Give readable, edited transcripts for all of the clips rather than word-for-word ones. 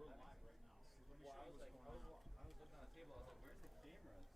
We're live right now. So let me show you what's going on. I was looking on the table. I was like, "Where's the cameras?"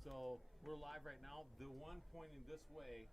So we're live right now. The one pointing this way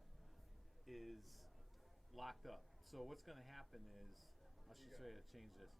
is locked up. So what's going to happen is, I'll show you how to change this.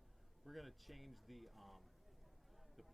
We're going to change the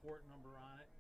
port number on it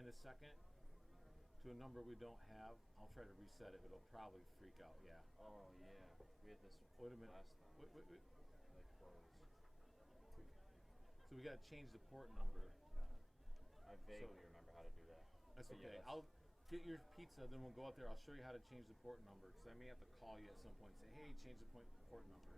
in a second to a number we don't have. I'll try to reset it. It'll probably freak out. Yeah. Oh yeah, we had this Wait a minute. last time. Wait. Like froze. So we got to change the port number. I vaguely remember how to do that. That's But okay. yes. I'll get your pizza, then we'll go out there. I'll show you how to change the port number, because I may have to call you at some point and say, hey, change the port number.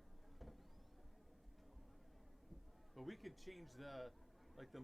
But we could change the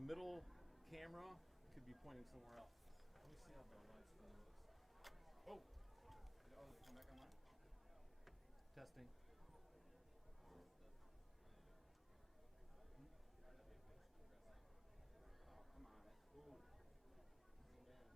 middle camera could be pointing somewhere else. Let me see how the lights go. Oh, Oh, does it come back on mine? testing. Oh, come on. Ooh. Zoom in.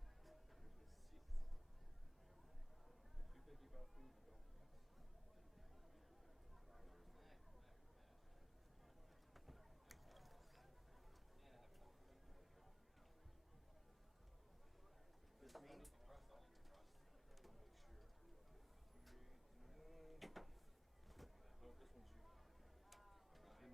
If you're picky about food, you don't. This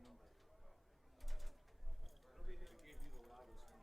me? Nobody gave you the loudest one.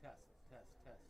Test. Test.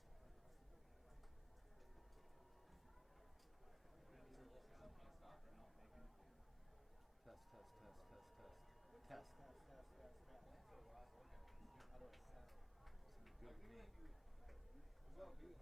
Good with me.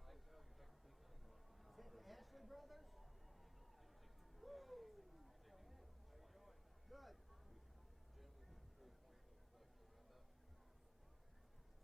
Is that the Ashley brothers? Good.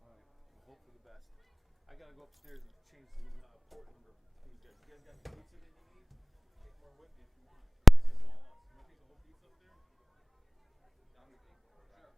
Alright, we'll hope for the best. I gotta go upstairs and change the port number for you guys. You guys got the pizza that you need? Take more with you if you want. This is all us. You wanna take the whole pizza up there? Sure.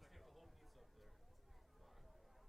Just take the whole pizza up there.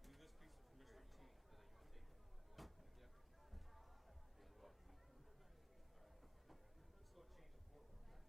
Leave this pizza for Mr. T. Let's go change the port number.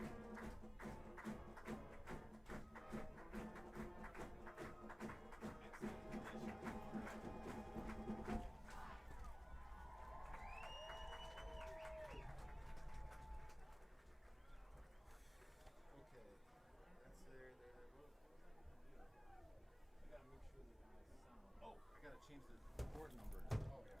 change the port number. Oh, yeah.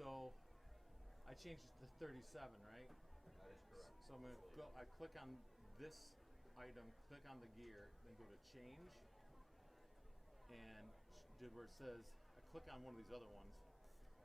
So I changed it to 37, right? That is correct. So I'm gonna go. I click on this item, click on the gear, then go to change, and did where it says. I click on one of these other ones,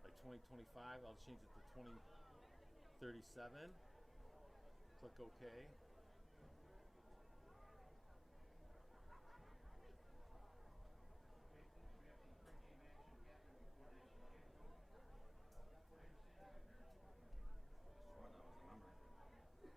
like 2025. I'll change it to 2037. Click OK.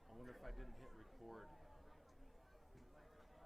I wonder if I didn't hit record.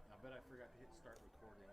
I bet I forgot to hit start recording.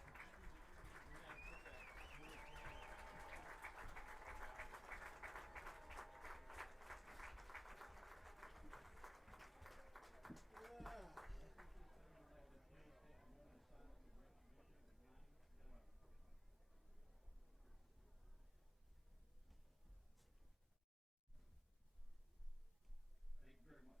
Thank you very much.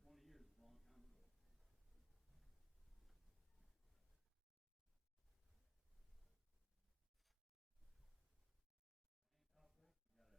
20 years is a long time ago. We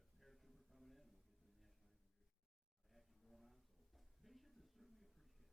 got a paratrooper coming in, and we'll get to the national anthem here.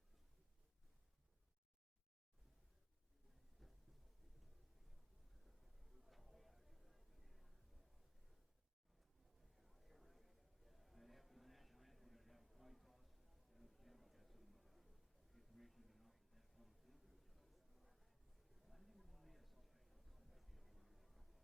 A lot of action going on, so patience is certainly appreciated. And then after the national anthem, we're going to have a coin toss. And we got some information to announce at that point too. I never really had some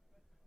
special.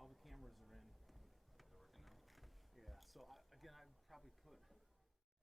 All the cameras are in. They're working now? Yeah. So again, I would probably put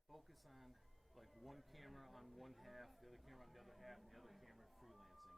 focus on like one camera on one half, the other camera on the other half, and the other camera freelancing.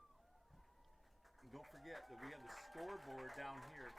And don't forget that we have the scoreboard down here.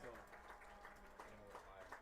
So A little higher.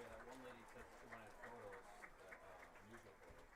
Yeah, that one lady said she wanted photos, musical photos.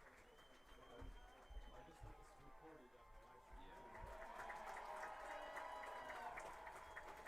I just recorded live stream. Yeah.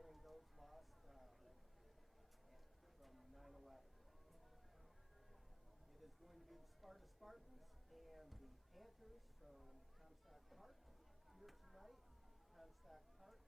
considering those lost from 9/11. It is going to be the Sparta Spartans and the Panthers from Comstock Park here tonight. Comstock Park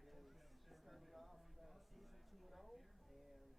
is starting off the season 2-0, and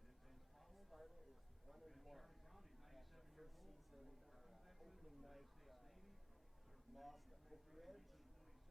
Sparta is 1-1 after the first season opening night loss to Oak Ridge,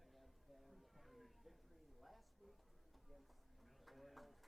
and then a victory last week against the Orioles.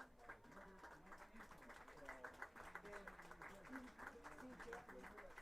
So, Steve Gaffney here at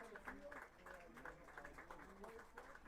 center field, and players for it.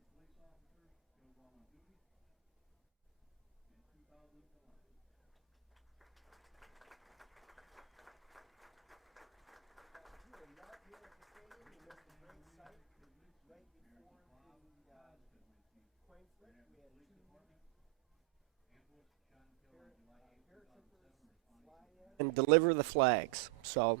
And deliver the flags. So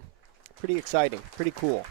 pretty exciting, pretty cool.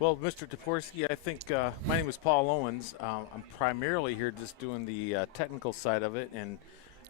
Well, Mr. Toporski, I think my name is Paul Owens. I'm primarily here just doing the technical side of it, and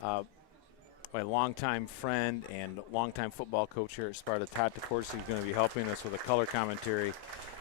my longtime friend and longtime football coach here at Sparta, Todd Toporski, is going to be helping us with a color commentary.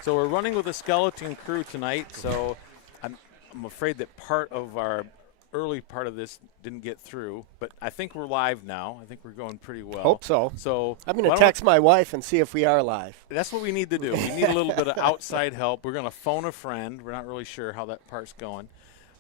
So we're running with a skeleton crew tonight, so I'm afraid that part of our early part of this didn't get through, but I think we're live now. I think we're going pretty well. Hope so. So I'm going to text my wife and see if we are live. That's what we need to do. We need a little bit of outside help. We're going to phone a friend. We're not really sure how that part's going.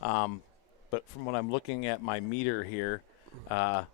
But from what I'm looking at my meter here, I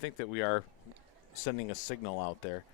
think that we are sending a signal out there.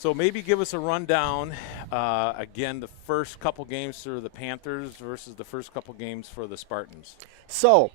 So maybe give us a rundown, again, the first couple games for the Panthers versus the first couple games for the Spartans. So,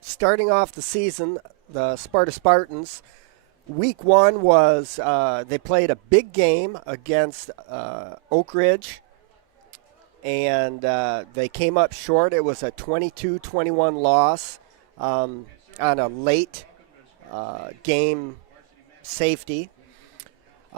starting off the season, the Sparta Spartans, week one was they played a big game against Oak Ridge, and they came up short. It was a 22-21 loss on a late game safety.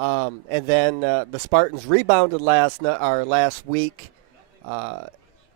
And then the Spartans rebounded last week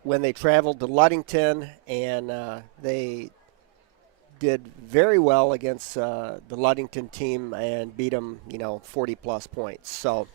when they traveled to Ludington, and they did very well against the Ludington team and beat them, 40-plus points. So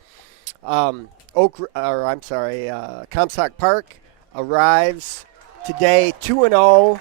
Comstock Park arrives today 2-0.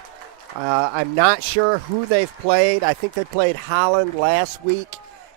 I'm not sure who they've played. I think they played Holland last week.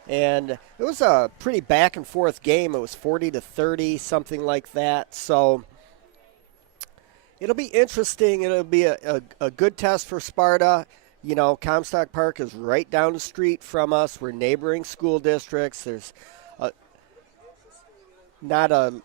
And it was a pretty back-and-forth game. It was 40-30, something like that. So it'll be interesting. It'll be a good test for Sparta. Comstock Park is right down the street from us. We're neighboring school districts. There's not a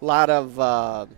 lot of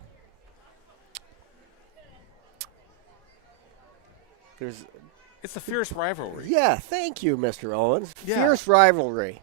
It's a fierce rivalry. Yeah, thank you, Mr. Owens. Yeah. Fierce rivalry.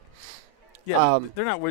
Yeah, they're not.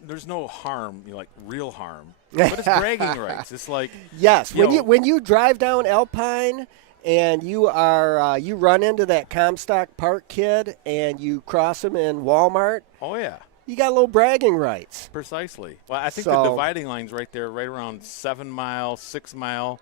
There's no harm, like real harm, but it's bragging rights. It's like yes, when you drive down Alpine and you run into that Comstock Park kid and you cross him in Walmart. Oh yeah, you got a little bragging rights. Precisely. Well, I think the dividing line's right there, right around 7 mile, 6 mile.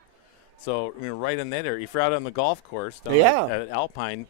So, right in that area. If you're out on the golf course down at Alpine,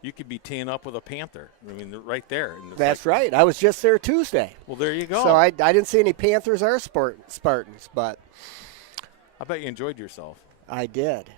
you could be teeing up with a Panther. They're right there. That's right. I was just there Tuesday. Well, there you go. So I didn't see any Panthers or Spartans, but I bet you enjoyed yourself. I did.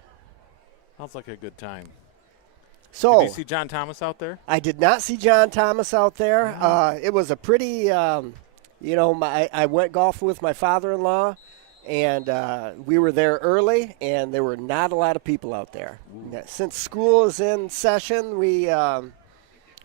Sounds like a good time. So Did you see John Thomas out there? I did not see John Thomas out there. It was a pretty, I went golfing with my father-in-law, and we were there early, and there were not a lot of people out there. Since school is in session, we had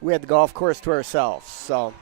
the golf course to ourselves. So,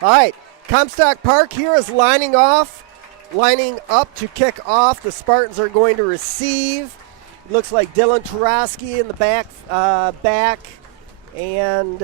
all right, Comstock Park here is lining up to kick off. The Spartans are going to receive. Looks like Dylan Tarosky in the back, and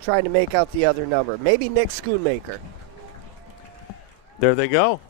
trying to make out the other number. Maybe Nick Schoonmaker. There they go.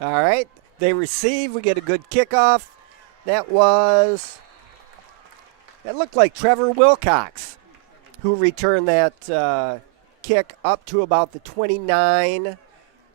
All right, they receive. We get a good kickoff. That looked like Trevor Wilcox, who returned that kick up to about the 29,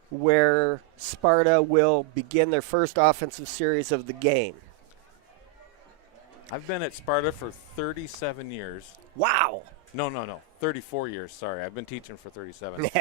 where Sparta will begin their first offensive series of the game. I've been at Sparta for 37 years. Wow. No. 34 years, sorry. I've been teaching for 37.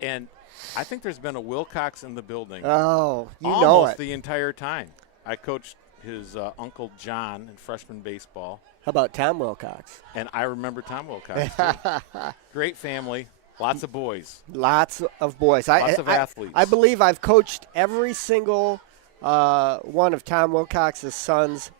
And I think there's been a Wilcox in the building. Oh, you know almost it. the entire time. I coached his Uncle John in freshman baseball. How about Tom Wilcox? And I remember Tom Wilcox, too. Great family. Lots of boys. Lots of boys. Lots of athletes. I believe I've coached every single one of Tom Wilcox's sons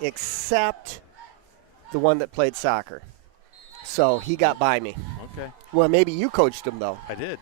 except the one that played soccer. So he got by me. Okay. Well, maybe you coached him, though. I did.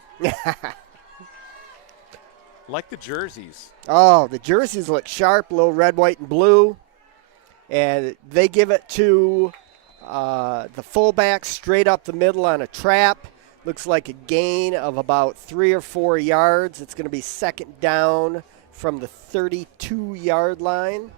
Like the jerseys. Oh, the jerseys look sharp, a little red, white, and blue. And they give it to the fullback straight up the middle on a trap. Looks like a gain of about 3 or 4 yards. It's going to be second down from the 32-yard line.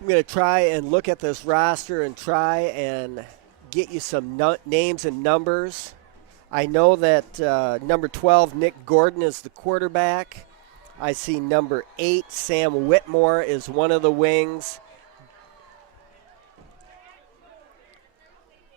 I'm going to try and look at this roster and try and get you some names and numbers. I know that number 12, Nick Gordon, is the quarterback. I see number 8, Sam Whitmore, is one of the wings.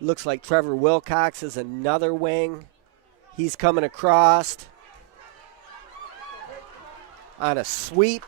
Looks like Trevor Wilcox is another wing. He's coming across on a sweep.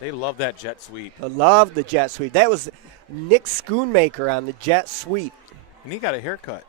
They love that jet sweep. I love the jet sweep. That was Nick Schoonmaker on the jet sweep. And he got a haircut.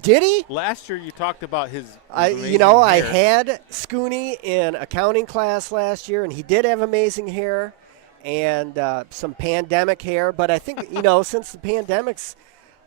Did he? Last year you talked about his I amazing hair. had Scooney in accounting class last year, and he did have amazing hair and some pandemic hair. But I think, since the pandemic's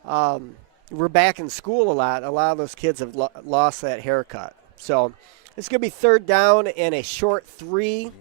we're back in school a lot of those kids have lost that haircut. So it's going to be third down and a short 3.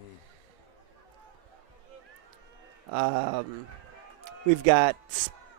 We've got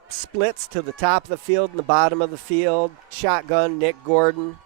splits to the top of the field and the bottom of the field. Shotgun, Nick Gordon.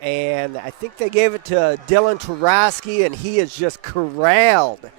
And I think they gave it to Dylan Tarosky, and he is just corralled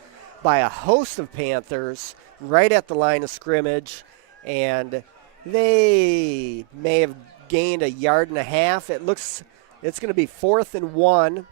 by a host of Panthers right at the line of scrimmage. And they may have gained 1.5 yards. It looks it's going to be 4th and 1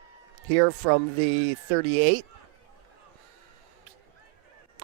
here from the 38.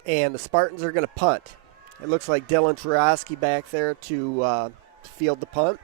And the Spartans are going to punt. It looks like Dylan Tarosky back there to field the punt.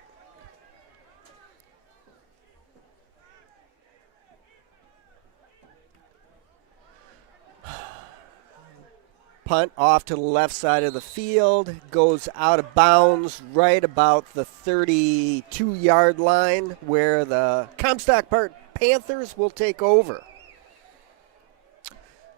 Punt off to the left side of the field, goes out of bounds right about the 32-yard line where the Comstock Park Panthers will take over.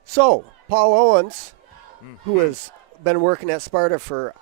So, Paul Owens, who has been working at Sparta for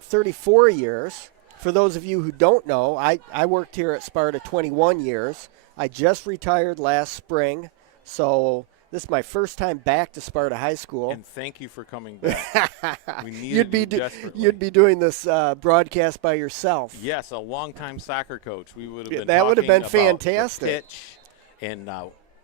34 years. For those of you who don't know, I worked here at Sparta 21 years. I just retired last spring, so this is my first time back to Sparta High School. And thank you for coming back. We needed you desperately. You'd be doing this broadcast by yourself. Yes, a longtime soccer coach. We would have been that would have been about fantastic. The pitch, and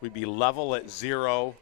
we'd be level at 0.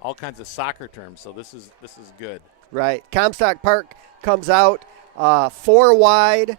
All kinds of soccer terms, so this is good. Right. Comstock Park comes out 4 wide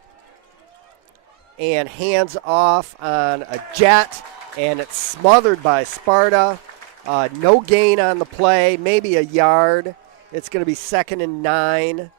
and hands off on a jet, and it's smothered by Sparta. No gain on the play, maybe 1 yard. It's going to be 2nd and 9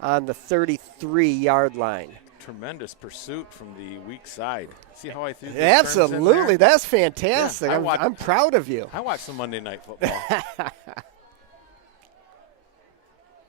on the 33-yard line. tremendous pursuit from the weak side. See how I threw the Absolutely. That's fantastic. Yeah, I'm proud of you. I watched some Monday Night Football.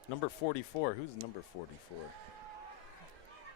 Number 44. Who's number 44?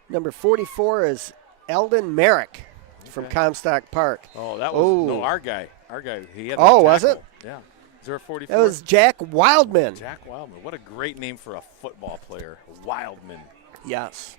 Number 44 is Eldon Merrick from Comstock Park. Oh, that was no our guy. Our guy. He had. Was it? Yeah. Is there a 44? That was Jack Wildman. Jack Wildman. What a great name for a football player. Wildman. Yes.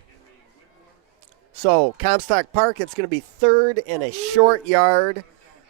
So Comstock Park, it's going to be third and a short yard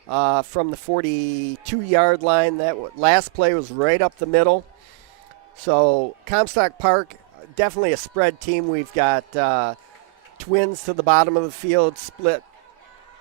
from the 42-yard line. That last play was right up the middle. So Comstock Park, definitely a spread team. We've got twins to the bottom of the field, split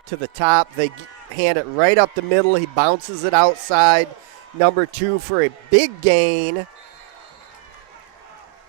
to the top. They hand it right up the middle. He bounces it outside. Number 2 for a big gain.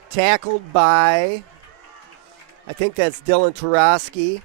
Tackled by, I think that's Dylan Tarosky.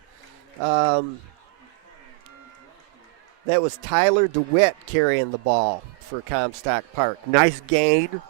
That was Tyler DeWitt carrying the ball for Comstock Park. Nice gain.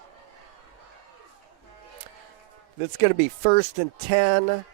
That's going to be 1st and 10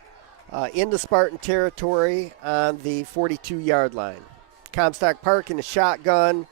into Spartan territory on the 42-yard line. Comstock Park in the shotgun,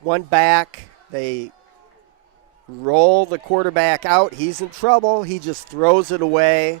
one back. They roll the quarterback out. He's in trouble. He just throws it away.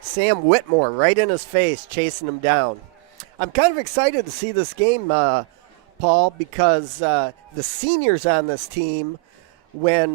Sam Whitmore right in his face, chasing him down. I'm kind of excited to see this game, Paul, because the seniors on this team, when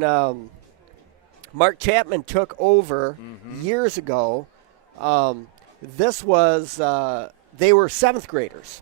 Mark Chapman took over years ago, this was they were 7th graders.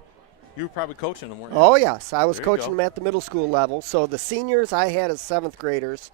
You were probably coaching them, weren't you? Oh, yes. I was There you coaching go. them at the middle school level. So the seniors I had as 7th graders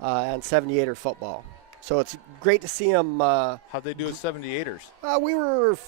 on 78er football. So it's great to see them. How'd they do as 78ers? We were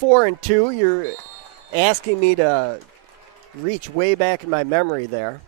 4-2. You're asking me to reach way back in my memory there.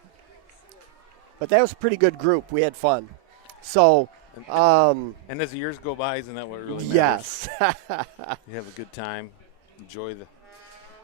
But that was a pretty good group. We had fun. So, And as the years go by, isn't that what really matters? yes. You have a good time.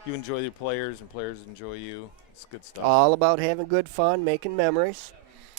You enjoy your players, and players enjoy you. It's good stuff. All about having good fun, making memories.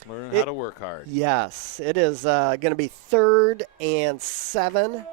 Learn how to work hard. Yes, it is going to be 3rd and 7.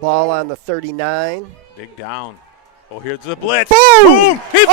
Ball on the 39. Dig down. Oh, here's the blitz. Boom! He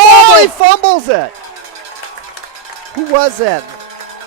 fumbles it. Who was that?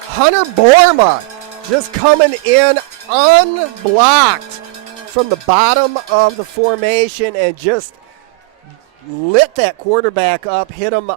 Hunter Borma just coming in unblocked from the bottom of the formation and just lit that quarterback up, hit him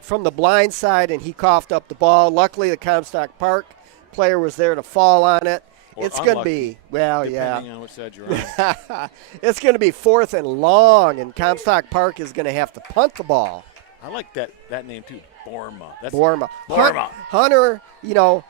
from the blind side, and he coughed up the ball. Luckily, the Comstock Park player was there to fall on it. Or it's going to be, depending on which side you're on. It's going to be 4th and long, and Comstock Park is going to have to punt the ball. I like that name, too. Borma. That's Borma. Borma. Hunter, And Hunter.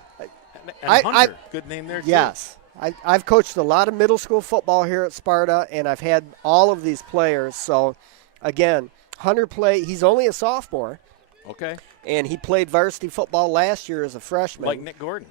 I- Good name there, too. yes. I've coached a lot of middle school football here at Sparta, and I've had all of these players. So, again, Hunter he's only a sophomore. Okay. And he played varsity football last year as a freshman. Like Nick Gordon.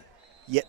Yeah,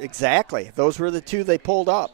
exactly. Those were the two they pulled up.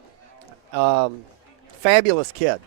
Fabulous kid.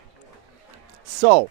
So,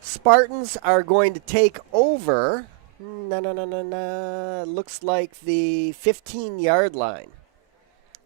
Spartans are going to take over. Looks like the 15-yard line,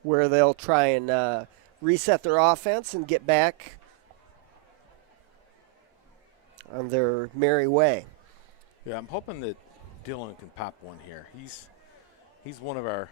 where they'll try and reset their offense and get back on their merry way. Yeah, I'm hoping that Dylan can pop one here. He's one of our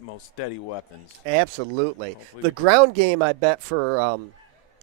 most steady weapons. Absolutely. Hopefully The ground game, I bet, for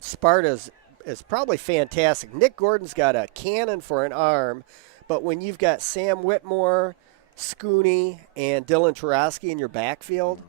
Sparta is probably fantastic. Nick Gordon's got a cannon for an arm, but when you've got Sam Whitmore, Scooney, and Dylan Tarosky in your backfield,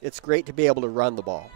it's great to be able to run the ball.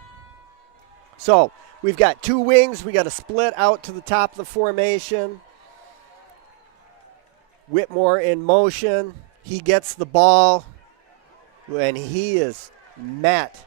So we've got 2 wings. We got a split out to the top of the formation. Whitmore in motion. He gets the ball, and he is met.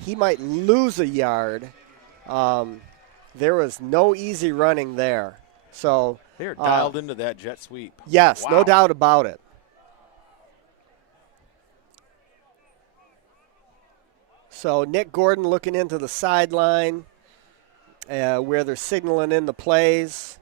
He might lose a yard. There was no easy running there. So They're dialed into that jet sweep. yes, Wow. no doubt about it. So Nick Gordon looking into the sideline where they're signaling in the plays.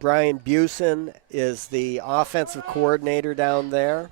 Brian Busen is the offensive coordinator down there.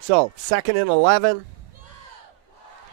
So 2nd and 11.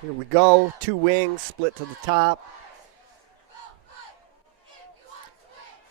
Here we go. 2 wings, split to the top.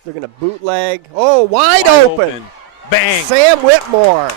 They're going to bootleg. Oh, wide open. Bang. Sam Whitmore.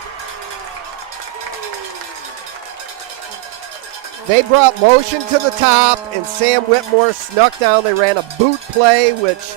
They brought motion to the top, and Sam Whitmore snuck down. They ran a boot play, which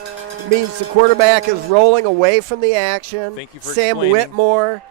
means the quarterback is rolling away from the action. Thank you for Sam explaining. Whitmore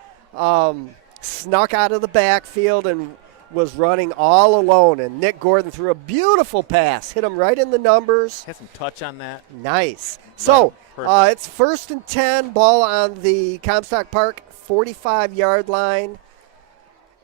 snuck out of the backfield and was running all alone, and Nick Gordon threw a beautiful pass, hit him right in the numbers. Had some touch on that. Nice. So Perfect. it's 1st and 10, ball on the Comstock Park 45-yard line,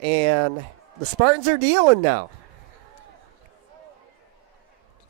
and the Spartans are dealing now.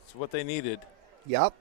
It's what they needed. Yep.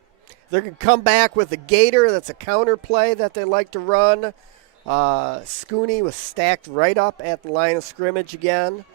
They're going to come back with a gator. That's a counter play that they like to run. Scooney was stacked right up at the line of scrimmage again.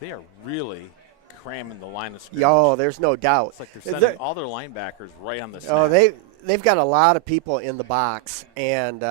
They are really cramming the line of scrimmage. Yo, there's no doubt. It's like they're setting all their linebackers right on the snap. Oh, they've got a lot of people in the box, and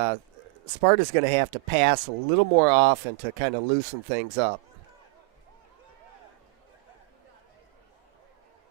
Sparta's going to have to pass a little more often to kind of loosen things up.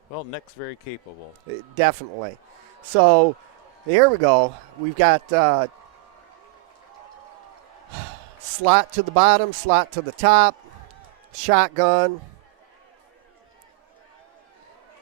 Well, Nick's very capable. Definitely. So there we go. We've got slot to the bottom, slot to the top, shotgun.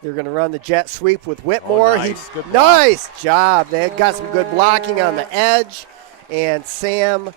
They're going to run the jet sweep with Whitmore. Oh, nice. Good block. Nice job. They had got some good blocking on the edge. And Sam,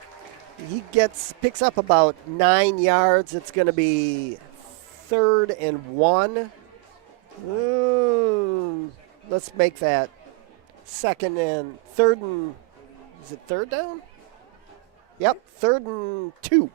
he picks up about 9 yards. It's going to be 3rd and 1. Let's make that 2nd and 3rd and, is it 3rd down? Yep, 3rd and 2.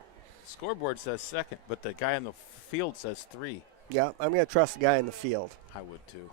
Scoreboard says 2nd, but the guy on the field says 3. Yeah, I'm going to trust the guy in the field. I would too.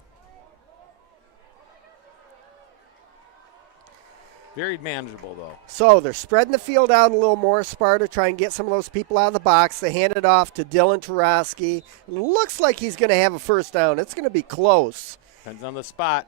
Very manageable, though. So they're spreading the field out a little more. Sparta trying to get some of those people out of the box. They hand it off to Dylan Tarosky. Looks like he's going to have a first down. It's going to be close. Depends on the spot.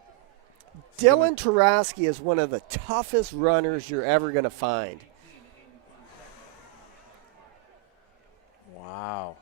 Dylan Tarosky is one of the toughest runners you're ever going to find. Wow.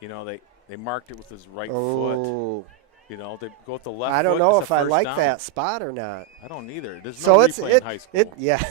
You know, they marked it with his right foot. Oh, You know, they go with the left foot. I don't know It's if a I first like down. that spot or not. I don't either. There's So no it's replay in high school. yeah,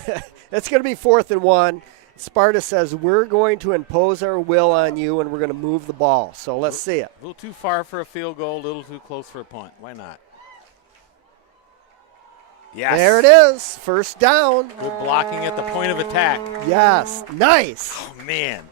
it's going to be 4th and 1. Sparta says we're going to impose our will on you, and we're going to move the ball. So let's see it. A little too far for a field goal, a little too close for a punt. Why not? Yes. There it is. First down. Good blocking at the point of attack. Yes. Nice. Oh, man.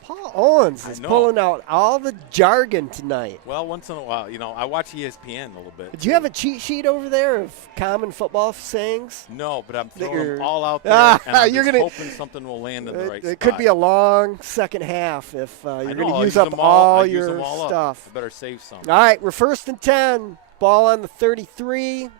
Paul Owens is I know. pulling out all the jargon tonight. Well, once in a while, you know, I watch ESPN a little bit. Do you have a cheat sheet over there of common football sayings? No, but I'm throwing you're- them all out there, Ah, and I'm you're just gonna- hoping something will land in the right It spot. could be a long second half if you're I going know, to I'll use up them all I'll use your them all up. stuff. I better save some. All right, we're 1st and 10. Ball on the 33.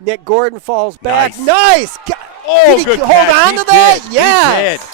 Nick Gordon falls back. Nice. Nice. Oh, Did he good hold catch. on He to that? did. Yes. He did.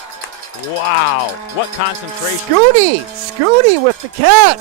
Wow. What concentration. Scooney with the catch.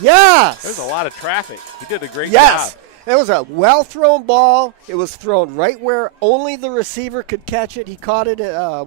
Yes. There's a lot of traffic. He did a great Yes. job. It was a well-thrown ball. It was thrown right where only the receiver could catch it. He caught it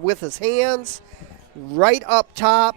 with his hands right up top.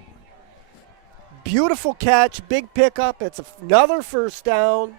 Beautiful catch, big pickup. It's another first down.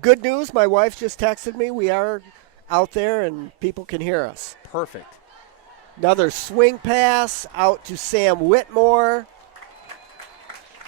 Good news, my wife just texted me. We are out there and people can hear us. Perfect. Another swing pass out to Sam Whitmore.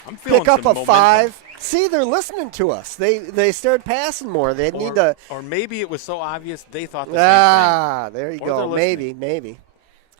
I'm feeling Pick up some a momentum. 5. See, they're listening to us. They started passing more. They need to. Or maybe it was so obvious they thought the same There you Or go. they're Maybe.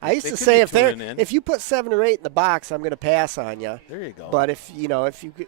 I used They to could say be if they tuning in. if you put 7 or 8 in the box, I'm going to pass on you. thing. There you go. But if you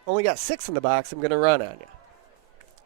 only got 6 in the box, I'm going to run on you.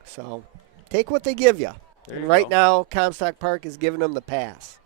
So take what they give you. There And you right go. now, Comstock Park is giving them the pass.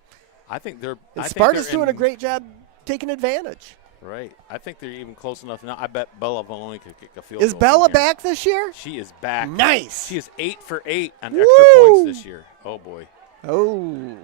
I think they're. And I think Sparta's they're doing a in- great job taking advantage. Right. I think they're even close enough now. I bet Bella Valoni could kick a field Is goal. Bella from here. back this year? She is back. Nice. She is 8 for 8 on extra Woo! points this year. Oh boy. Oh,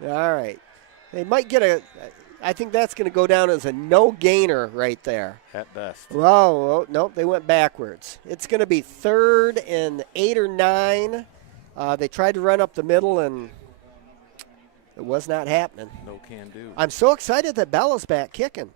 all right. They might get a. I think that's going to go down as a no gainer right there. At best. Well, nope, they went backwards. It's going to be 3rd and 8 or 9. They tried to run up the middle, and It was not happening. No can do. I'm so excited that Bella's back kicking.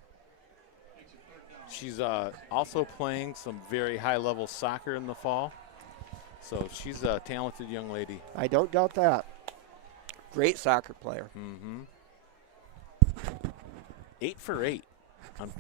She's also playing some very high-level soccer in the fall. So she's a talented young lady. I don't doubt that. Great soccer player. Mm-hmm. 8 for 8 on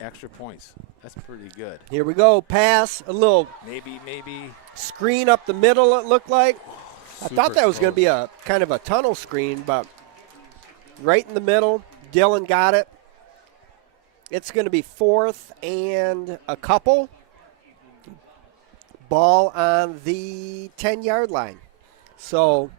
extra points. That's pretty good. Here we go. Pass. A little Maybe. screen up the middle, it looked like. I thought Super that was going to close. be a kind of a tunnel screen, but right in the middle, Dylan got it. It's going to be 4th and a couple. Ball on the 10-yard line. So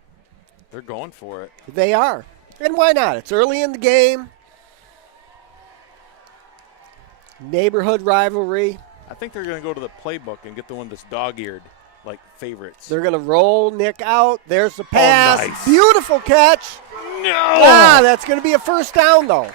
They're going for it. they are. And why not? It's early in the game. Neighborhood rivalry. I think they're going to go to the playbook and get the one that's dog-eared, like favorites. They're going to roll Nick out. There's the pass. nice. Beautiful catch. No! Ah, that's going to be a first down, though.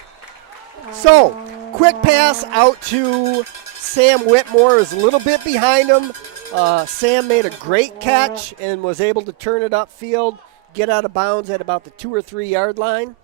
So, quick pass out to Sam Whitmore. Is a little bit behind him. Sam made a great catch and was able to turn it upfield, get out of bounds at about the 2 or 3 yard line.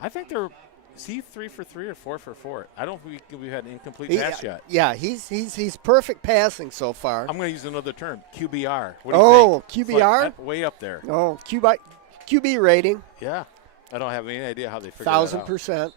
I think they're – is he 3 for 3 or 4 for 4? I don't think we've had an incomplete pass yet. Yeah, he's perfect passing so far. I'm going to use another term, QBR. What do you think? It's QBR? like way up there. Oh, QB rating, Yeah. I don't have any idea how they figured that out. 1,000%.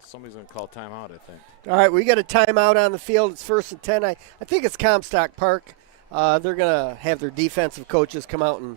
Somebody's going to call timeout, I think. All right, we got a timeout on the field. It's 1st and 10. I think it's Comstock Park. They're going to have their defensive coaches come out and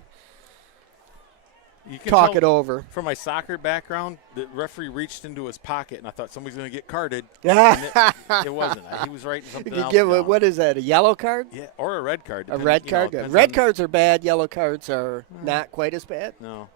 You can talk tell it over. From my soccer background, the referee reached into his pocket, and I thought somebody's going to get carded. Yeah. It wasn't. He was writing something You else give down. what is that, a yellow card? Yeah, or a red card. A depending- red you know, card? depends Red on- cards are bad. Yellow cards are not quite as bad. No.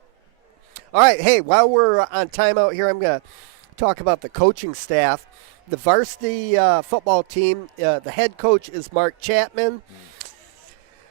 All right, hey, while we're on timeout here, I'm going to talk about the coaching staff. The varsity football team, the head coach is Mark Chapman.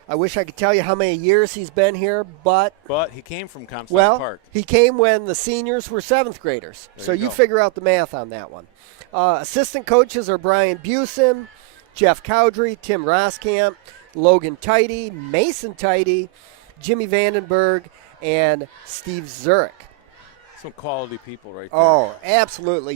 I wish I could tell you how many years he's been here, but But he came from Comstock Park. he came when the seniors were 7th graders. There So you you go. figure out the math on that one. Assistant coaches are Brian Busen, Jeff Cowdrey, Tim Roskamp, Logan Tidy, Mason Tidy, Jimmy Vandenberg, and Steve Zurich. Some quality people right there. Oh, absolutely.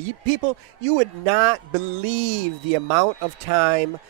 You would not believe the amount of time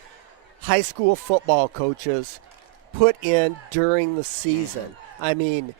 high school football coaches put in during the season. I mean,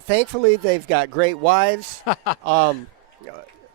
thankfully they've got great wives.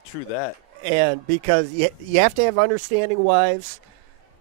True that. And because you have to have understanding wives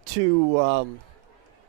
to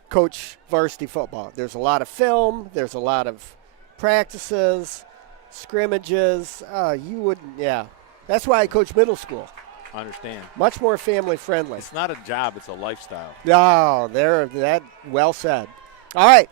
coach varsity football. There's a lot of film. There's a lot of practices, scrimmages. You wouldn't, yeah. That's why I coach middle school. I understand. Much more family friendly. It's not a job, it's a lifestyle. Oh, that well said. All right,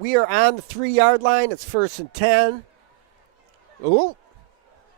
we are on the 3 yard line. It's 1st and 10. Ooh,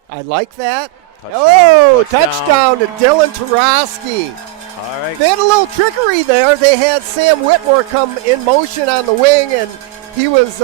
I like that. Touchdown to Dylan Tarosky. All right. They had a little trickery there. They had Sam Whitmore come in motion on the wing, and he was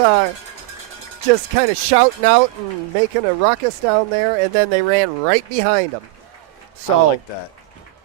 just kind of shouting out and making a ruckus down there, and then they ran right behind him. So I like that.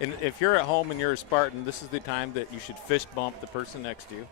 And if you're at home and you're a Spartan, this is the time that you should fist bump the person next to you,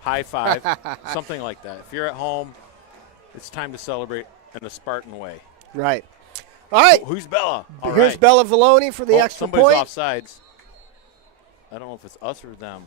high five, something like that. If you're at home, it's time to celebrate in a Spartan way. Right. All right. Who's Bella? All Here's right. Bella Vallone for the extra somebody's point. offsides. I don't know if it's us or them.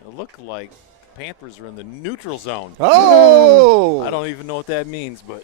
It looked like Panthers are in the neutral zone. Oh! I don't even know what that means, but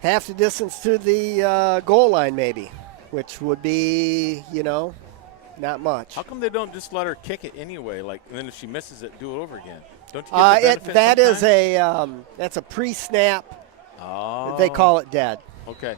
Half the distance to the goal line, maybe, which would be, not much. how come they don't just let her kick it anyway? Like, and then if she misses it, do it over again. Don't you get the benefit That is sometimes? that's a pre-snap. Oh. They call it dead. Okay.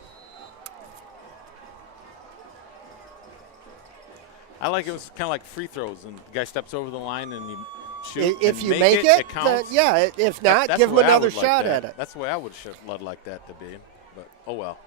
I like it was kind of like free throws, and the guy steps over the line and you shoot. If and you make it, then, counts. yeah. If not, That's give the them way I another would like shot that. at it. That's the way I would have led like that to be. But oh well.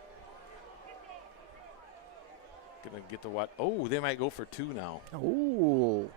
Gonna get to what? Oh, they might go for 2 now. Ooh.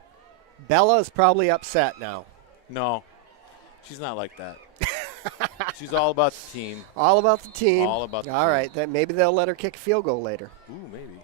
Bella's probably upset now. No, she's not like that. She's all about the team. All about the team. All about the All team. right, then maybe they'll let her kick a field goal later. Ooh, maybe.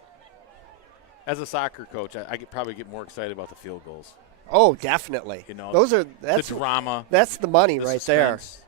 As a soccer coach, I could probably get more excited about the field goals. Oh, definitely. You know, that's the drama. That's the money the right there. suspense.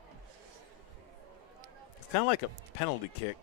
It's kind of like a penalty kick,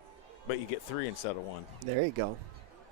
but you get 3 instead of 1. There you go.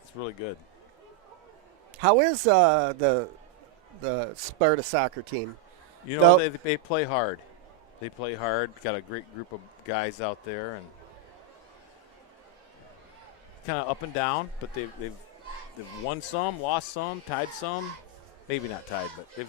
It's really good. How is the Sparta soccer team? You know, they play hard. They play hard. Got a great group of guys out there, and kind of up and down. But they've won some, lost some, tied some. Maybe not tied, but they've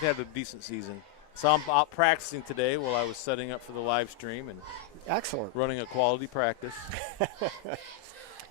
had a decent season. So I'm out practicing today while I was setting up for the live stream and excellent running a quality practice.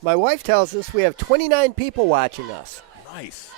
My wife tells us we have 29 people watching us. Nice.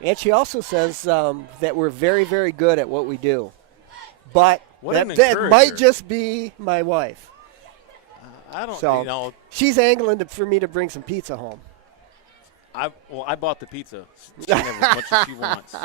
And she also says that we're very, very good at what we do. But that might just be my wife. I don't so, know. She's angling for me to bring some pizza home. I bought the pizza. She can have as much as she wants.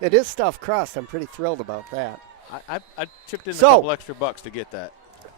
It is stuffed crust. I'm pretty thrilled about that. I chipped in a couple extra bucks to get that.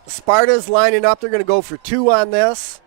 Sparta's lining up. They're going to go for 2 on this.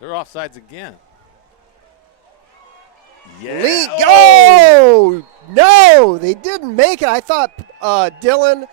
They're offsides again. Yeah. Oh, no, they didn't make it. I thought Dylan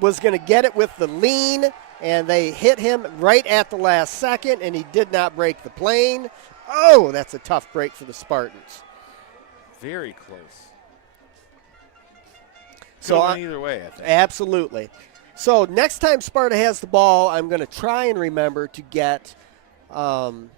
was going to get it with the lean, and they hit him right at the last second, and he did not break the plane. Oh, that's a tough break for the Spartans. Very close. So either way, I think. Absolutely. So next time Sparta has the ball, I'm going to try and remember to get the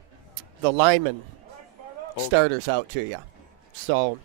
linemen starters out to you. So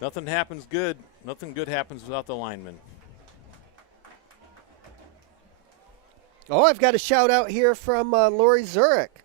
nothing happens good. Nothing good happens without the linemen. Oh, I've got a shout out here from Lori Zurich.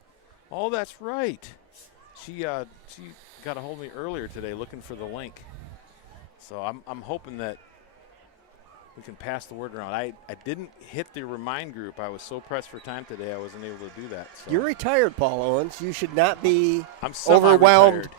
Oh, that's right. She got a hold of me earlier today looking for the link. So I'm hoping that we can pass the word around. I didn't hit the remind group. I was so pressed for time today I wasn't able to do that. So. You're retired, Paul Owens. You should not be I'm overwhelmed.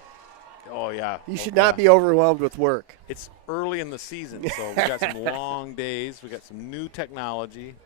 Oh, yeah. You should not be overwhelmed with work. It's early in the season, so we got some long days. We got some new technology.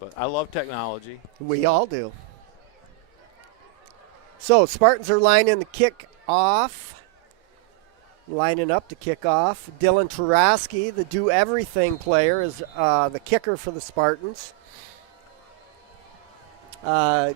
But I love technology. We all do. So Spartans are lining the kick off. Lining up to kick off. Dylan Tarosky, the do-everything player, is the kicker for the Spartans. Line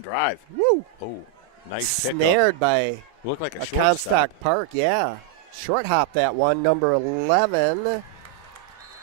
drive. Woo! Oh, nice pickup. Snared by Looked like a Comstock Park, yeah. Short hop that one, number 11.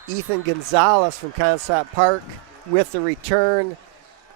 Ethan Gonzalez from Comstock Park with the return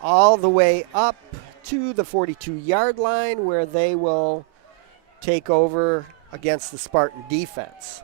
all the way up to the 42-yard line where they will take over against the Spartan defense.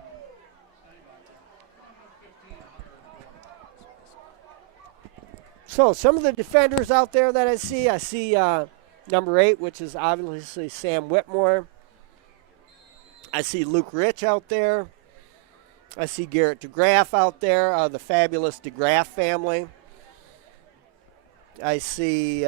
So some of the defenders out there that I see number 8, which is obviously Sam Whitmore. I see Luke Rich out there. I see Garrett DeGraff out there, the fabulous DeGraff family. I see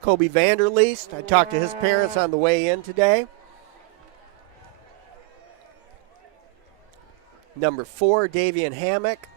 Kobe Vanderleest. I talked to his parents on the way in today. Number 4, Davian Hammock.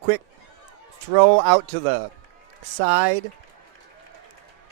Quick throw out to the side.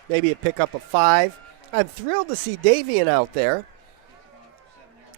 Maybe a pickup of 5. I'm thrilled to see Davian out there.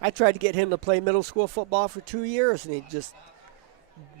I tried to get him to play middle school football for 2 years, and he just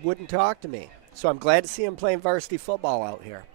wouldn't talk to me. So I'm glad to see him playing varsity football out here.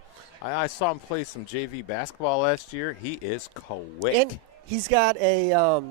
I saw him play some JV basketball last year. He is quick. And he's got a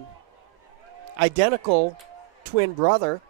identical twin brother,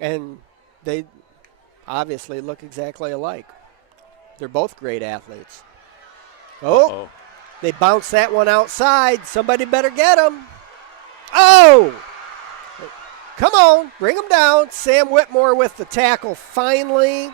and they obviously look exactly alike. They're both great athletes. Oh, they bounced that one outside. Somebody better get him. Oh! Come on, bring him down. Sam Whitmore with the tackle finally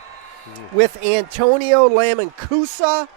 with Antonio Lamancusa.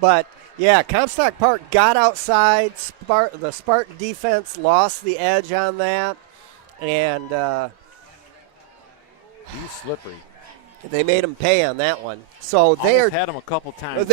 But, yeah, Comstock Park got outside. The Spartan defense lost the edge on that. And he's slippery. They made him pay on that one. So they almost had him a couple times.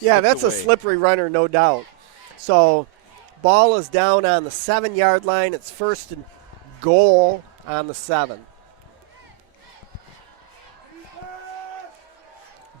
Yeah, that's away. A slippery runner, no doubt. So ball is down on the 7-yard line. It's 1st and goal on the 7.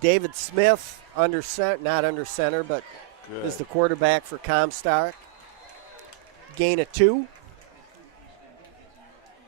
David Smith not under center, but is the quarterback for Comstock. Gain of 2.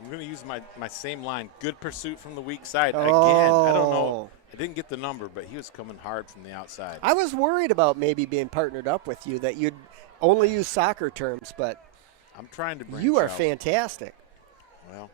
I'm going to use my same line. Good pursuit from the weak side. Oh. Again, I don't know. I didn't get the number, but he was coming hard from the outside. I was worried about maybe being partnered up with you, that you'd only use soccer terms, but I'm trying to bring you are out. fantastic. Well,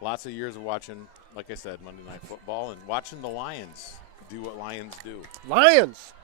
lots of years of watching, like I said, Monday Night Football and watching the Lions do what Lions do. Lions,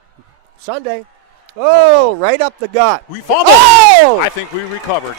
Sunday. Oh, right up the gut. We fumbled. Oh! I think we recovered.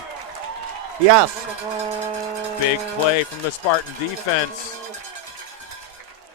Yes. Big play from the Spartan defense.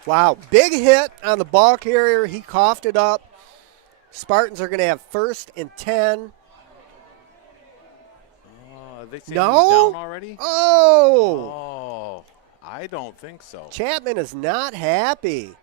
Wow, big hit on the ball carrier. He coughed it up. Spartans are going to have 1st and 10. They say No? he was down already? Oh. Oh, I don't think so. Chapman is not happy.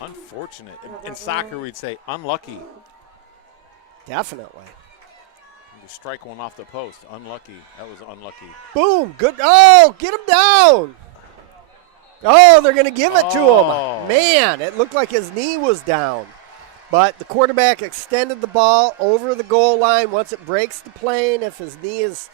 Unfortunate. In soccer, we'd say unlucky. Definitely. You strike one off the post. Unlucky. That was unlucky. Boom. Good. Oh, get him down. Oh, they're going to give it to Oh. him. Man, it looked like his knee was down. But the quarterback extended the ball over the goal line. Once it breaks the plane, if his knee is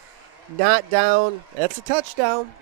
not down, that's a touchdown.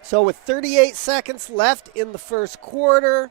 So with 38 seconds left in the first quarter,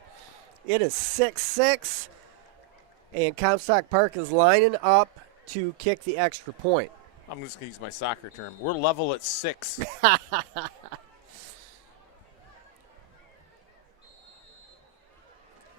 it is 6-6. And Comstock Park is lining up to kick the extra point. I'm just going to use my soccer term. We're level at 6.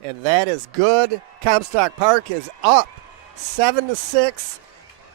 And that is good. Comstock Park is up 7-6.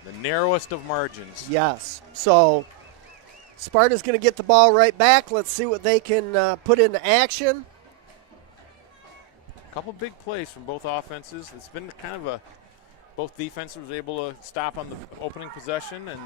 The narrowest of margins. Yes. So Sparta's going to get the ball right back. Let's see what they can put into action. A couple big plays from both offenses. It's been kind of a both defenses was able to stop on the opening possession, and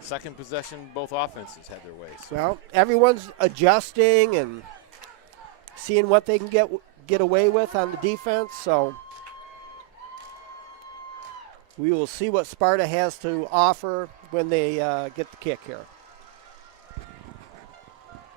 second possession both offenses had their way. So. Well, everyone's adjusting and seeing what they can get away with on the defense. So we will see what Sparta has to offer when they get the kick here.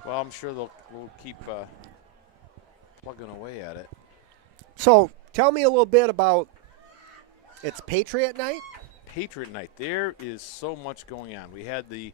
Well, I'm sure we'll keep plugging away at it. So tell me a little bit about, it's Patriot night? Patriot night. There is so much going on. We had the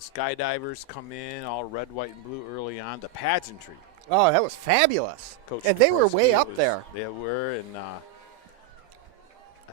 skydivers come in, all red, white, and blue early on. The pageantry. Oh, that was fabulous. Coach and they were way Kowarski, up there. They were, and I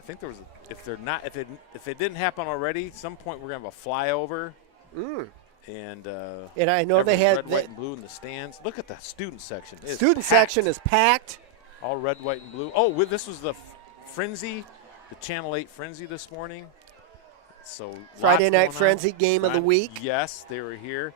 think there was, if it didn't happen already, at some point we're going to have a flyover. And I know they had red, white, and blue in the stands. Look at the student section. It's student section is packed. All red, white, and blue. Oh, this was the Frenzy, the Channel 8 Frenzy this morning. So Friday Night going Frenzy on. game of the week. Yes, they were here.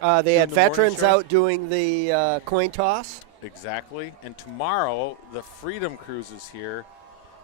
They had the morning veterans show. out doing the coin toss. Exactly. And tomorrow, the Freedom Cruise is here.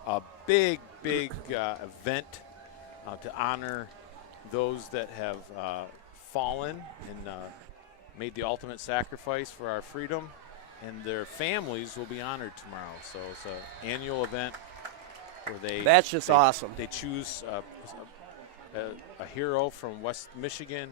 A big event to honor those that have fallen and made the ultimate sacrifice for our freedom. And their families will be honored tomorrow. So it's an annual event where That's just awesome. They choose a hero from West Michigan,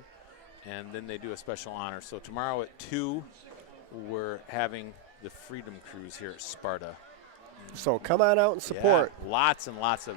and then they do a special honor. So tomorrow at 2, we're having the Freedom Cruise here at Sparta. So come on out and support. Yeah, lots and lots of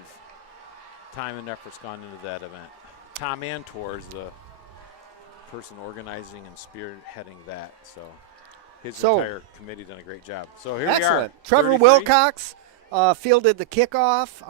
time and effort's gone into that event. Tom Antor is the person organizing and spearheading that. So his entire committee done a great job. So here excellent. we are. Trevor 33. Wilcox fielded the kickoff.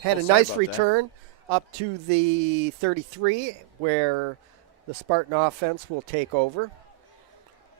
Had a sorry nice about return up to the 33, where the Spartan offense will take over.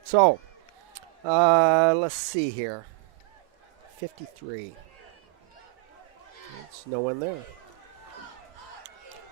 So let's see here. 53. There's no one there.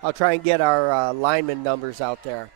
I'll try and get our lineman numbers out there.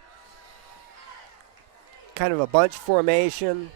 Kind of a bunch formation.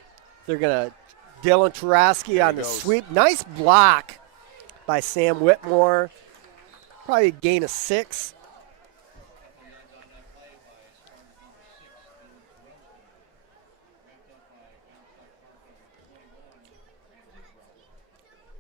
They're going to Dylan Tarosky on the sweep. Nice block by Sam Whitmore. Probably a gain of 6.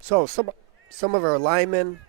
So some of our linemen,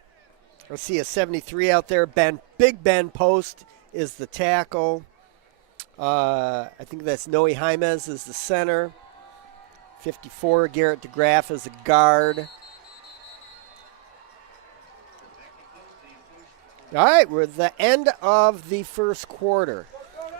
I see a 73 out there. Big Ben Post is the tackle. I think that's Noe Jaimez is the center. 54, Garrett DeGraff is a guard. All right, we're at the end of the first quarter.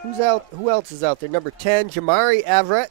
Who's out? Who else is out there? Number 10, Jamari Everett.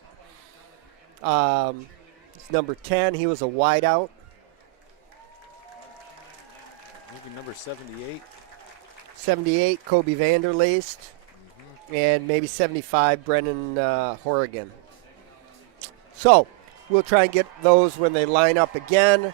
It's number 10. He was a wideout. Maybe number 78. 78, Kobe Vanderleest. And maybe 75, Brennan Horrigan. So we'll try and get those when they line up again.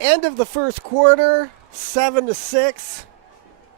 End of the first quarter, 7-6.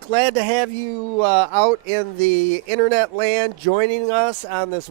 Glad to have you out in the internet land joining us on this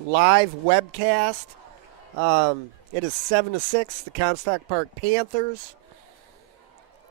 live webcast. It is 7-6, the Comstock Park Panthers,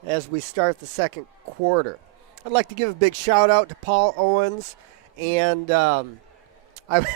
as we start the second quarter. I'd like to give a big shout out to Paul Owens, and I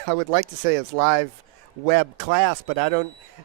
would like to say it's live web class, but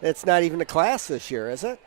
it's not even a class this year, is it?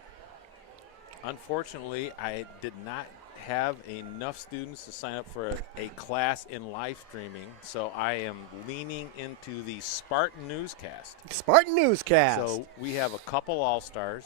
Unfortunately, I did not have enough students to sign up for a class in live streaming, so I am leaning into the Spartan newscast. Spartan newscast. So we have a couple all-stars.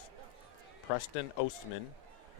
Preston Ostman.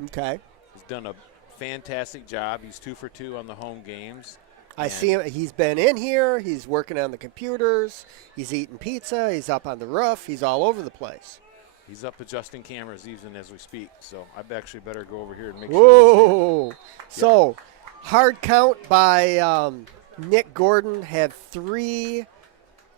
Okay. Has done a fantastic job. He's 2 for 2 on the home games. I see him. He's been in here. He's working on the computers. He's eating pizza. He's up on the roof. He's all over the place. He's up adjusting cameras even as we speak, so I actually better go over here and make Whoa. sure. So, hard count by Nick Gordon had 3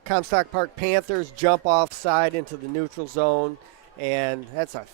Comstock Park Panthers jump offside into the neutral zone, and that's a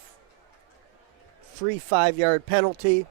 free 5-yard penalty,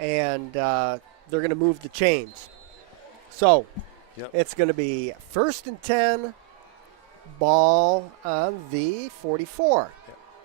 and they're going to move the chains. So, It's going to be 1st and 10. Ball on the 44.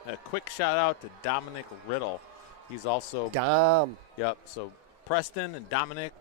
A quick shout out to Dominic Riddle. He's also Dom. Yep. So Preston and Dominic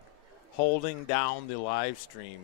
holding down the live stream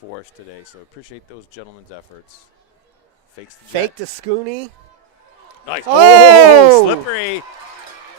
for us today. So appreciate those gentlemen's efforts. Fakes the Fake jet. to Scooney. Nice. Oh! Slippery.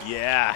Yeah.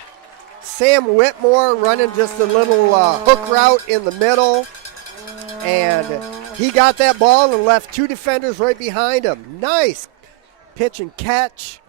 Sam Whitmore running just a little hook route in the middle. And he got that ball and left 2 defenders right behind him. Nice pitch and catch.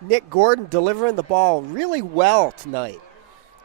Nick Gordon delivering the ball really well tonight.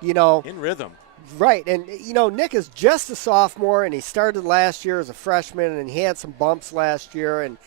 In rhythm. Right. And, Nick is just a sophomore, and he started last year as a freshman, and he had some bumps last year. And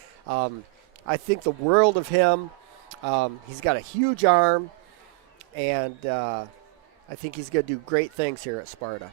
I think the world of him. He's got a huge arm, and I think he's going to do great things here at Sparta.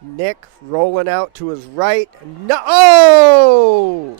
Nick rolling out to his right. No! Oh!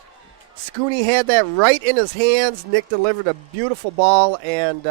Scooney had that right in his hands. Nick delivered a beautiful ball, and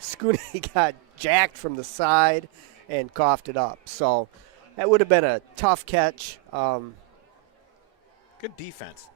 Scooney got jacked from the side and coughed it up. So that would have been a tough catch. Good defense.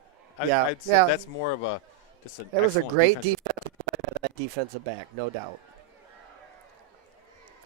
Yeah, I'd say that's more of a just an That was a excellent great defensive defensive play by that defensive back, no doubt.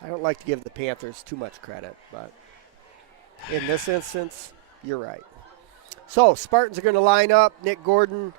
I don't like to give the Panthers too much credit, but in this instance, you're right. So Spartans are going to line up. Nick Gordon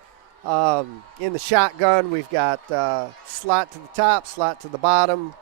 in the shotgun. We've got slot to the top, slot to the bottom.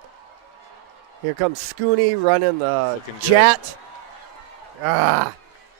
Here comes Scooney running the jet.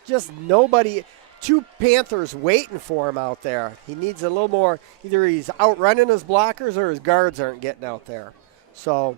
Just nobody. 2 Panthers waiting for him out there. He needs a little more. Either he's outrunning his blockers or his guards aren't getting out there. So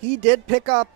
he did pick up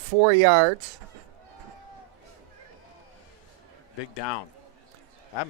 4 yards. Big down.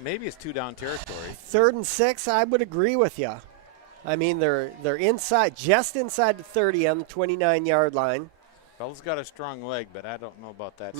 Maybe it's 2 down territory. 3rd and 6, I would agree with you. I mean, they're inside, just inside the 30 on the 29-yard line. Fella's got a strong leg, but I don't know about that.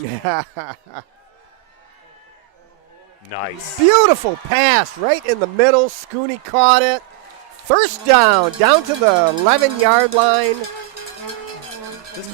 Nice. Beautiful pass right in the middle. Scooney caught it. First down to the 11-yard line.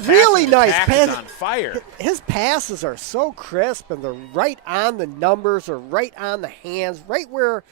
Really nice pass. On fire. His passes are so crisp, and they're right on the numbers or right on the hands, right where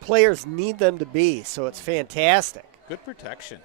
players need them to be. So it's fantastic. Good protection.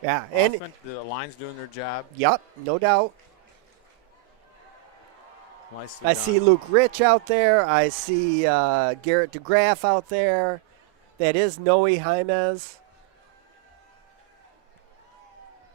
Yeah, and the line's doing their job. Yep, no doubt. Nicely I done. see Luke Rich out there. I see Garrett DeGraff out there. That is Noe Jaimez.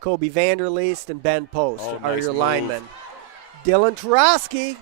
Kobe Vanderleest and Ben Post are nice your move. linemen. Dylan Tarosky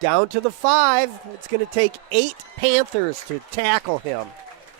down to the 5. It's going to take 8 Panthers to tackle him.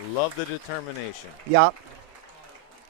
Love the determination. Yup.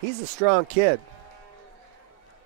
He's a strong kid.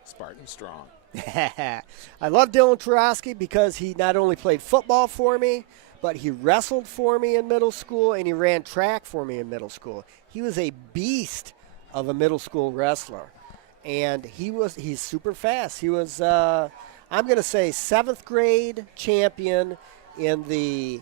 Spartan strong. I love Dylan Tarosky because he not only played football for me, but he wrestled for me in middle school and he ran track for me in middle school. He was a beast of a middle school wrestler. And he's super fast. He was, I'm going to say, 7th grade champion in the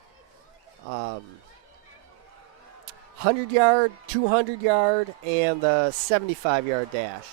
100-yard, 200-yard, and the 75-yard dash.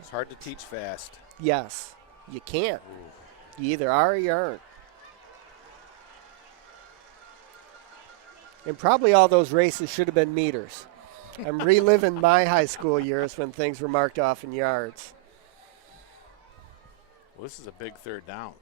It's hard to teach fast. Yes, you can't. You either are or you aren't. And probably all those races should have been meters. I'm reliving my high school years when things were marked off in yards. Well, this is a big third down.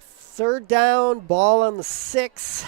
Third down, ball on the 6.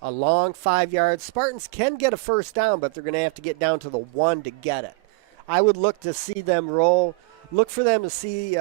A long 5 yards. Spartans can get a first down, but they're going to have to get down to the 1 to get it. I would look to see them roll. Look for them to see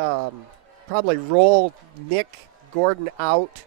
probably roll Nick Gordon out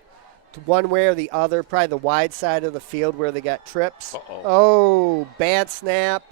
to one way or the other, probably the wide side of the field where they got trips. Uh-oh. Oh, bad snap,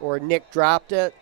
or Nick dropped it.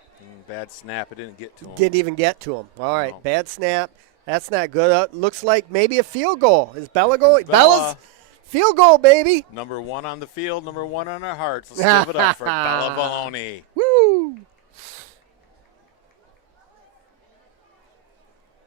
Bad snap. It didn't get to him. Didn't even get to him. All right, No. bad snap. That's not good. Looks like maybe a field goal. Is Bella going? Bella. Bella's field goal, baby. Number 1 on the field, number 1 on our hearts. Let's give it up for Bella Baloney. Woo!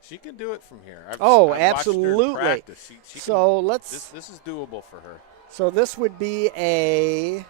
She can do it from here. I've Oh, watched her in absolutely. practice. She So can, let's. this is doable for her. So this would be a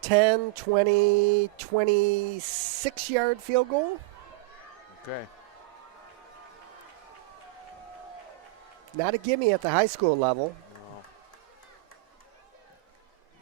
10, 20, 26-yard field goal. Okay. Not a gimme at the high school level. No.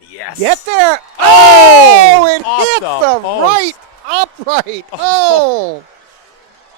Yes. Get there. Oh, it Off hit the the post. right upright. Oh.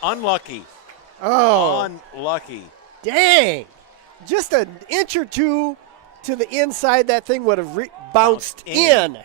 Unlucky. Oh. Unlucky. Dang. Just an inch or two to the inside, that thing would have bounced in.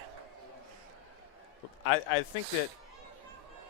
I think that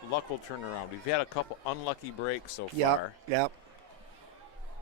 luck will turn around. We've had a couple unlucky breaks so Yep, far. yep.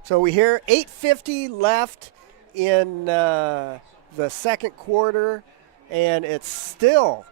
So we hear 8:50 left in the second quarter, and it's still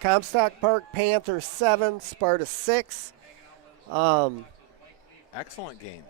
Comstock Park Panthers 7, Sparta 6. Excellent game.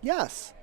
Yes.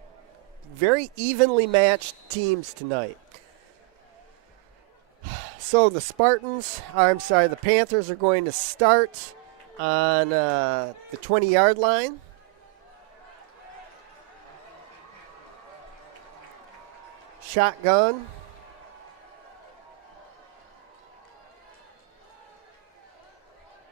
Very evenly matched teams tonight. So the the Panthers are going to start on the 20-yard line. Shotgun.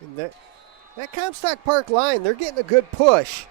And that Comstock Park line, they're getting a good push.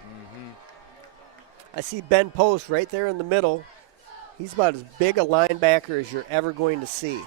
I see Ben Post right there in the middle. He's about as big a linebacker as you're ever going to see.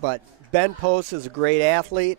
But Ben Post is a great athlete,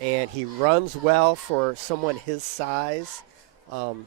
and he runs well for someone his size. So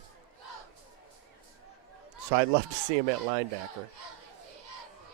I'd love to see him at linebacker.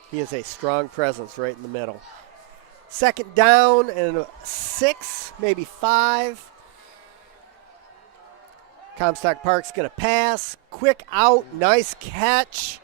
He is a strong presence right in the middle. Second down and 6, maybe 5. Comstock Park's going to pass. Quick out. Nice catch.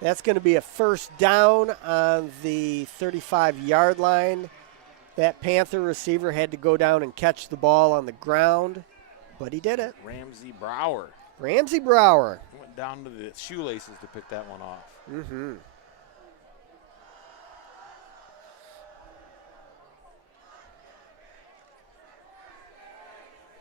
That's going to be a first down on the 35-yard line. That Panther receiver had to go down and catch the ball on the ground, but he did it. Ramsey Brower. Ramsey Brower. Went down to the shoelaces to pick that one off. Mm-hmm.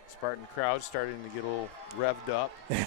Spartan crowd starting to get a little revved up. Bring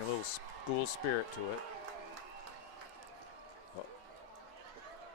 a little school spirit to it.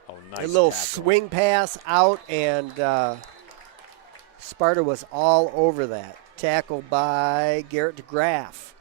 Oh, nice. A little tackle. swing pass out, and Sparta was all over that. Tackled by Garrett DeGraff.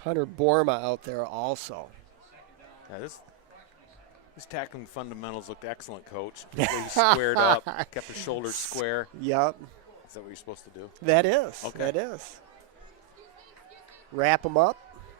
Hunter Borma out there also. Yeah, this tackling fundamentals looked excellent, Coach. He squared up, kept his shoulders square. Yep. Is that what you're supposed to do? That is. Okay. That is. Wrap them up.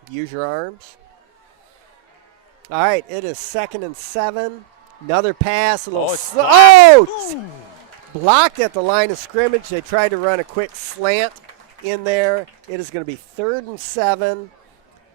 Use your arms. All right, it is 2nd and 7. Another pass, a little it's blocked at the line of scrimmage. They tried to run a quick slant in there. It is going to be 3rd and 7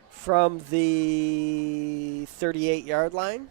from the 38-yard line.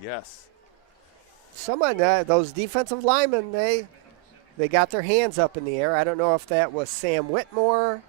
Yes. Someone, those defensive linemen, they got their hands up in the air. I don't know if that was Sam Whitmore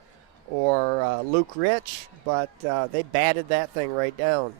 or Luke Rich, but they batted that thing right down.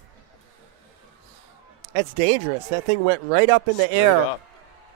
That's dangerous. That thing went right up in the Straight air. up.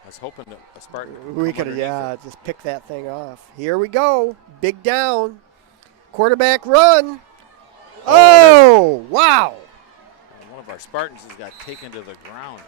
I was hoping that a Spartan We could have, just pick that thing off. Here we go. Big down. Quarterback run. Oh, wow. One of our Spartans has got taken to the ground.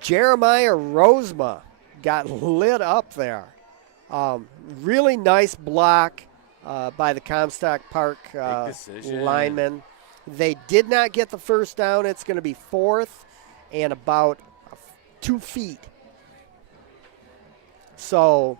Jeremiah Rosema got lit up there. Really nice block by the Comstock Park linemen. They did not get the first down. It's going to be 4th and about 2 feet. So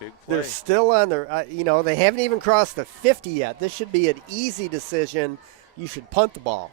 Big play. they're still on their, they haven't even crossed the 50 yet. This should be an easy decision. You should punt the ball.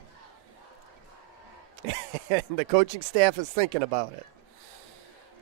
And the coaching staff is thinking about it.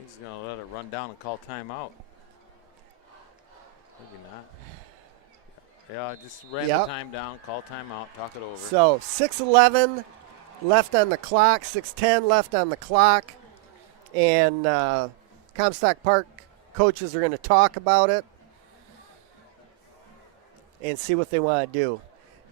He's going to let it run down and call timeout. Maybe not. Yeah, just ran the time down, call timeout, talk it over. So 6:11 left on the clock, 6:10 left on the clock. And Comstock Park coaches are going to talk about it and see what they want to do.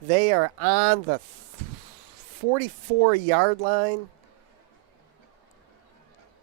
They are on the 44-yard line,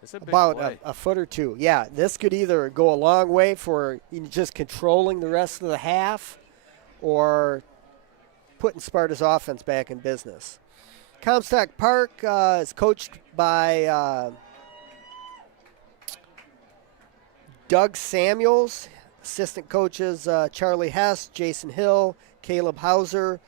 It's a big about play. a foot or two. Yeah, this could either go a long way for just controlling the rest of the half or putting Sparta's offense back in business. Comstock Park is coached by Doug Samuels. Assistant coaches Charlie Hess, Jason Hill, Caleb Hauser,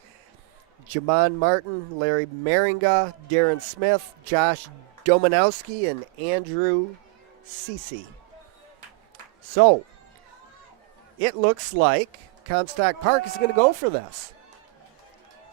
Jamon Martin, Larry Meringa, Darren Smith, Josh Domanowski, and Andrew Cece. So it looks like Comstock Park is going to go for this.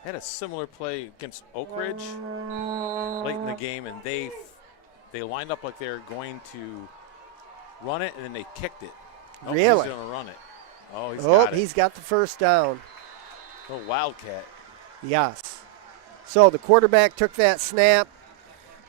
Had a similar play against Oak Ridge late in the game, and they lined up like they were going to run it, and then they kicked it. Oh, Really? He's going to run it. Oh, got it. He's got the first down. Little Wildcat. Yes. So the quarterback took that snap.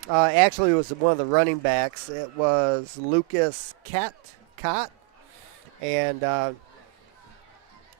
Actually, it was one of the running backs. It was Lucas Cott, and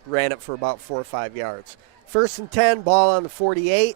ran it for about 4 or 5 yards. 1st and 10, ball on the 48.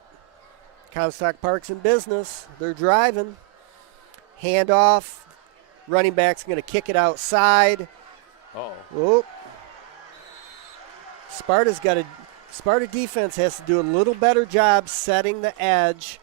Comstock Park's in business. They're driving. Handoff. Running back's going to kick it outside. Uh-oh. Sparta defense has to do a little better job setting the edge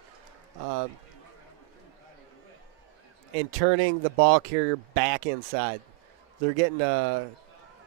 and turning the ball carrier back inside. They're getting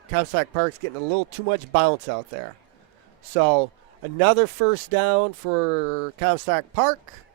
Comstock Park's getting a little too much bounce out there. So another first down for Comstock Park.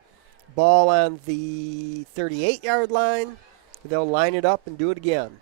Ball on the 38-yard line. They'll line it up and do it again.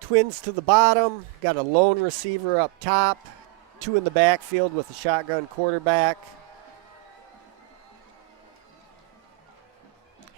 Twins to the bottom. Got a lone receiver up top. 2 in the backfield with a shotgun quarterback.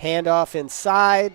Handoff inside.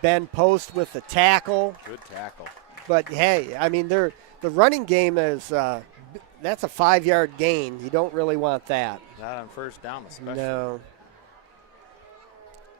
Ben Post with the tackle. Good tackle. But, hey, I mean, the running game is that's a 5-yard gain. You don't really want that. Not on first down especially. No.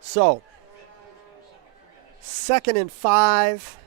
So, 2nd and 5.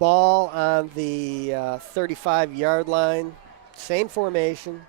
Ball on the 35-yard line. Same formation.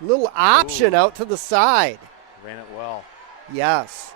Little option out to the side. Ran it well. Yes.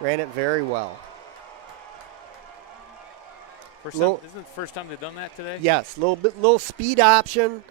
Ran it very well. Isn't it the first time they've done that today? Yes. Little speed option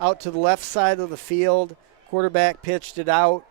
out to the left side of the field. Quarterback pitched it out.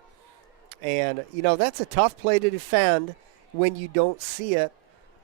And, that's a tough play to defend when you don't see it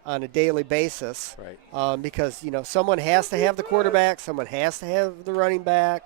on a daily basis. Right. Because, someone has to have the quarterback, someone has to have the running back.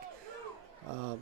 And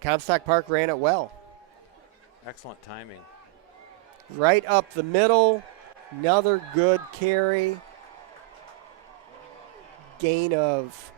Comstock Park ran it well. Excellent timing. Right up the middle. Another good carry. Gain of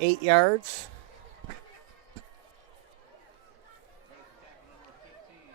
8 yards.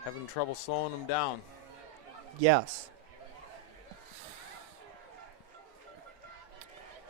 Having trouble slowing them down. Yes.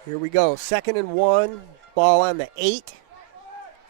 Here we go. 2nd and 1. Ball on the 8.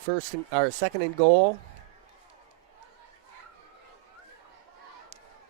Second and goal.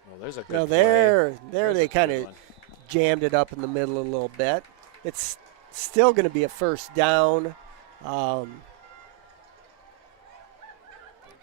Well, there's a good Now play. there There's they a kind good of one. jammed it up in the middle a little bit. It's still going to be a first down.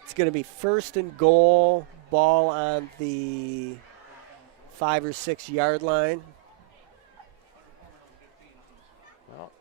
It's going to be 1st and goal. Ball on the 5 or 6 yard line. Well,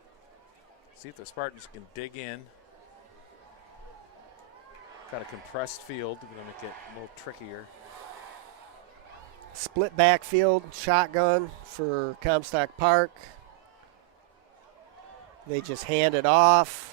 see if the Spartans can dig in. Got a compressed field. Going to make it a little trickier. Split backfield shotgun for Comstock Park. They just hand it off.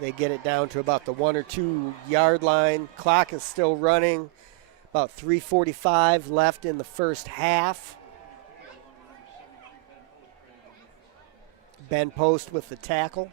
They get it down to about the 1 or 2 yard line. Clock is still running. About 3:45 left in the first half. Ben Post with the tackle.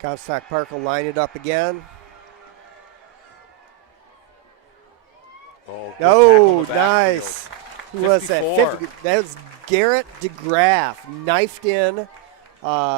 Comstock Park will line it up again. Oh, good tackle in Oh, the nice. backfield. Who was that? 54. That was Garrett DeGraff, knifed in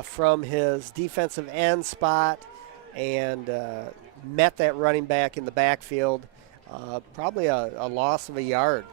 from his defensive end spot and met that running back in the backfield. Probably a loss of a yard.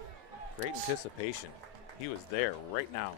Great anticipation. He was there right now.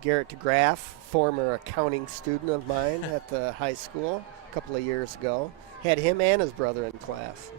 Garrett DeGraff, former accounting student of mine at the high school a couple of years ago. Had him and his brother in class.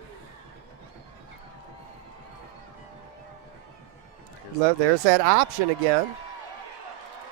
There's that option again.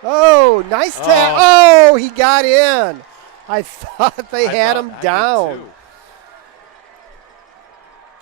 Oh, nice tap. Oh, he got in. I thought they had him I did down. too.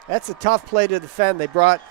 That's a tough play to defend. They brought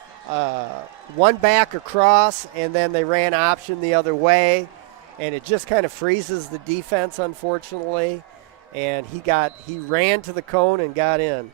one back across, and then they ran option the other way, and it just kind of freezes the defense, unfortunately. And he ran to the cone and got in.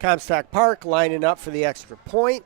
Comstock Park lining up for the extra point.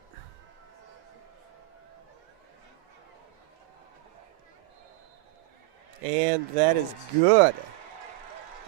And that is good.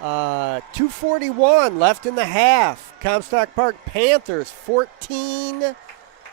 2:41 left in the half. Comstock Park Panthers 14,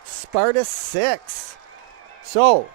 Sparta 6. So,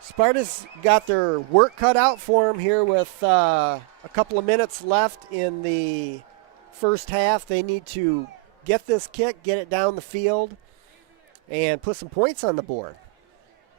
Sparta's got their work cut out for them here with a couple of minutes left in the first half. They need to get this kick, get it down the field, and put some points on the board.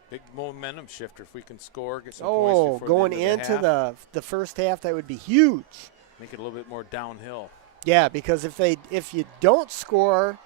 Big momentum shifter if we can score, get some points before going the end of into half. the first half, that would be huge. Make it a little bit more downhill. Yeah, because if you don't score,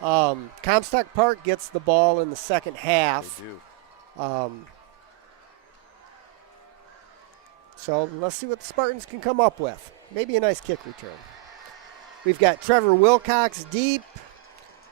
Comstock Park gets the ball in the second half. They do. So let's see what the Spartans can come up with. Maybe a nice kick return. We've got Trevor Wilcox deep,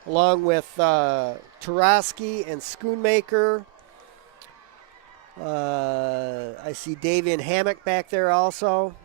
along with Tarosky and Schoonmaker. I see Davian Hammock back there also.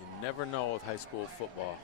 You never know with high school football.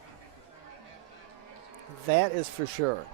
That is for sure.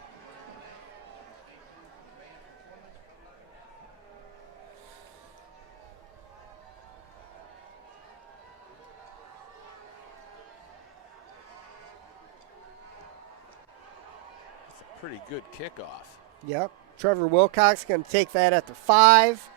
Pretty good kickoff. Yep. Trevor Wilcox going to take that at the 5.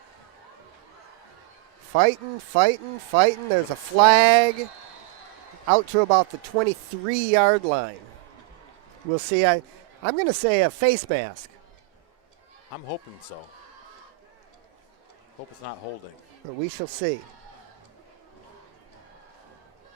Fighting. There's a flag out to about the 23-yard line. We'll see. I'm going to say a face mask, I'm hoping so. Hope it's not holding. but we shall see.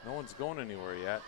No one's going anywhere yet.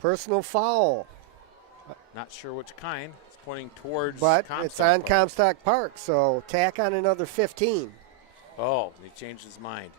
Personal foul Not sure which kind. It's pointing towards But Comstock it's on Park. Comstock Park, so tack on another 15. Oh, he changed his mind.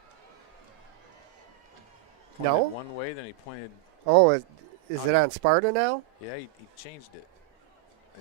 No? Pointed one way, then he pointed. Oh, is it on Sparta now? Yeah, he changed it.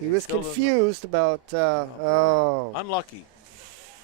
He It was still doesn't- confused about, Unlucky.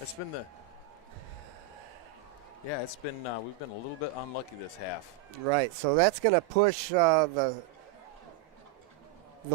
It's been the. Yeah, it's been. We've been a little bit unlucky this half. Right, so that's going to push the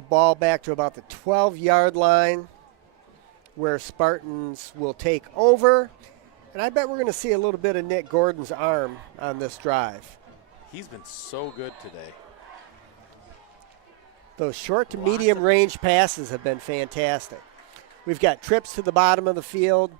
ball back to about the 12-yard line where Spartans will take over. And I bet we're going to see a little bit of Nick Gordon's arm on this drive. He's been so good today. Those short to medium range passes have been fantastic. We've got trips to the bottom of the field.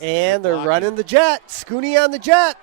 And they're running the jet. Scooney on the jet.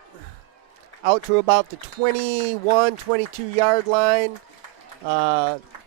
Out to about the 21, 22-yard line.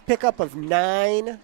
Pickup of 9.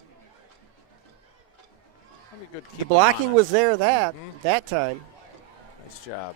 The blocking was there that time. Nice job.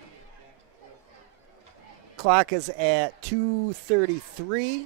Clock is at 2:33.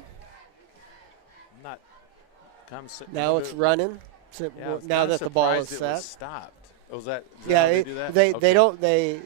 Now it's running. So now that the ball is set. Stopped. Oh, is that yeah, how they do that? they Okay. don't they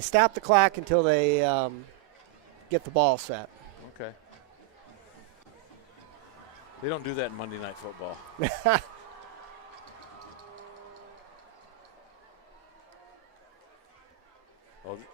stop the clock until they get the ball set. Okay. They don't do that in Monday Night Football.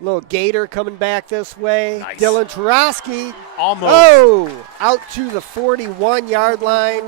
Little gator coming back this way. Nice. Dylan Tarosky. Almost. Oh, out to the 41-yard line.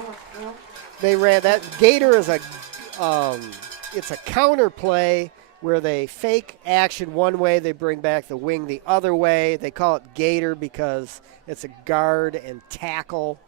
They ran that. Gator is it's a counter play where they fake action one way, they bring back the wing the other way. They call it gator because it's a guard and tackle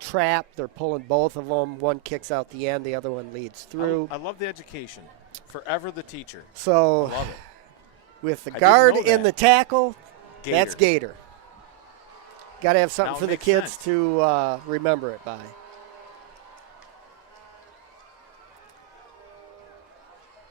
trap. They're pulling both of them. One kicks out the end, the other one leads through. I love the education. Forever the teacher. So I love it. with the I didn't guard know and that. the tackle, Gator. that's gator. Got to have something Now it for the makes kids sense. to remember it by.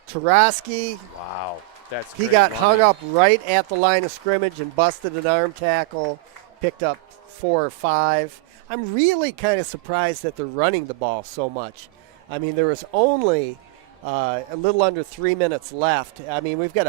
Tarosky, Wow. That's he great got running. hung up right at the line of scrimmage and busted an arm tackle, picked up 4 or 5. I'm really kind of surprised that they're running the ball so much. I mean, there was only a little under 3 minutes left. I mean, we've got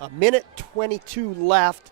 a minute 22 left.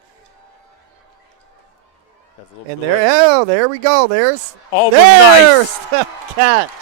That's a little And blitz. there we go. There's Oh, there's nice. the catch.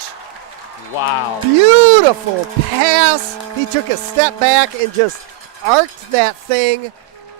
Wow. Beautiful pass. He took a step back and just arced that thing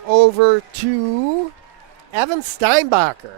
over to Evan Steinbacher.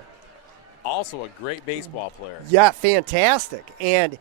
Also a great baseball player. Yeah, fantastic. And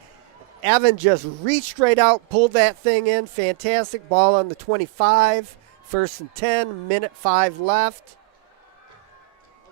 Evan just reached right out, pulled that thing in. Fantastic ball on the 25. 1st and 10, minute 5 left.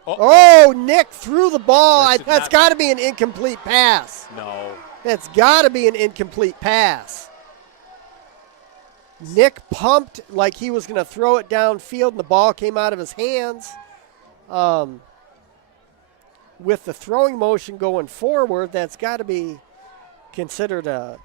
Uh-oh. Oh, Nick threw the ball. That should That's not- got to be an incomplete pass. No. That's got to be an incomplete pass. Nick pumped like he was going to throw it downfield, and the ball came out of his hands. With the throwing motion going forward, that's got to be considered a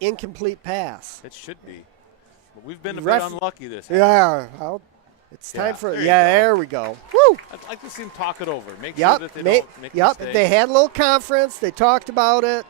incomplete pass. It should be. But we've been a Ref- bit unlucky this half. Yeah, well, it's Yeah, time for there you yeah. go. There we go. Woo! I'd like to see them talk it over. Make Yep. sure that they don't make Yep. mistakes. They had a little conference. They talked about it.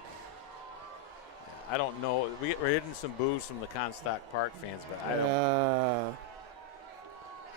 I don't know. We're getting some boos from the Comstock Park fans, but I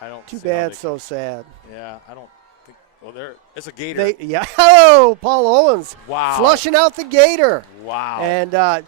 don't. Too see how bad. they So sad. Yeah, I don't think. Well, it's a gator. Yeah. Oh, Paul Owens. Wow. Flushing out the gator. Wow. And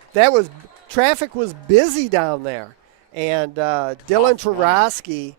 traffic was busy down there. And Dylan running.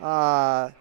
Tarosky,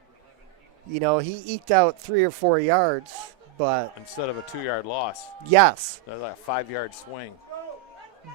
he eked out 3 or 4 yards. But Instead of a 2-yard loss, yes, that was like a 5-yard swing.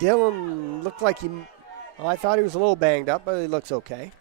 Dylan looked like I thought he was a little banged up, but he looks okay.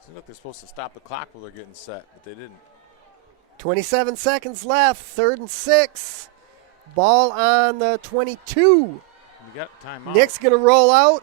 Seems like they're supposed to stop the clock while they're getting set, but they didn't. 27 seconds left, 3rd and 6. Ball on the 22. You got timeout. Nick's going to roll out.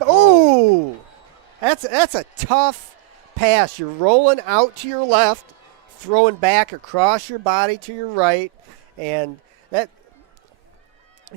Oh, that's a tough pass. You're rolling out to your left, throwing back across your body to your right, and that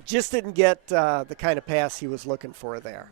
just didn't get the kind of pass he was looking for there.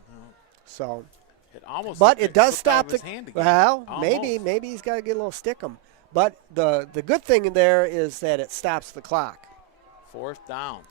So, It almost. but looked it does slipped out stop of his the. hand again. Well, Almost. maybe he's got to get a little stick 'em. But the good thing in there is that it stops the clock. 4th down.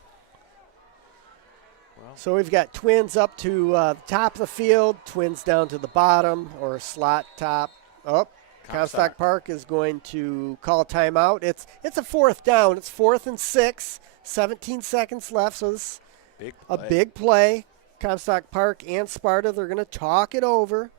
Well, So we've got Twins up to the top of the field, Twins down to the bottom or slot top. Oh, Comstock Park is going to call a timeout. It's a 4th down. It's 4th and 6, 17 seconds left. So this big a play. big play. Comstock Park and Sparta, they're going to talk it over.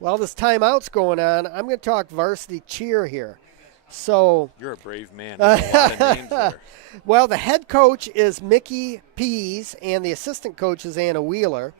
While this timeout's going on, I'm going to talk varsity cheer here. So, You're a brave man. There's a lot of names there. well, the head coach is Mickey Pease, and the assistant coach is Anna Wheeler.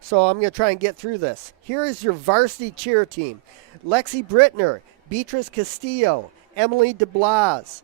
So I'm going to try and get through this. Here is your varsity cheer team. Lexi Brittner, Beatrice Castillo, Emily DeBlas,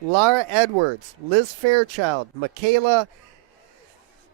Lara Edwards, Liz Fairchild, Michaela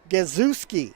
Gazuski,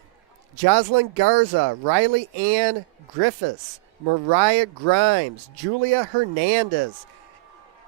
Jocelyn Garza, Riley Ann Griffiths, Mariah Grimes, Julia Hernandez,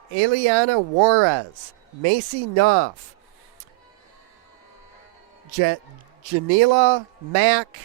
Eliana Juarez, Macy Knopf, Janila Mack,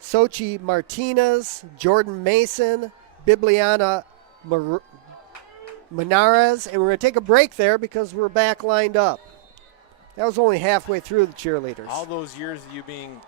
Sochi Martinez, Jordan Mason, Bibliana Menares, and we're going to take a break there because we're back lined up. That was only halfway through the cheerleaders. All those years of you being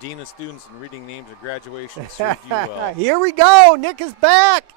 dean of students and reading names at graduation served you well. Here we go. Nick is back.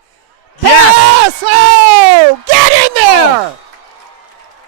Yes! Pass! Oh, get in there.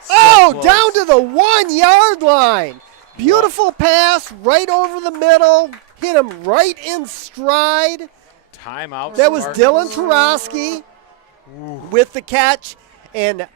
So close. Down to the 1 yard line. Beautiful pass right over the middle. Hit him right in stride. Timeout. That was Spartans. Dylan Tarosky with the catch. And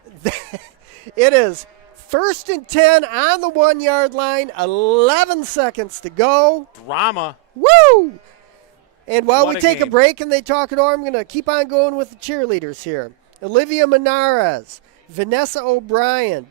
it is 1st and 10 on the 1 yard line. 11 seconds to go. Drama. Woo! And while What we a take a game. break and they talk it over, I'm going to keep on going with the cheerleaders here. Olivia Menares, Vanessa O'Brien,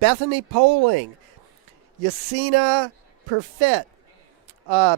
Bethany Poling, Yasina Perfett,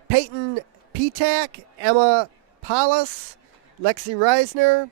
Peyton Petak, Emma Palas, Lexi Reisner,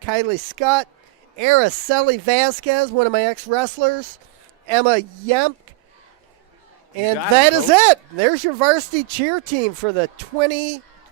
Kylie Scott, Araceli Vasquez, one of my ex-wrestlers, Emma Yemp, and got that it, is Coach. it. There's your varsity cheer team for the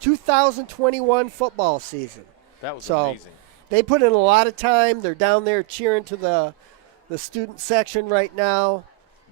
2021 football season. That was So, amazing. They put in a lot of time. They're down there cheering to the student section right now.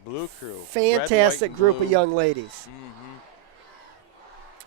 Blue crew. Fantastic Red, white, and group of blue. young ladies. Mhm.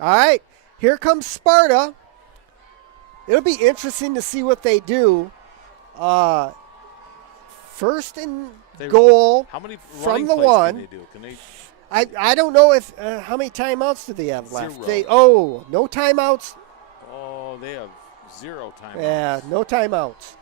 All right, here comes Sparta. It'll be interesting to see what they do. First and They- goal How many from running the plays one. Can they do? Can they? I don't know if how many timeouts do they have left? 0. No timeouts. Oh, they have 0 timeouts. Yeah, no timeouts.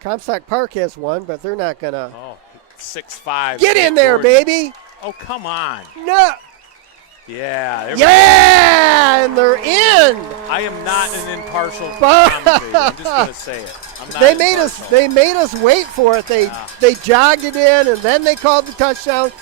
Comstock Park has one, but they're not gonna. Oh, 6'5". Get in Nick there, Gordon. baby! Oh, come on. No. Yeah. there we Yeah, and they're in. go. I am not an impartial But- commentator. I'm just going to say it. I'm not They made us wait for it. They jogged it in, and then they called the touchdown.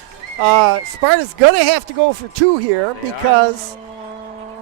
Sparta's gonna have to go for 2 here They because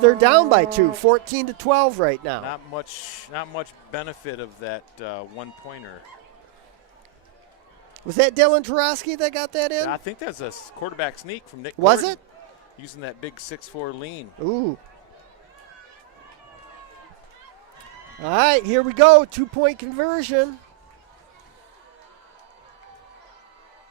they're down by 2, 14-12 right now. Not much benefit of that one-pointer. Was that Dylan Tarosky that got that in? I think that's a quarterback sneak from Nick Was Gordon, it? using that big 6'4" lean. Ooh. All right, here we go. 2-point conversion.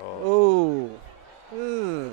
Oh. Ooh.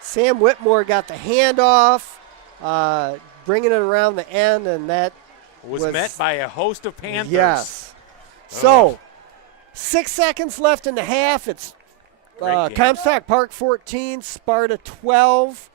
Sam Whitmore got the handoff, bringing it around the end, and that Was met by a host of Panthers. Yes. Oh. So, 6 seconds left in the half. It's Great game. Comstock Park 14, Sparta 12.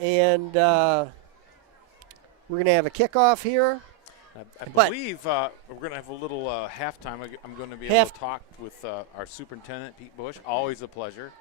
And we're going to have a kickoff here. I But- believe we're going to have a little halftime. I'm going to be able Half- to talk with our superintendent, Pete Bush. Always a pleasure.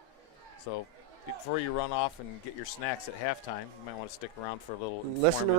So before you run off and get your snacks at halftime, you might want to stick around for a little Listen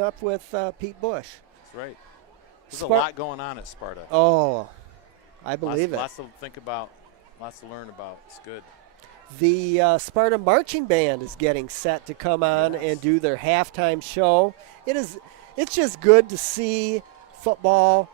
up with Pete Bush. That's right. There's Spar- a lot going on at Sparta. Oh, I believe lots it. to think about, lots to learn about. It's good. The Sparta Marching Band is getting set to come on Yes. and do their halftime show. It's just good to see football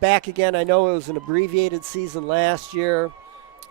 back again. I know it was an abbreviated season last year,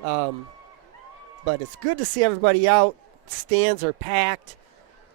but it's good to see everybody out. Stands are packed,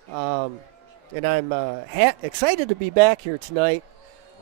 and I'm excited to be back here tonight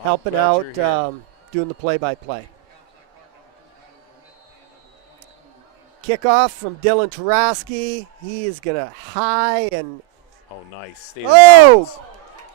helping glad out, you're here. doing the play-by-play. Kickoff from Dylan Tarosky. He is going to high and Oh, nice. Stayed in oh! bounds.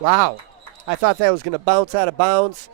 Wow. I thought that was going to bounce out of bounds.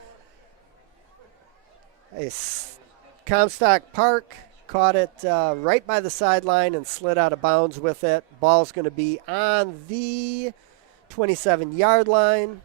Comstock Park caught it right by the sideline and slid out of bounds with it. Ball's going to be on the 27-yard line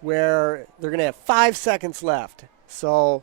where they're going to have 5 seconds left. So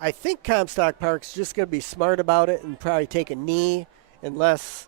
I think Comstock Park's just going to be smart about it and probably take a knee, unless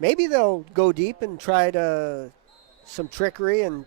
maybe they'll go deep and try to some trickery and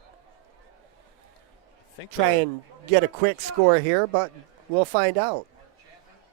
try and get a quick score here, but we'll find out.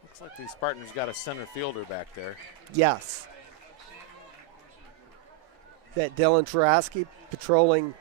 Looks like the Spartans got a center fielder back there. Yes. That Dylan Tarosky patrolling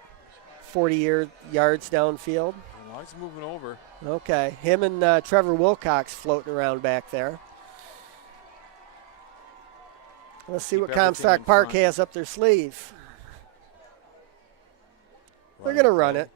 40 yards downfield. Oh, he's moving over. Okay. Him and Trevor Wilcox floating around back there. Let's see Keep what everything Comstock in Park front. has up their sleeve. They're going to run it.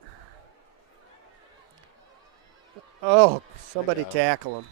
Oh, somebody got him. tackle him.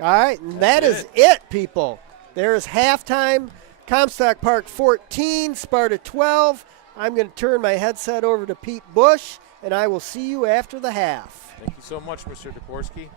All right, and that That's is it, people. There's halftime. Comstock Park 14, Sparta 12. I'm going to turn my headset over to Pete Bush, and I will see you after the half. Thank you so much, Mr. Dvorsky.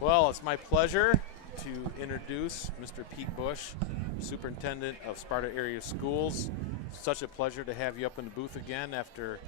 Well, it's my pleasure to introduce Mr. Pete Bush, Superintendent of Sparta Area Schools. Such a pleasure to have you up in the booth again after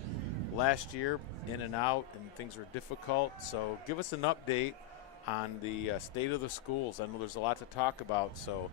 last year, in and out, and things were difficult. So give us an update on the state of the schools. I know there's a lot to talk about, so.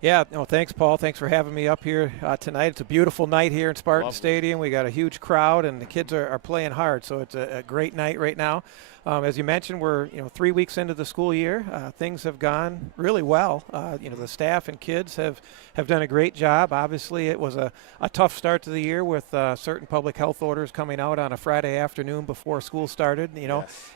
Yeah, no, thanks, Paul. Thanks for having me up here tonight. It's a beautiful night here in Spartan Lovely. Stadium. We got a huge crowd, and the kids are playing hard, so it's a great night right now. As you mentioned, we're 3 weeks into the school year. Things have gone really well. The staff and kids have done a great job. Obviously, it was a tough start to the year with certain public health orders coming out on a Friday afternoon before school started, Yes.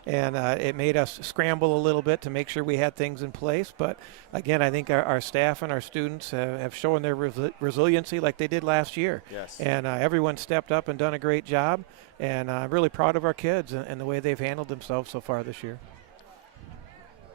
and it made us scramble a little bit to make sure we had things in place. But, again, I think our staff and our students have shown their resiliency like they did last year. Yes. And everyone stepped up and done a great job. And I'm really proud of our kids and the way they've handled themselves so far this year.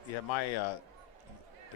Yeah,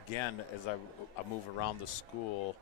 again, as I move around the school,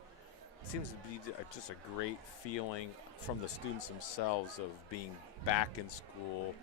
it seems to be just a great feeling from the students themselves of being back in school.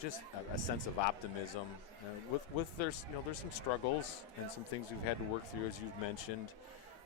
Just a sense of optimism. With there's some struggles and some things we've had to work through, as you've mentioned,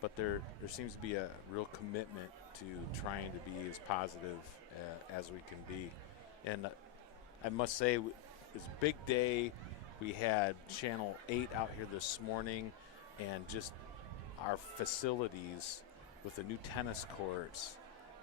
but there seems to be a real commitment to trying to be as positive as we can be. And I must say, it's a big day. We had Channel 8 out here this morning, and just our facilities with the new tennis courts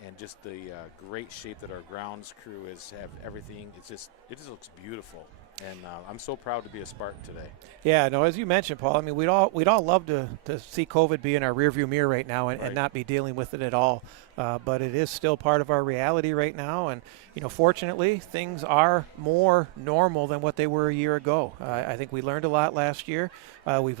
and just the great shape that our grounds crew have everything. It just looks beautiful. And I'm so proud to be a Spartan today. Yeah, no, as you mentioned, Paul, I mean, we'd all love to see COVID be in our rearview mirror right now and not be dealing with it at all. But it is still part of our reality right now. And, fortunately, things are more normal than what they were a year ago. I think we learned a lot last year. We've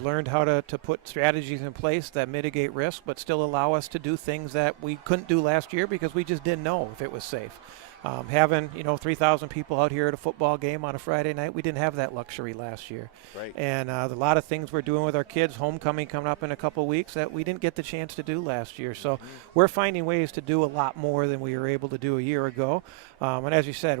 learned how to put strategies in place that mitigate risk but still allow us to do things that we couldn't do last year because we just didn't know if it was safe. Having 3,000 people out here at a football game on a Friday night, we didn't have that luxury last year. Right. And a lot of things we're doing with our kids, homecoming coming up in a couple of weeks, that we didn't get the chance to do last year. So we're finding ways to do a lot more than we were able to do a year ago. And as you said,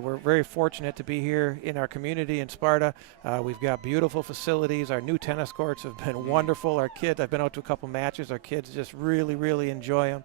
we're very fortunate to be here in our community in Sparta. We've got beautiful facilities. Our new tennis courts have been wonderful. Our kids, I've been out to a couple matches. Our kids just really, really enjoy them.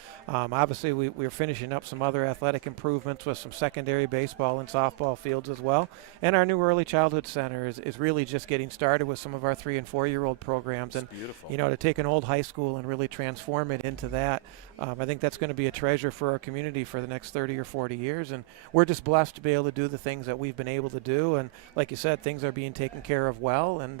Obviously, we're finishing up some other athletic improvements with some secondary baseball and softball fields as well. And our new early childhood center is really just getting started with some of our 3- and 4-year-old programs. It's and beautiful. To take an old high school and really transform it into that, I think that's going to be a treasure for our community for the next 30 or 40 years. And we're just blessed to be able to do the things that we've been able to do. And like you said, things are being taken care of well. And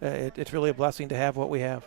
it's really a blessing to have what we have.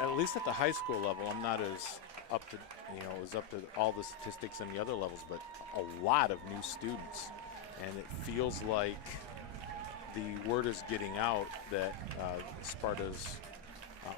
At least at the high school level, I'm not as up to, as up to all the statistics and the other levels, but a lot of new students. And it feels like the word is getting out that Sparta's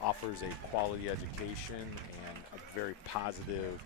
offers a quality education and a very positive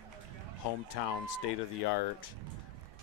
hometown, state-of-the-art,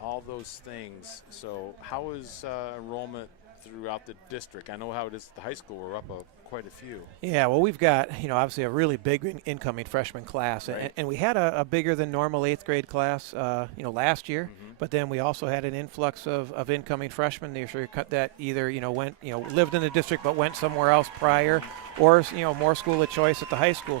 all those things. So how is enrollment throughout the district? I know how it is at the high school. We're up quite a few. Yeah, well, we've got, obviously a really big incoming freshman class. Right. And we had a bigger than normal 8th grade class, last year. Mm-hmm. But then we also had an influx of incoming freshmen this year that either, went, lived in the district but went somewhere else prior, or, more school of choice at the high school.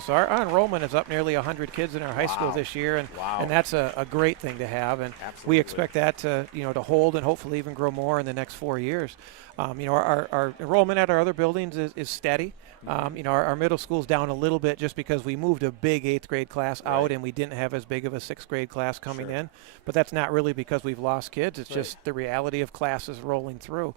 So our enrollment is up nearly 100 kids in our high school this year. And that's a great thing to have. And Absolutely. we expect that to, to hold and hopefully even grow more in the next 4 years. Our enrollment at our other buildings is steady. Our middle school's down a little bit just because we moved a big 8th grade class out Right. and we didn't have as big of a 6th grade class coming Sure. in. But that's not really because we've lost kids. It's Right. just the reality of classes rolling through.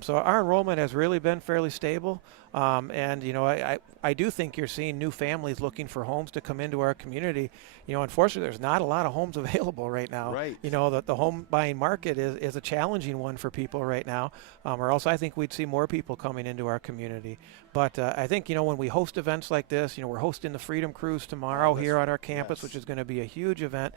So our enrollment has really been fairly stable. I do think you're seeing new families looking for homes to come into our community. Unfortunately, there's not a lot of homes available right now. Right. The home buying market is a challenging one for people right now, or else I think we'd see more people coming into our community. But I think, when we host events like this, we're hosting the Freedom Cruise tomorrow here on our campus, yes. which is going to be a huge event.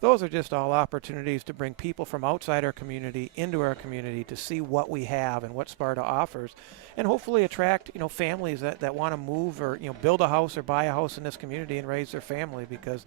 Those are just all opportunities to bring people from outside our community into our community to see what we have and what Sparta offers, and hopefully attract, families that want to move or, build a house or buy a house in this community and raise their family, because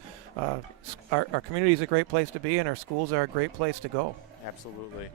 our community is a great place to be and our schools are a great place to go. Absolutely.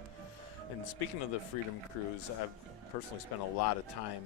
And speaking of the Freedom Cruise, I've personally spent a lot of time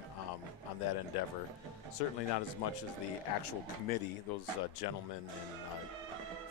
on that endeavor. Certainly not as much as the actual committee. Those gentlemen and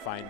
fine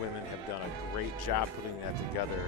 women have done a great job putting that together.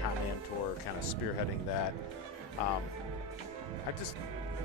Tom Antor kind of spearheading that.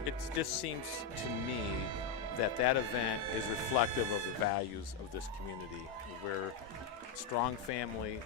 It just seems to me that event is reflective of the values of this community. We're a strong family,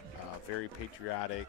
very patriotic,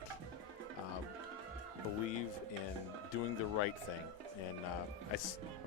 believe in doing the right thing. And I'm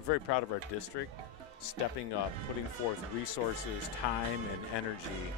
very proud of our district stepping up, putting forth resources, time, and energy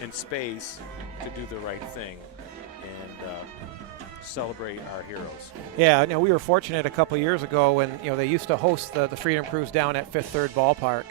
and space to do the right thing and celebrate our heroes. Yeah, we were fortunate a couple years ago when they used to host the Freedom Cruise down at Fifth Third Ballpark,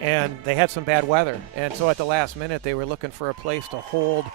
and they had some bad weather, and so at the last minute they were looking for a place to hold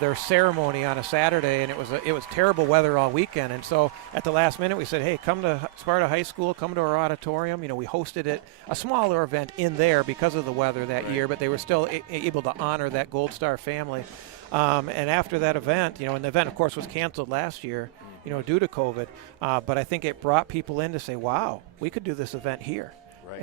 their ceremony on a Saturday, and it was terrible weather all weekend. And so at the last minute we said, hey, come to Sparta High School, come to our auditorium. We hosted it, a smaller event in there because of the weather that year, but they were still able to honor that Gold Star family. And after that event, and the event of course was canceled last year, due to COVID, but I think it brought people in to say, wow, we could do this event here. Right.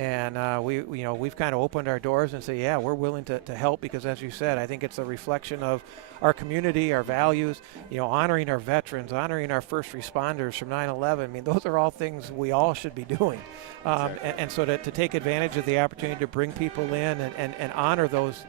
And we've kind of opened our doors and say, yeah, we're willing to help, because as you said, I think it's a reflection of our community, our values, honoring our veterans, honoring our first responders from 9/11. I mean, those are all things we all should be doing. Exactly. And so to take advantage of the opportunity to bring people in and honor those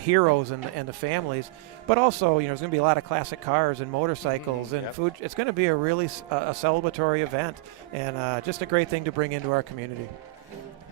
heroes and the families. But also, there's going to be a lot of classic cars and motorcycles and yep. food. It's going to be a really a celebratory event, and just a great thing to bring into our community.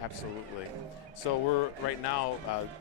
Absolutely. So we're right now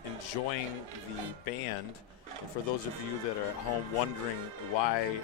enjoying the band. And for those of you that are at home wondering why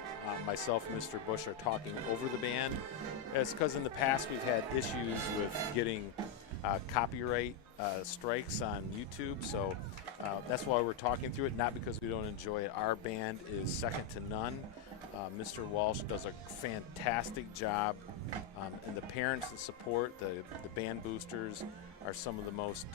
myself and Mr. Bush are talking over the band, it's because in the past we've had issues with getting copyright strikes on YouTube. So that's why we're talking through it, not because we don't enjoy it. Our band is second to none. Mr. Walsh does a fantastic job, and the parents that support the band boosters are some of the most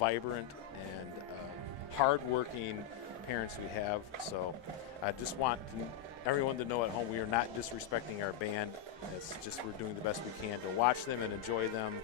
vibrant and hardworking parents we have. So I just want everyone to know at home we are not disrespecting our band. It's just we're doing the best we can to watch them and enjoy them,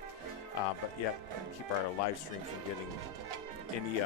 but yet keep our live stream from getting any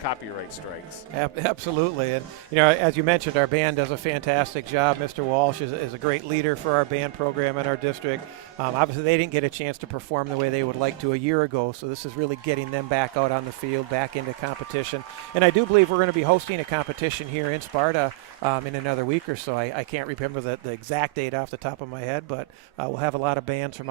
copyright strikes. Absolutely. And, as you mentioned, our band does a fantastic job. Mr. Walsh is a great leader for our band program in our district. Obviously, they didn't get a chance to perform the way they would like to a year ago, so this is really getting them back out on the field, back into competition. And I do believe we're going to be hosting a competition here in Sparta in another week or so. I can't remember the exact date off the top of my head, but we'll have a lot of bands from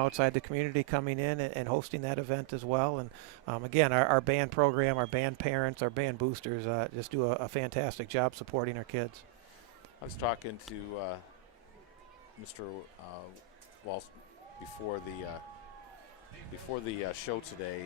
outside the community coming in and hosting that event as well. And again, our band program, our band parents, our band boosters just do a fantastic job supporting our kids. I was talking to Mr. Walsh before before the show today,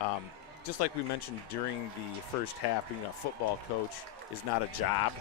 and just like we mentioned during the first half, being a football coach is not a job.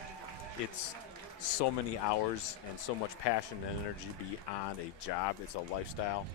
It's so many hours and so much passion and energy beyond a job. It's a lifestyle.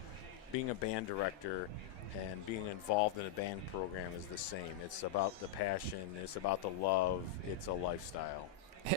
Being a band director and being involved in a band program is the same. It's about the passion. It's about the love. It's a lifestyle.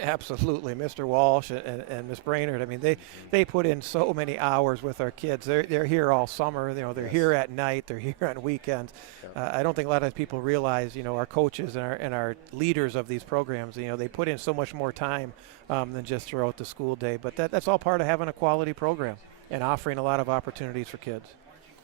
Absolutely, Mr. Walsh and Miss Brainerd. I mean, they put in so many hours with our kids. They're here all summer. You know, they're here at night. They're here on weekends. Yep. I don't think a lot of people realize, you know, our coaches and our leaders of these programs. You know, they put in so much more time than just throughout the school day. But that's all part of having a quality program and offering a lot of opportunities for kids.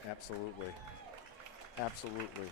Absolutely. Absolutely.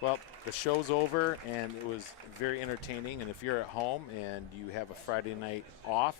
Well, the show's over, and it was very entertaining. And if you're at home and you have a Friday night off,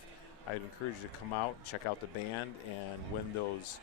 I'd encourage you to come out, check out the band, and when those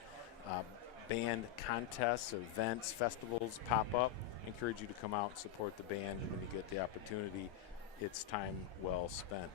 band contests, events, festivals pop up, I encourage you to come out and support the band. And when you get the opportunity, it's time well spent.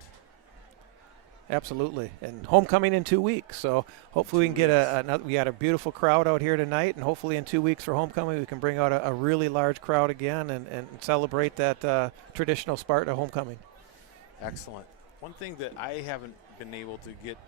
Absolutely, and homecoming in 2 weeks. So hopefully we can get another. We got a beautiful crowd out here tonight, and hopefully in 2 weeks for homecoming we can bring out a really large crowd again and celebrate that traditional Sparta homecoming. Excellent. One thing that I haven't been able to get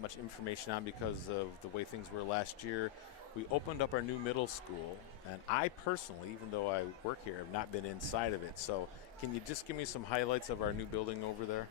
much information on because of the way things were last year, we opened up our new middle school, and I personally, even though I work here, have not been inside of it. So can you just give me some highlights of our new building over there?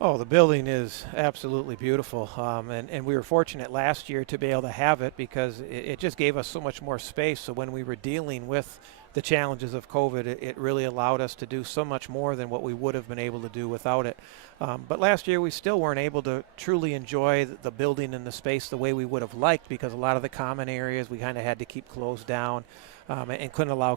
Oh, the building is absolutely beautiful, and we were fortunate last year to be able to have it because it just gave us so much more space. So when we were dealing with the challenges of COVID, it really allowed us to do so much more than what we would have been able to do without it. But last year we still weren't able to truly enjoy the building and the space the way we would have liked because a lot of the common areas we kind of had to keep closed down. And couldn't allow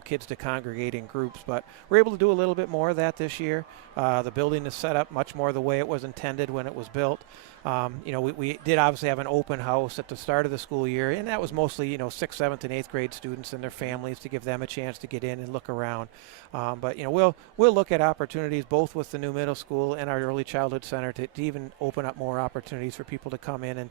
kids to congregate in groups. But we're able to do a little bit more of that this year. The building is set up much more the way it was intended when it was built. You know, we did obviously have an open house at the start of the school year, and that was mostly, you know, 6th, 7th, and 8th grade students and their families to give them a chance to get in and look around. But, you know, we'll look at opportunities both with the new middle school and our early childhood center to even open up more opportunities for people to come in and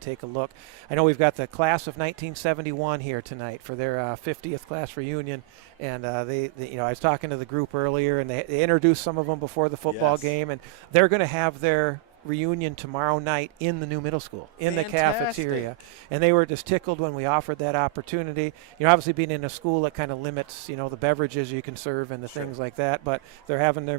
take a look. I know we've got the class of 1971 here tonight for their 50th class reunion, and they you know, I was talking to the group earlier, and they introduced some of them before the football game, and they're going to have their reunion tomorrow night in the new middle school in the cafeteria, and they were just tickled when we offered that opportunity. You know, obviously being in a school that kind of limits, you know, the beverages you can serve and the things like that, but they're having their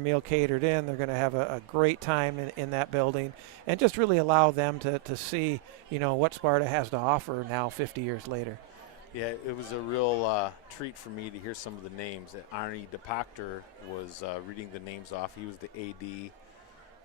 meal catered in. They're going to have a great time in that building and just really allow them to see, you know, what Sparta has to offer now 50 years later. Yeah, it was a real treat for me to hear some of the names. Arnie DePactor was reading the names off. He was the AD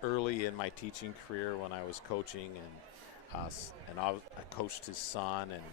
early in my teaching career when I was coaching, and I coached his son and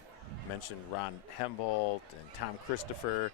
mentioned Ron Hembolt and Tom Christopher,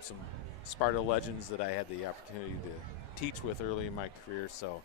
some Sparta legends that I had the opportunity to teach with early in my career. So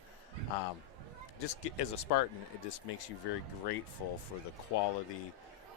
as a Spartan, it just makes you very grateful for the quality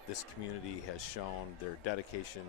this community has shown, their dedication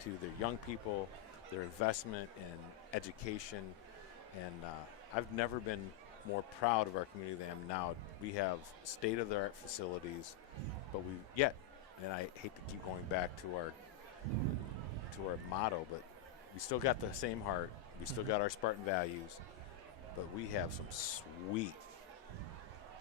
to their young people, their investment in education, and I've never been more proud of our community than I am now. We have state-of-the-art facilities, but and I hate to keep going back to our motto, but we still got the same heart. We still got our Spartan values, but we have some sweet,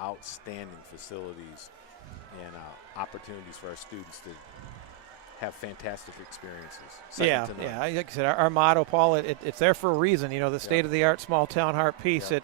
outstanding facilities and opportunities for our students to have fantastic experiences. Yeah. Like I said, our motto, Paul, it's there for a reason. You know, the state-of-the-art small town heart piece. Yeah.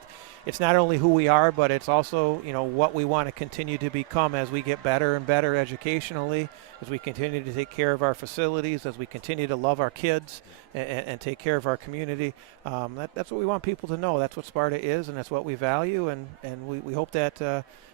It's not only who we are, but it's also, you know, what we want to continue to become as we get better and better educationally, as we continue to take care of our facilities, as we continue to love our kids and take care of our community. That's what we want people to know. That's what Sparta is, and that's what we value, and we hope that,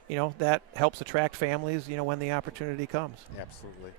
you know, that helps attract families, you know, when the opportunity comes. Absolutely.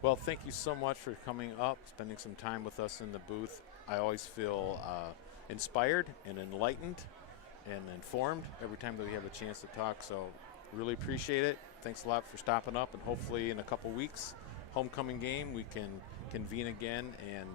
Well, thank you so much for coming up, spending some time with us in the booth. I always feel inspired and enlightened and informed every time that we have a chance to talk, so really appreciate it. Thanks a lot for stopping up, and hopefully in a couple weeks, homecoming game, we can convene again and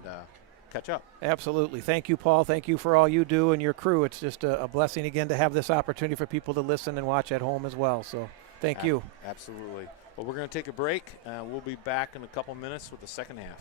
catch up. Absolutely. Thank you, Paul. Thank you for all you do and your crew. It's just a blessing again to have this opportunity for people to listen and watch at home as well, so thank you. Absolutely. Well, we're going to take a break. We'll be back in a couple minutes with the second half.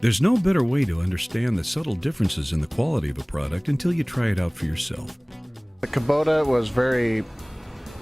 There's no better way to understand the subtle differences in the quality of a product until you try it out for yourself. The Kubota was very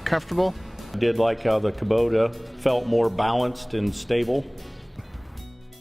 comfortable. I did like how the Kubota felt more balanced and stable.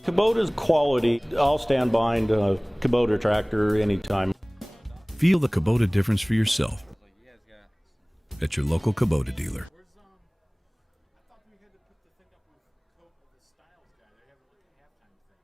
Kubota's quality, I'll stand behind a Kubota tractor anytime. Feel the Kubota difference for yourself at your local Kubota dealer. I thought we had to put the thing up with the Styles guy. They have like a halftime thing.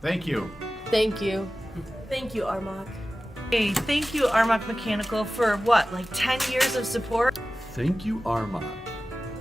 Thank you. Thank you. Thank you, Armach. Hey, thank you, Armach Mechanical, for what, like 10 years of support? Thank you, Armach.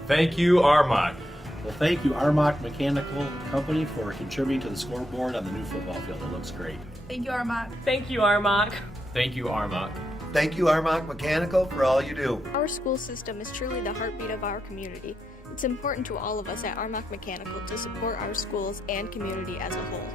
Thank you, Armach. Well, thank you, Armach Mechanical Company, for contributing to the scoreboard on the new football field. It looks great. Thank you, Armach. Thank you, Armach. Thank you, Armach. Thank you, Armach Mechanical, for all you do. Our school system is truly the heartbeat of our community. It's important to all of us at Armach Mechanical to support our schools and community as a whole.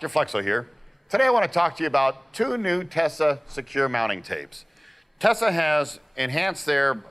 Dr. Flexo here. Today I want to talk to you about two new Tessa secure mounting tapes. Tessa has enhanced their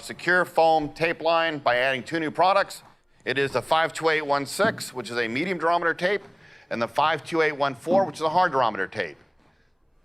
secure foam tape line by adding two new products. It is the 52816, which is a medium durometer tape, and the 52814, which is a hard durometer tape.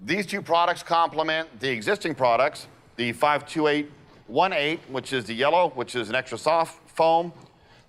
These two products complement the existing products, the 52818, which is the yellow, which is an extra soft foam,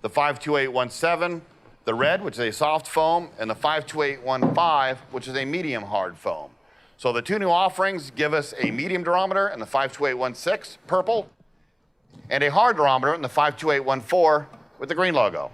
the 52817, the red, which is a soft foam, and the 52815, which is a medium hard foam. So the two new offerings give us a medium durometer in the 52816, purple, and a hard durometer in the 52814 with the green logo.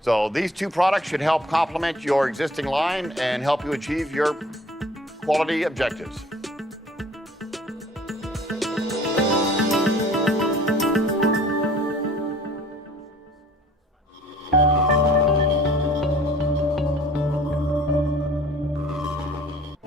So these two products should help complement your existing line and help you achieve your quality objectives.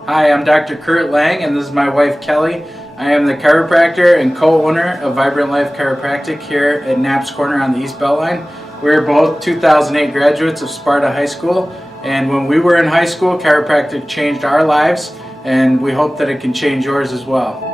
Hi, I'm Dr. Kurt Lang, and this is my wife Kelly. I am the chiropractor and co-owner of Vibrant Life Chiropractic here at Knapp's Corner on the East Beltline. We're both 2008 graduates of Sparta High School, and when we were in high school, chiropractic changed our lives, and we hope that it can change yours as well.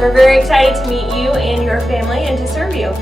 We're very excited to meet you and your family and to serve you.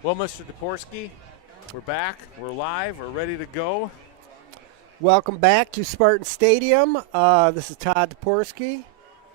Well, Mr. Toporski, we're back. We're live. We're ready to go. Welcome back to Spartan Stadium. This is Todd Toporski,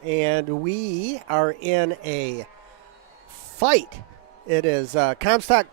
and we are in a fight. It is Comstock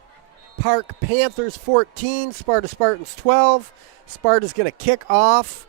Park Panthers 14, Sparta Spartans 12. Sparta's going to kick off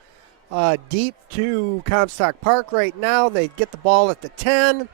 deep to Comstock Park right now. They get the ball at the 10.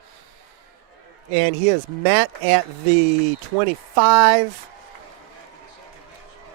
And he is met at the 25,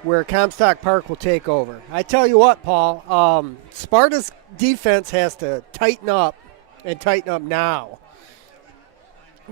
where Comstock Park will take over. I tell you what, Paul, Sparta's defense has to tighten up, and tighten up now.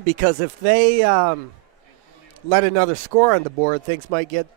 Because if they let another score on the board, things might get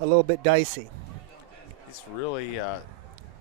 a little bit dicey. It's really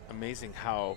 amazing how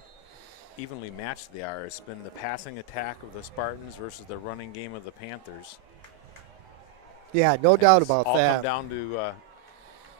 evenly matched they are. It's been the passing attack of the Spartans versus the running game of the Panthers. Yeah, no doubt about all that. Come down to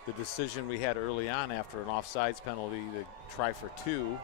the decision we had early on after an offsides penalty to try for two.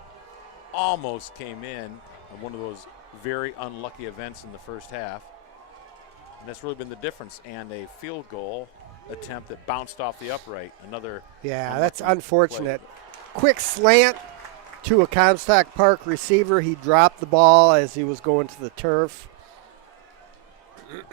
Almost came in on one of those very unlucky events in the first half. And that's really been the difference. And a field goal attempt that bounced off the upright. Another. Yeah, that's unfortunate. Quick slant to a Comstock Park receiver. He dropped the ball as he was going to the turf.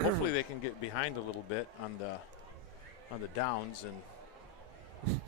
Hopefully they can get behind a little bit on the downs and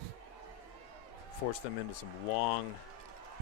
force them into some long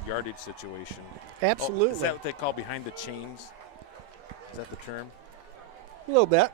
yardage situation. Absolutely. Oh, is that what they call behind the chains? Is that the term? A little bit.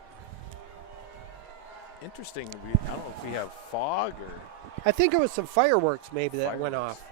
Interesting. I don't know if we have fog or. I think it was some fireworks maybe that went off.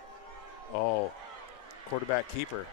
Oh, quarterback keeper.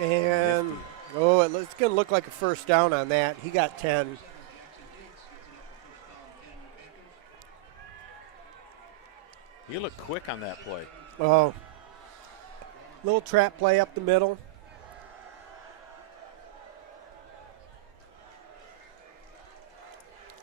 And, Nifty. it's going to look like a first down on that. He got 10. He looked quick on that play. Oh, little trap play up the middle.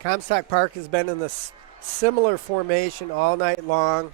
Comstock Park has been in this similar formation all night long.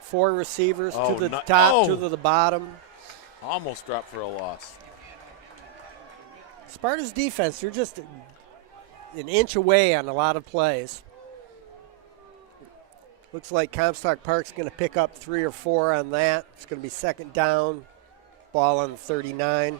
4 receivers to the top, to the bottom. Almost dropped for a loss. Sparta's defense, they're just an inch away on a lot of plays. Looks like Comstock Park's going to pick up 3 or 4 on that. It's going to be second down, ball on the 39.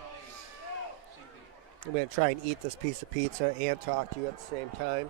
I'm going to try and eat this piece of pizza and talk to you at the same time.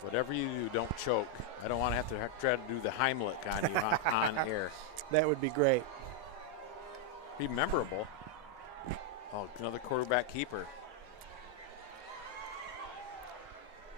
Whatever you do, don't choke. I don't want to have to try to do the Heimlich on you on air. That would be great. Be memorable. Oh, another quarterback keeper.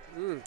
It's going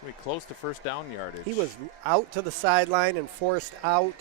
to be close to first down yardage. He was out to the sideline and forced out.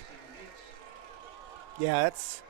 Yeah, that's.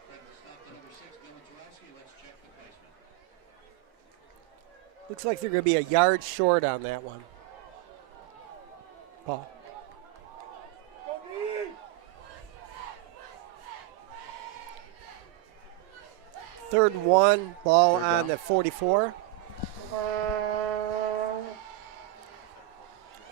Looks like they're going to be a yard short on that one. Paul. Third and 1, ball on the 44.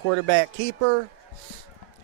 Quarterback keeper.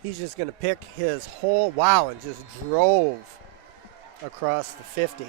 He's just going to pick his whole, and just drove across the 50.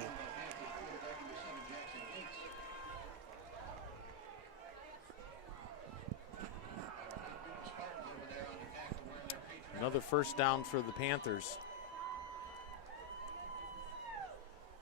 Another first down for the Panthers.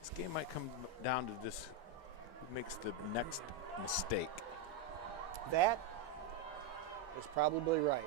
This game might come down to this, who makes the next mistake. That is probably right.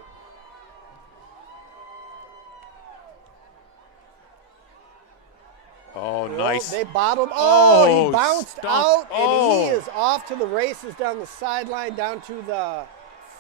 Oh, nice. They bottomed. He bounced out, and he is off to the races down the sideline, down to the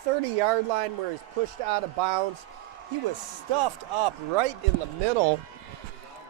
30-yard line where he's pushed out of bounds. He was stuffed up right in the middle,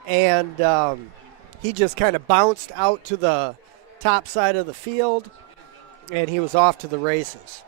and he just kind of bounced out to the top side of the field, and he was off to the races.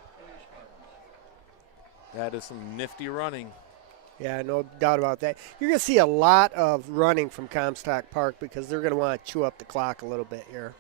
That is some nifty running. Yeah, no doubt about that. You're going to see a lot of running from Comstock Park because they're going to want to chew up the clock a little bit here.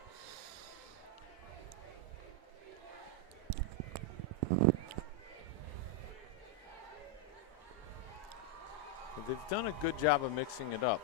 They've done a good job of mixing it up.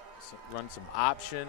Run some option.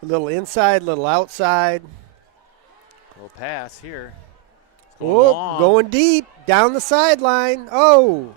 A little inside, a little outside. Little pass here. Going deep, down the sideline.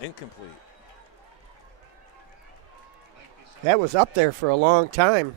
Incomplete. That was up there for a long time.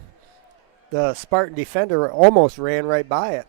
The Spartan defender almost ran right by it.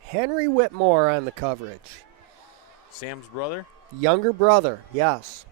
Henry Whitmore on the coverage. Sam's brother? Younger brother, yes.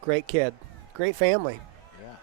Great kid. Great family. Yeah.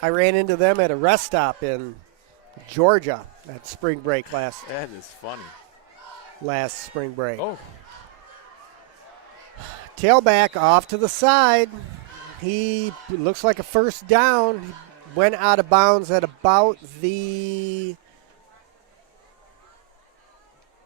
I ran into them at a rest stop in Georgia at spring break That is funny. last spring break. Oh. Tailback off to the side. He looks like a first down. He went out of bounds at about the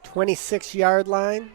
26-yard line.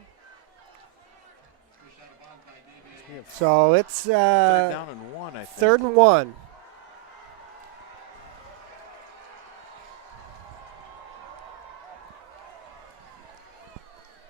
So it's third down and 1, I think. 3rd and 1.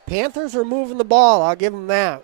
Panthers are moving the ball. I'll give them that.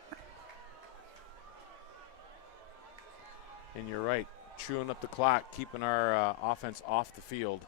And you're right. Chewing up the clock, keeping our offense off the field.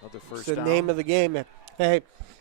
Another first It's the down. name of the game. Hey,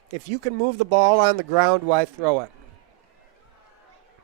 if you can move the ball on the ground, why throw it?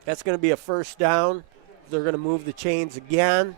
That's going to be a first down. They're going to move the chains again.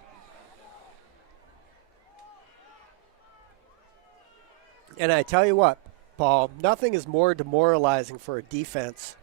And I tell you what, Paul, nothing is more demoralizing for a defense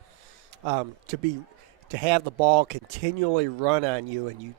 to to have the ball continually run on you, and you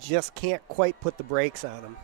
just can't quite put the brakes on them.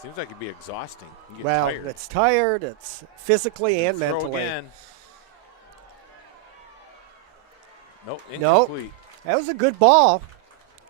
Seems like it'd be exhausting. You get Well, tired. it's tired. It's physically and Throw mentally. again. Nope, Nope. incomplete. That was a good ball.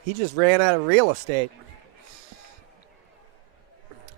He just ran out of real estate.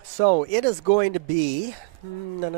So it is going to be 2nd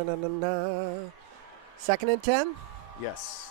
and 10? Yes.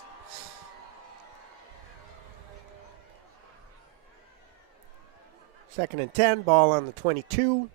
Second and 10, ball on the 22.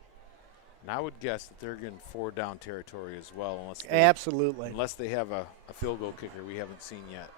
And I would guess that they're getting 4 down territory as well, Absolutely. unless they have a field goal kicker we haven't seen yet.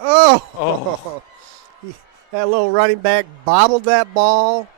Oh! That little running back bobbled that ball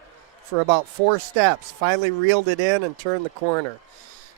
for about 4 steps, finally reeled it in and turned the corner.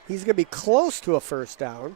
He's going to be close to a first down.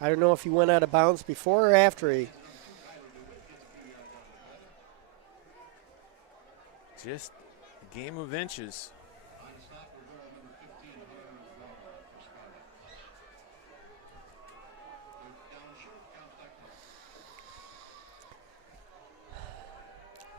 I don't know if he went out of bounds before or after he. Just a game of inches.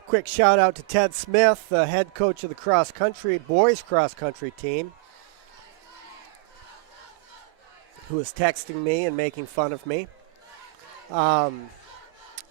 Quick shout out to Ted Smith, the head coach of the boys cross country team, who is texting me and making fun of me.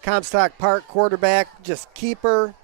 Comstock Park quarterback, just keeper.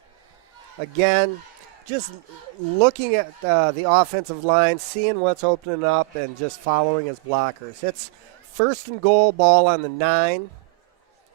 Again, just looking at the offensive line, seeing what's opening up, and just following his blockers. It's 1st and goal, ball on the 9.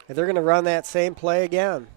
And they're going to run that same play again,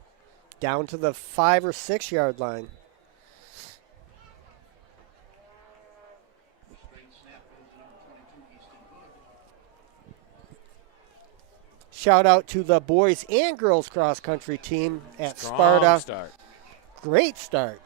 down to the 5 or 6 yard line. Shout out to the boys and girls cross country team at Sparta. Start. Great start.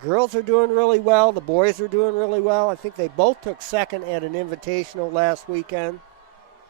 Girls are doing really well. The boys are doing really well. I think they both took second at an invitational last weekend.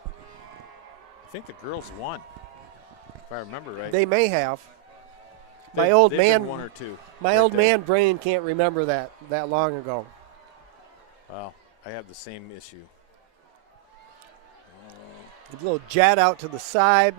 I think the girls won, if I remember right. They may have. My They've old been man, 1 or 2. my right old there. man brain can't remember that long ago. Well, I have the same issue. A little jet out to the side.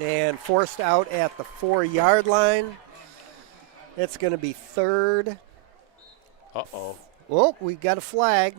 And forced out at the 4 yard line. It's going to be 3rd. Uh-oh. Oh, we got a flag.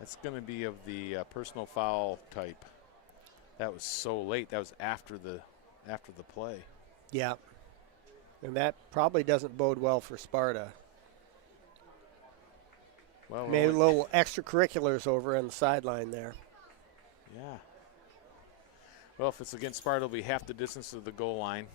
That's going to be of the personal foul type. That was so late. That was after the play. Yeah. And that probably doesn't bode well for Sparta. Well, Maybe a little extracurriculars over on the sideline there. Yeah. Well, if it's against Sparta, it'll be half the distance of the goal line.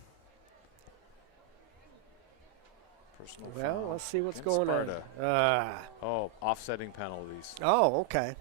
Personal Well, foul let's see what's against going Sparta. on. Oh, offsetting penalties. Oh, okay.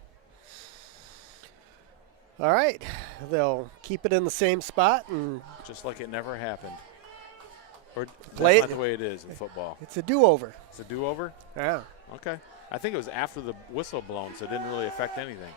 All right. They'll keep it in the same spot and Just like it never happened. Or Play that's it. not the way it is in football. It's a do-over. It's a do-over? Yeah. Okay. I think it was after the whistle blown, so it didn't really affect anything.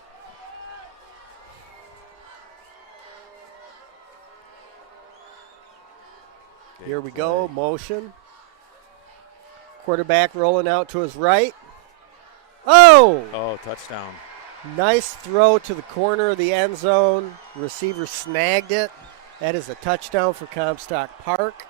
Here we go. Motion. Quarterback rolling out to his right. Oh! Oh, touchdown. Nice throw to the corner of the end zone. Receiver snagged it. That is a touchdown for Comstock Park.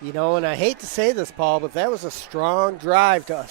You know, and I hate to say this, Paul, but that was a strong drive to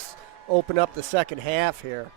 open up the second half here.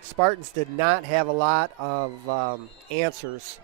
Spartans did not have a lot of answers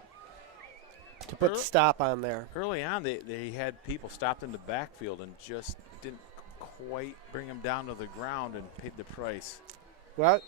to put the stop on there. Early on, they had people stopped in the backfield and just didn't quite bring them down to the ground and paid the price. Well,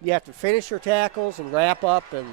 you have to finish your tackles and wrap up and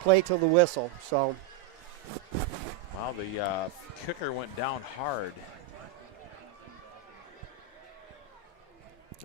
play till the whistle. So, Wow, the kicker went down hard.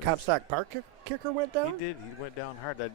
Comstock Park kicker went down? He did. He went down hard. I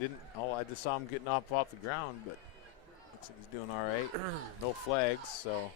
just saw him getting off the ground, but looks like he's doing all right. No flags, so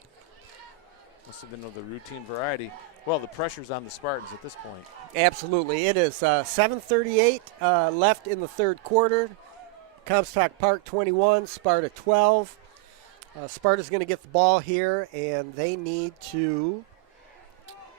must have been of the routine variety. Well, the pressure's on the Spartans at this point. Absolutely. It is 7:38 left in the third quarter. Comstock Park 21, Sparta 12. Sparta's going to get the ball here, and they need to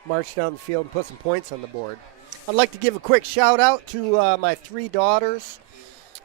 march down the field and put some points on the board. I'd like to give a quick shout-out to my 3 daughters.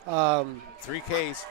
3 Ks.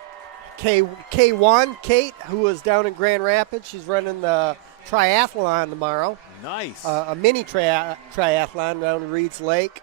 K1, Kate, who is down in Grand Rapids. She's running the triathlon tomorrow. Nice. A mini triathlon down in Reed's Lake.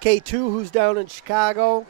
K2, who's down in Chicago.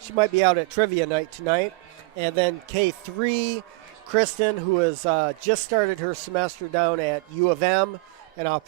She might be out at trivia night tonight. And then K3, Kristen, who has just started her semester down at U of M. And I'll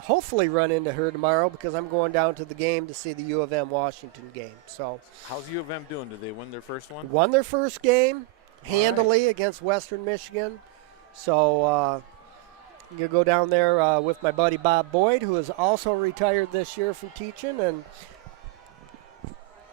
hopefully run into her tomorrow because I'm going down to the game to see the U of M Washington game. So, how's U of M doing? Did they win their first one? Won their first game handily against Western Michigan. So, I'm going to go down there with my buddy Bob Boyd, who is also retired this year from teaching. And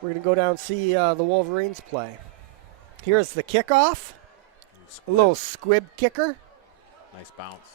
we're going to go down and see the Wolverines play. Here's the kickoff. A little squib kicker. Nice bounce.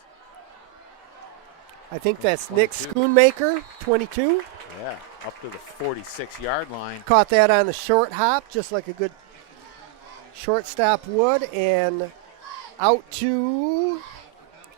I think that's 22. Nick Schoonmaker, 22. Yeah, up to the 46-yard line. Caught that on the short hop, just like a good shortstop would, and out to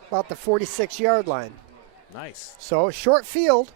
about the 46-yard line. Nice. So short field.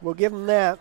We'll give them that.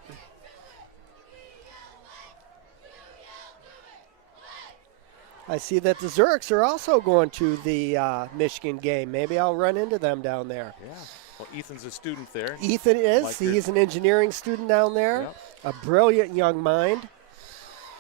I see that the Zurichs are also going to the Michigan game. Maybe I'll run into them down there. Yeah. Well, Ethan's a student there. Ethan is. He's an engineering student down there. Yep. A brilliant young mind.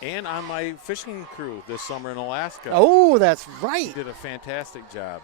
And on my fishing crew this summer in Alaska. Oh, that's right. He did a fantastic job.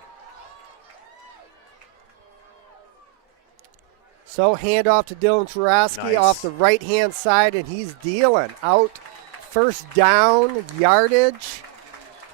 So hand off to Dylan Tarosky off the right-hand side, and he's dealing. Out first down, yardage,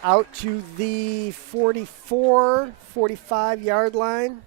out to the 44, 45-yard line.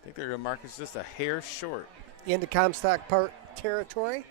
I think they're going to mark us just a hair short. Into Comstock Park territory.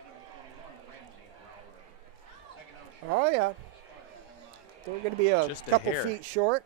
Oh, yeah. They're going to be a couple feet short.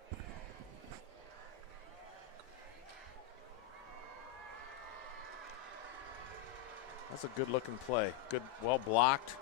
That's a good-looking play. Good, well blocked.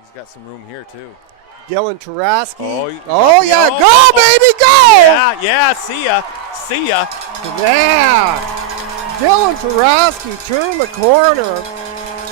He's got some room here, too. Dylan Tarosky. Oh, yeah. Go, baby, go! Yeah, see ya. See ya. Yeah. Dylan Tarosky turned the corner,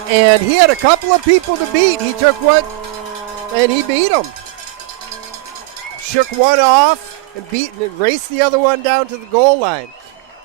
and he had a couple of people to beat. He took one, and he beat them. Shook one off and raced the other one down to the goal line.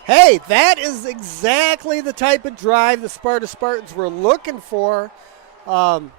Hey, that is exactly the type of drive the Sparta Spartans were looking for coming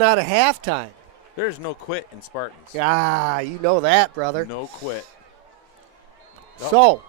out of halftime. There's no quit in Spartans. Ah, you know that, brother. No quit. So.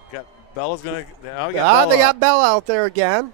Bella's going to. They got Bella out there again.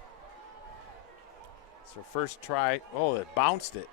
It's her first try. Oh, it bounced it.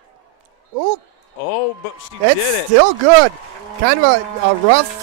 Oop. Oh, but she did it. It's still good. Kind of a rough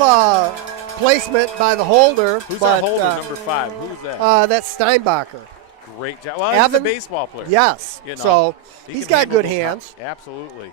placement by the holder. Who's our holder, number 5? Who's that? That's Steinbacher. Great job. Well, he's a baseball player. Yes. You know, so he's got good hands. Absolutely.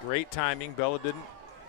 Great timing. Bella didn't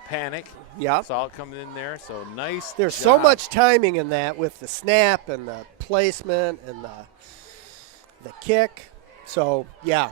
panic. Yeah. Saw it coming in there. So nice. There's job. so much timing in that with the snap and the placement and the kick. So, yeah.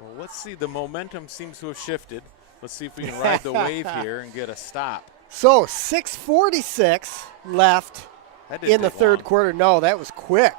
Well, let's see. The momentum seems to have shifted. Let's see if we can ride the wave here and get a stop. So 6:46 left in the third quarter. No, that was quick.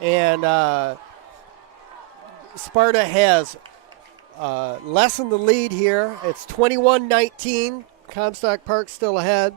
And Sparta has lessened the lead here. It's 21-19. Comstock Park still ahead.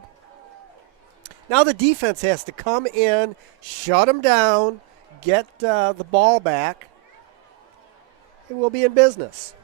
Now the defense has to come in, shut them down, get the ball back, and we'll be in business.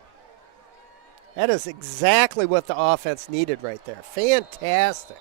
That is exactly what the offense needed right there. Fantastic.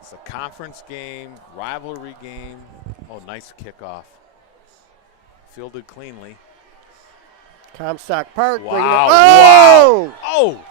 It's a conference game, rivalry game. Oh, nice kickoff. Fielded cleanly. Comstock Park. Wow. Oh! Wow. Oh!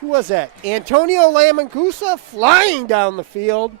Who was that? Antonio Lamancusa flying down the field.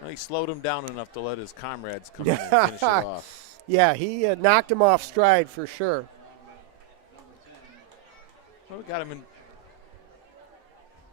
Well, he slowed him down enough to let his comrades come in and finish it off. Yeah, he knocked him off stride for sure. Well, we got him in.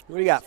What do you got?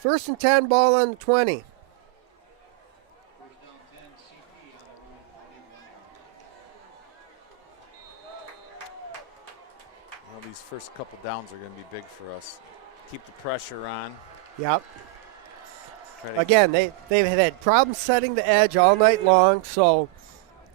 First and 10, ball on the 20. first couple downs are going to be big for us. Keep the pressure on. Yep. Again, they've had problems setting the edge all night long, so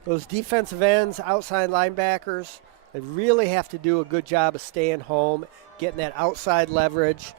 those defensive ends, outside linebackers, they really have to do a good job of staying home, getting that outside leverage,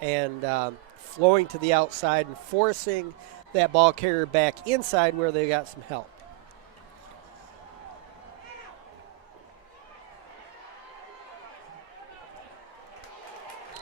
and flowing to the outside and forcing that ball carrier back inside where they got some help.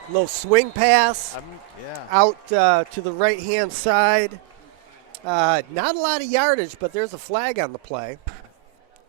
Little swing pass out to the right-hand side. Not a lot of yardage, but there's a flag on the play.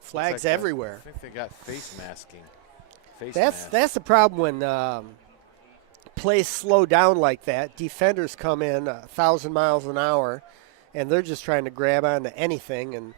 Flags everywhere. I think they got face masking. That's the problem when plays slow down like that. Defenders come in 1,000 miles an hour, and they're just trying to grab onto anything. And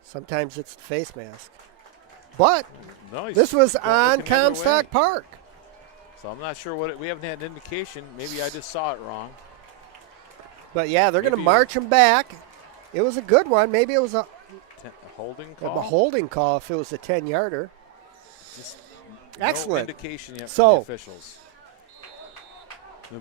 sometimes it's the face mask. But this was on Comstock Park. So I'm not sure we haven't had an indication. Maybe I just saw it wrong. But, yeah, they're going to march him back. It was a good one. Maybe it was a holding call? A holding call if it was a 10-yarder. Excellent. No indication yet from the officials.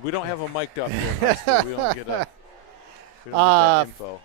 We don't have them mic'd up here. We don't get that info.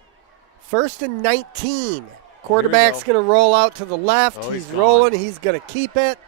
1st and 19. Quarterback's going to roll out to the left. He's rolling. He's going to keep it.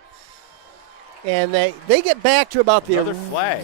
And they get back to about the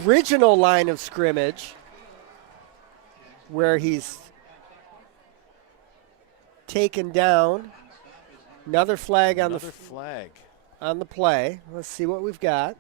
original line of scrimmage where he's taken down. Another flag on on the play. Let's see what we've got.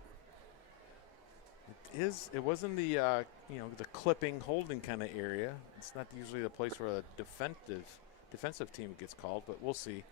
It wasn't the the clipping holding kind of area. It's not usually the place where a defensive team gets called, but we'll see.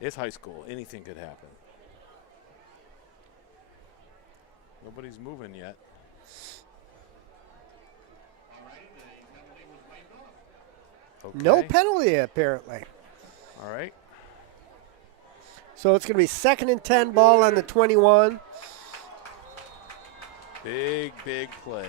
It's high school. Anything could happen. Nobody's moving yet. Okay. No penalty, apparently. All right. So it's going to be 2nd and 10, ball on the 21. Big play.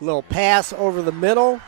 Little pass over the middle.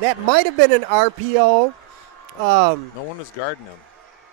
That might have been an RPO. No one was guarding him.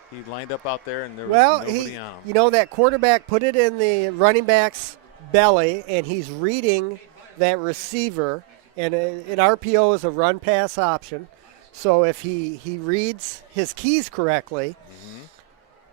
He lined up out there, and there was nobody on him. You know, that quarterback put it in the running back's belly, and he's reading that receiver. And an RPO is a run-pass option. So if he reads his keys correctly,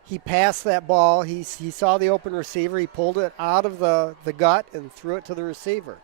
he passed that ball. He saw the open receiver. He pulled it out of the gut and threw it to the receiver.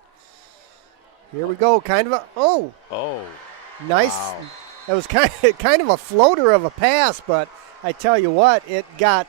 Here we go. Kind of a nice. Wow. That was kind of a floater of a pass, but I tell you what, it got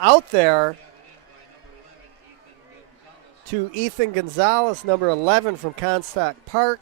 out there to Ethan Gonzalez, number 11 from Comstock Park,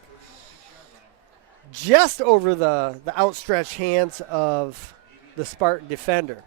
just over the outstretched hands of the Spartan defender.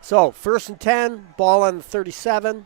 So 1st and 10, ball on the 37.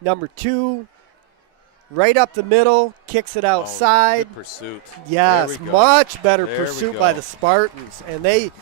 Number 2, right up the middle, kicks it outside. Good pursuit. Yes, much better pursuit by the Spartans. And they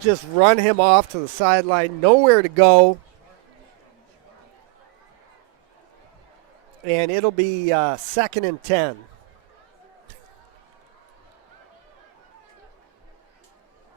just run him off to the sideline, nowhere to go. And it'll be 2nd and 10.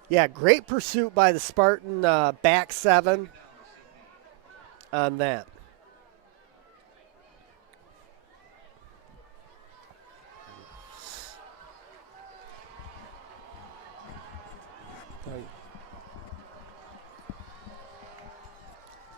Yeah, great pursuit by the Spartan back 7 on that.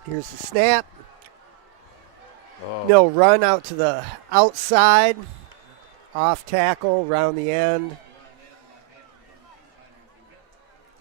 Here's the snap. No, run out to the outside. Off tackle, around the end.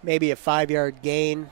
Maybe a 5-yard gain.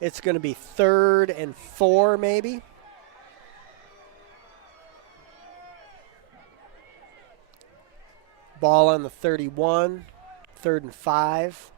It's going to be 3rd and 4 maybe. Ball on the 31. 3rd and 5.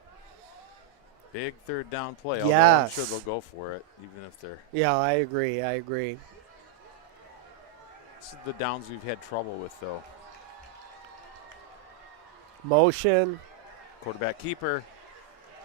Big 3rd down play. Yes. I'm sure they'll go for it, even if they're. Yeah, I agree. This is the downs we've had trouble with, though. Motion. Quarterback keeper.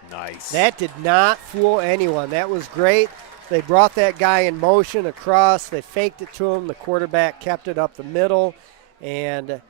Nice. That did not fool anyone. That was great. They brought that guy in motion across. They faked it to him. The quarterback kept it up the middle. And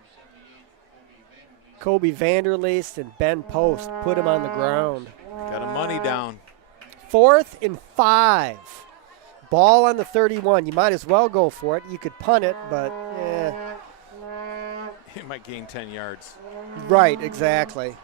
Kobe Vanderleest and Ben Post put him on the ground. Got a money down. 4th and 5. Ball on the 31. You might as well go for it. You could punt it, but It might gain 10 yards. Right, exactly.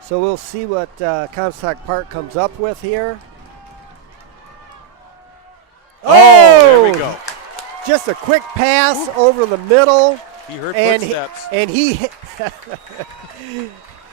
So we'll see what Comstock Park comes up with here. Oh, there we go. Just a quick pass over the middle. He heard and footsteps.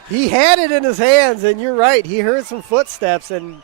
He had it in his hands, and you're right. He heard some footsteps and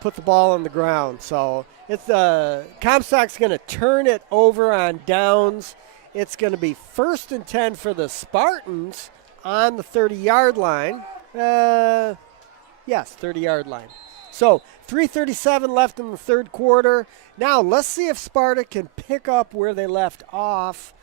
put the ball on the ground. So it's Comstock's going to turn it over on downs. It's going to be 1st and 10 for the Spartans on the 30-yard line. Yes, 30-yard line. So 3:37 left in the third quarter. Now let's see if Sparta can pick up where they left off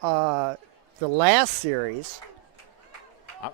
the last series.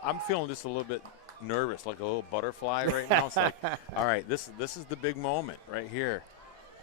I'm feeling just a little bit nervous, like a little butterfly right now. It's like, all right, this is the big moment right here.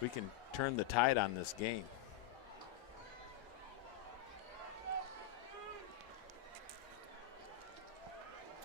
We can turn the tide on this game.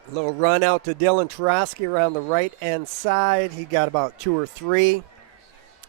A little run out to Dylan Tarosky around the right-hand side. He got about 2 or 3.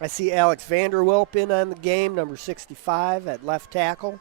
I see Alex Vanderwilp in on the game, number 65 at left tackle.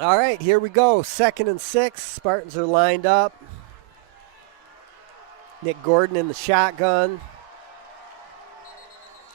All right, here we go. 2nd and 6. Spartans are lined up. Nick Gordon in the shotgun.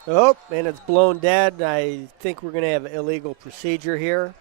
Oh, and it's blown dead. I think we're going to have an illegal procedure here.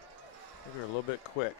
Maybe we're a little bit quick.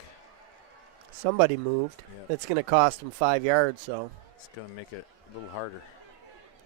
Somebody moved. Yep. It's going to cost them 5 yards, so. It's going to make it a little harder.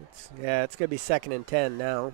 It's going to be 2nd and 10 now.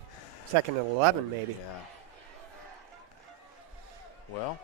2nd and 11 maybe. Yeah. Well.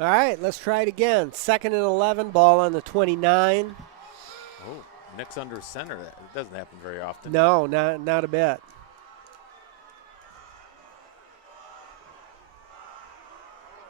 All right, let's try it again. 2nd and 11, ball on the 29. Oh, Nick's under center. It doesn't happen very often. No, not a bit.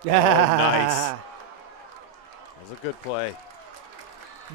Oh, nice. That was a good play.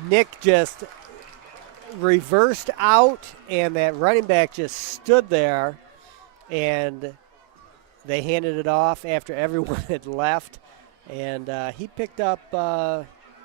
Nick just reversed out, and that running back just stood there, and they handed it off after everyone had left. And he picked up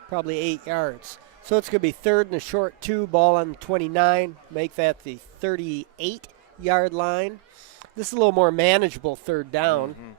probably 8 yards. So it's going to be 3rd and a short 2, ball on the 29. Make that the 38-yard line. This is a little more manageable 3rd down. Mm-hmm.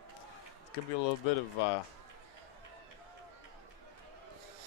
It's going to be a little bit of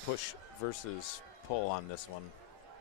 push versus pull on this one.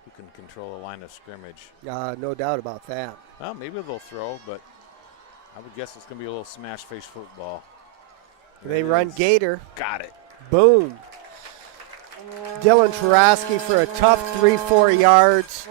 Who can control the line of scrimmage? No doubt about that. Well, maybe they'll throw, but I would guess it's going to be a little smash-face football. They run Gator. Got it. Boom. Dylan Tarosky for a tough 3-4 yards.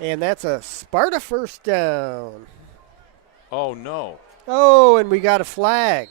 And that's a Sparta 1st down. Oh, no. Oh, and we got a flag.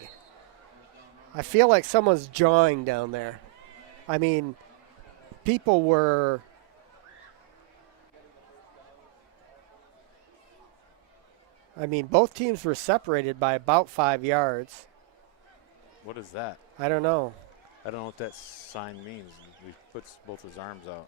I feel like someone's jawing down there. I mean, people were... both teams were separated by about 5 yards. What is that? I don't know. I don't know what that sign means. He puts both his arms out.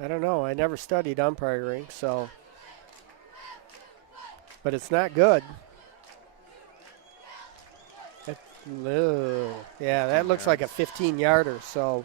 I don't know. I never studied umpiring, so. But it's not good. Yeah, that looks like a 15-yarder. So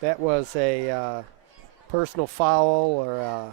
that was a personal foul or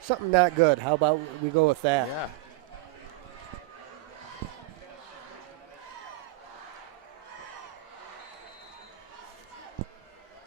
something not good. How about we go with that? Yeah.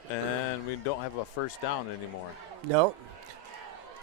And we don't have a 1st down anymore. No.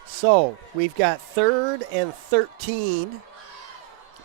So we've got 3rd and 13.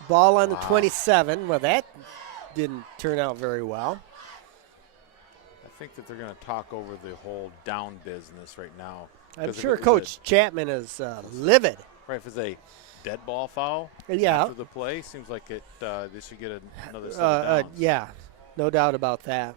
Ball on the 27. Well, that didn't turn out very well. I think that they're going to talk over the whole down business right now. I'm sure Coach Chapman is livid. Right, if it's a dead ball foul after the play, seems like they should get another set of downs. Yeah, no doubt about that.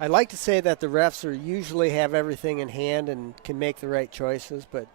I like to say that the refs usually have everything in hand and can make the right choices, but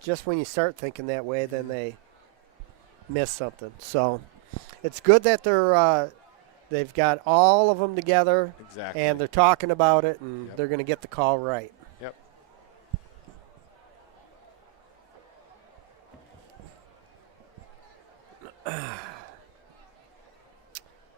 just when you start thinking that way, then they miss something. So it's good that they've got all of them together, and they're talking about it, and they're going to get the call right. Yep.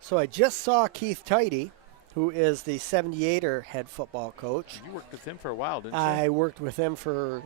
So I just saw Keith Tidy, who is the 78er head football coach. You worked with him for a while, didn't you? I worked with him for,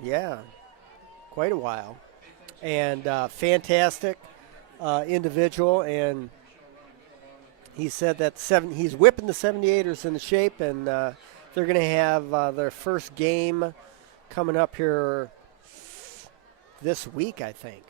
quite a while. And fantastic individual, and he said that he's whipping the 78ers into shape, and they're going to have their first game coming up here this week, I think,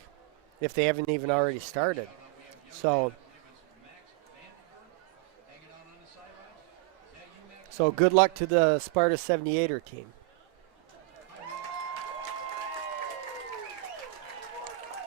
if they haven't even already started. So good luck to the Sparta 78er team.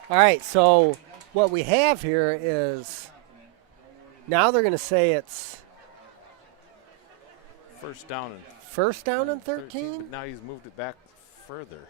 All right, so what we have here is now they're going to say it's first down and 13. But now he's moved it back further.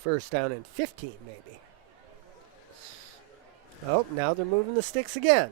First down and 15, maybe. Oh, now they're moving the sticks again.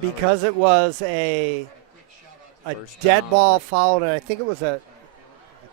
Because it was a dead ball foul, and I think it was a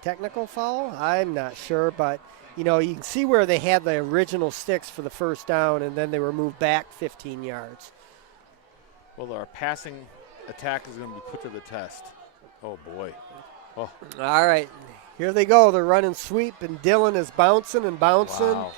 technical foul. I'm not sure, but you can see where they had the original sticks for the first down, and then they were moved back 15 yards. Well, our passing attack is going to be put to the test. Oh, boy. Oh. All right. Here they go. They're running sweep, and Dylan is bouncing and bouncing. Wow.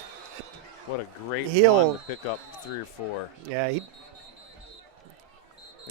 What a great run to pick up 3 or 4. Yeah,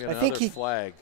I think flag.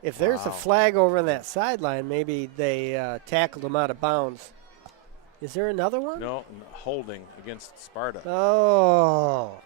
If there's a flag over on that sideline, maybe they tackled him out of bounds. Is there another one? No, holding against Sparta. Oh,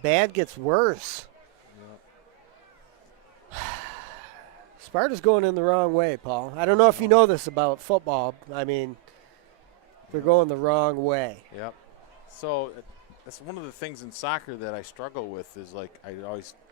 bad gets worse. Yep. Sparta's going in the wrong way, Paul. I don't know if you know this about football. I mean, they're going the wrong way. Yep. So that's one of the things in soccer that I struggle with is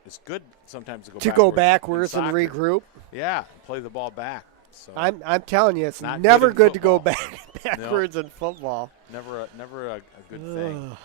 it's good sometimes to go backwards and regroup. Yeah, play the ball back. So I'm telling you, it's never good to go backwards in football. Never a good thing.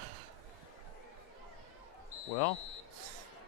Well,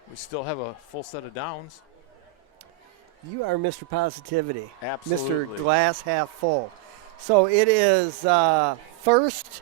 we still have a full set of downs. You are Mr. Positivity. Absolutely. Mr. Glass half full. So it is first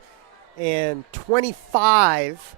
and 25.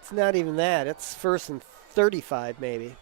It's not even that. It's first and 35 maybe.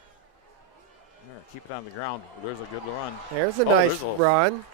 Keep it on the ground. There's a good run. There's a nice run.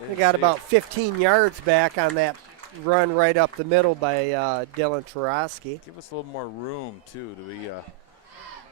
They got about 15 yards back on that run right up the middle by Dylan Tarosky. Give us a little more room, too.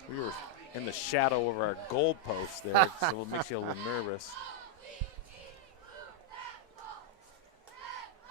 We were in the shadow of our goal post there, so it makes you a little nervous.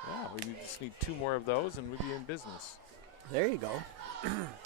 Yeah, we just need 2 more of those, and we'll be in business. There you go.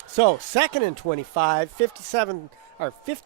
So, second and 25, 50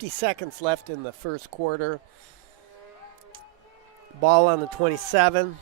seconds left in the first quarter. Ball on the 27.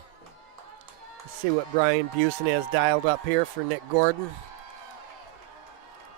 Let's see what Brian Busen has dialed up here for Nick Gordon.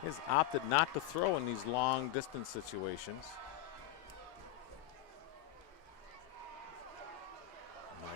He's opted not to throw in these long distance situations.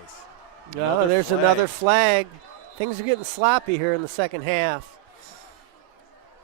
Nice. There's another flag. Things are getting sloppy here in the second half.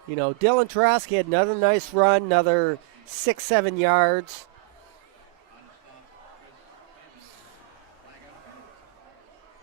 Dylan Tarosky had another nice run, another 6-7 yards.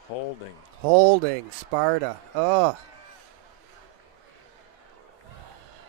Holding, Sparta. Oh.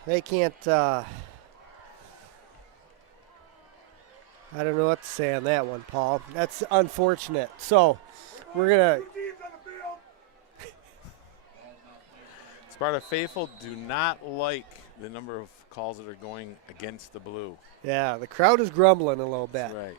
They can't, I don't know what to say on that one, Paul. That's unfortunate. So, we're going to. It's Sparta faithful do not like the number of calls that are going against the blue. Yeah, the crowd is grumbling a little bit. That's right.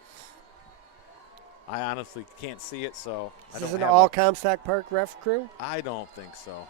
I honestly can't see it, so I Is don't this an have all a- Comstock Park ref crew? I don't think so.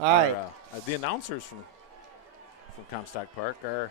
All right. The announcers from Comstock Park are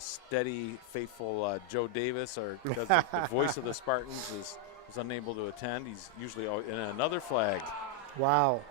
steady, faithful Joe Davis, or because the voice of the Spartans is unable to attend. He's usually in another flag. Wow.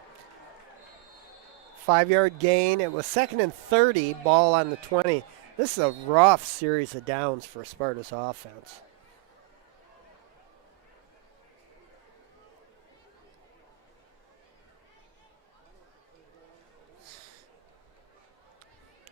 5-yard gain. It was 2nd and 30, ball on the 20. This is a rough series of downs for Sparta's offense.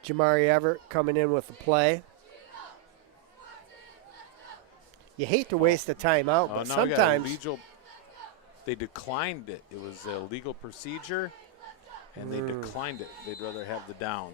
Jamari Everett coming in with the play. You hate to waste a timeout, but now we got sometimes illegal. They declined it. It was a legal procedure, and they declined it. They'd rather have the down.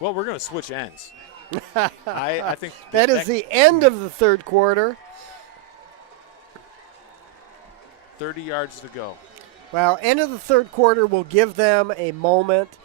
Well, we're going to switch ends. I think that is the end of the third quarter. 30 yards to go. Well, end of the third quarter will give them a moment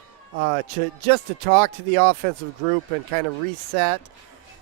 just to talk to the offensive group and kind of reset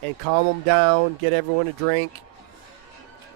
and calm them down, get everyone a drink,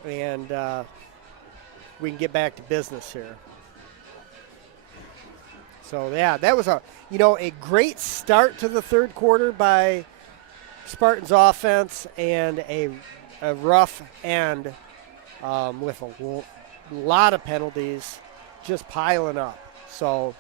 and we can get back to business here. So, yeah, that was a great start to the third quarter by Spartans offense, and a rough end with a lot of penalties just piling up. So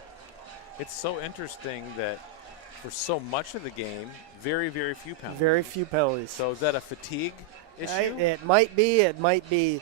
it's so interesting that for so much of the game, very, very few penalties. Very few penalties. So is that a fatigue issue? It might be. It might be.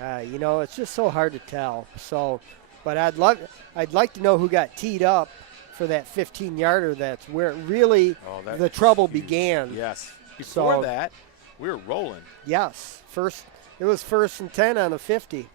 It's just so hard to tell. So, but I'd like to know who got teed up for that 15-yarder. That's where really the trouble began. Yes. Before So, that, we were rolling. Yes. It was 1st and 10 on the 50.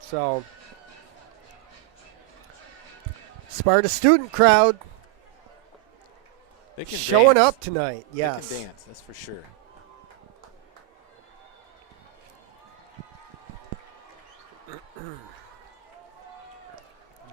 So, Sparta student crowd They can showing dance. up tonight. Yes. They can dance, that's for sure.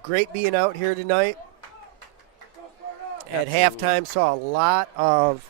Great being out here tonight. At halftime, saw a lot of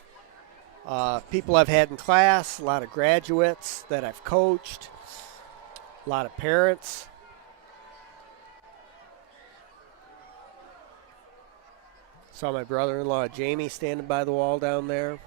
people I've had in class, a lot of graduates that I've coached, a lot of parents. Saw my brother-in-law, Jamie, standing by the wall down there.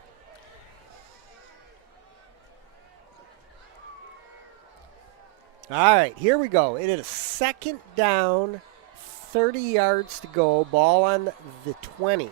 All right, here we go. It is 2nd down, 30 yards to go, ball on the 20.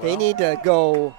They need to go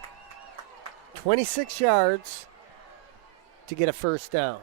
26 yards to get a first down.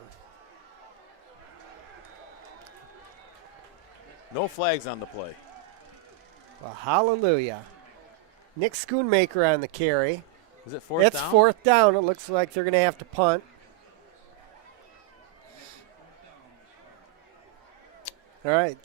No flags on the play. Well, hallelujah. Nick Schoonmaker on the carry. Is it fourth It's down? 4th down. It looks like they're going to have to punt. All right.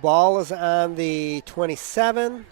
Ball is on the 27.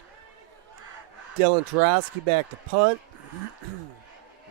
Dylan Tarosky back to punt.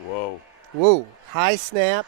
Whoa. Whoa. High snap.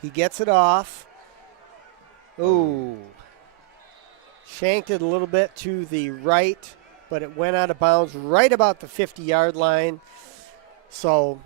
He gets it off. Ooh. Shanked it a little bit to the right, but it went out of bounds right about the 50-yard line. So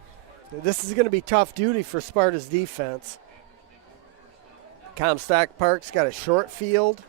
this is going to be tough duty for Sparta's defense. Comstock Park's got a short field.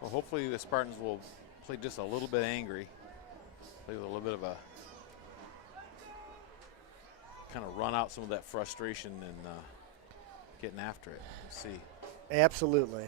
Well, hopefully the Spartans will play just a little bit angry. Play with a little bit of a kind of run out some of that frustration and getting after it. Let's see. Absolutely.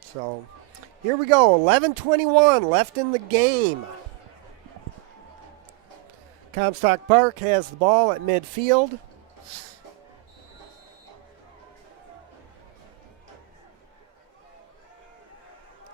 So here we go. 11:21 left in the game. Comstock Park has the ball at midfield.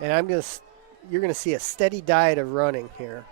And you're going to see a steady diet of running here.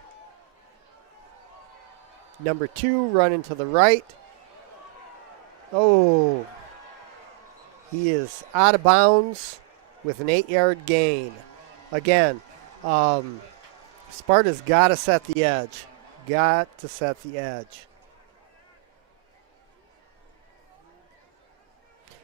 Number 2 running to the right. Oh, he is out of bounds with an 8-yard gain. Again, Sparta's got to set the edge. Got to set the edge.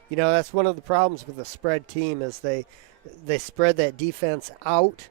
You know, that's one of the problems with the spread team is they spread that defense out,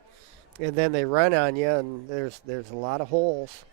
and then they run on you, and there's a lot of holes.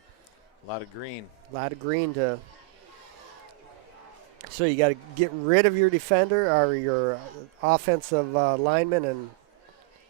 A lot of green. A lot of green to. So you got to get rid of your defender or your offensive lineman and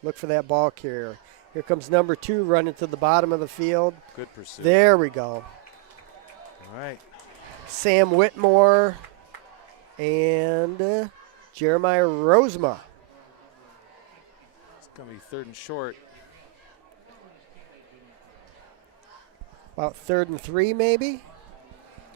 look for that ball carrier. Here comes number 2 running to the bottom of the field. Good pursuit. There we go. All right. Sam Whitmore and Jeremiah Rosema. It's going to be 3rd and short. About 3rd and 3 maybe.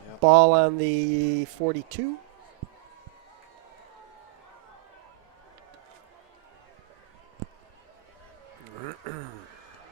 Yep. Ball on the 42.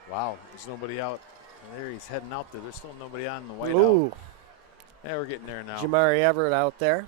Wow, there's nobody out. There he's heading out there. There's still nobody on the white Ooh. out. Yeah, we're getting there now. Jamari Everett out there.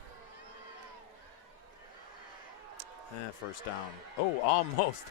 First down. Oh, almost.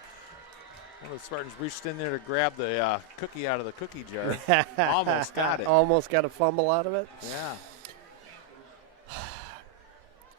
One of the Spartans reached in there to grab the cookie out of the cookie jar. Almost got it. Almost got a fumble out of it. Yeah.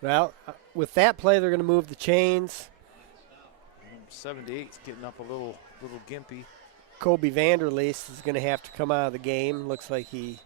Well, with that play, they're going to move the chains. 78's getting up a little gimpy. Kobe Vanderleest is going to have to come out of the game. Looks like he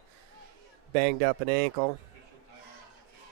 banged up an ankle.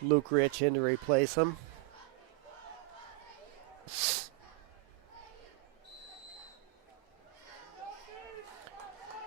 Luke Rich in to replace him.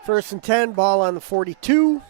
First and 10, ball on the 42.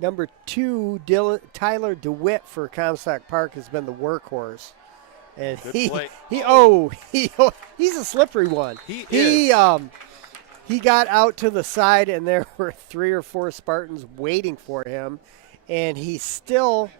Number 2, Tyler DeWitt for Comstock Park has been the workhorse. And he's a slippery one. He got out to the side, and there were 3 or 4 Spartans waiting for him, and he still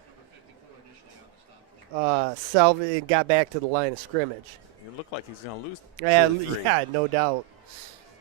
got back to the line of scrimmage. It looked like he's going to lose. Yeah, no doubt.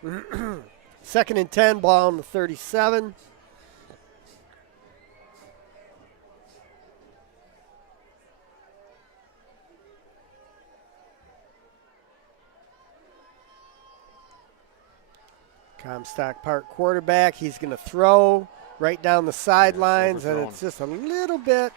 2nd and 10, ball on the 37. Comstock Park quarterback. He's going to throw right down the sidelines, and it's just a little bit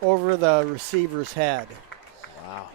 over the receiver's head. Wow.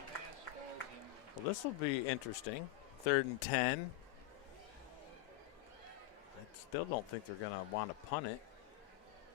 Well, this will be interesting. 3rd and 10. I still don't think they're going to want to punt it,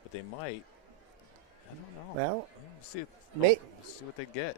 but they might. I don't know. Well, see what they get.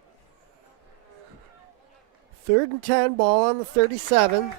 3rd and 10, ball on the 37.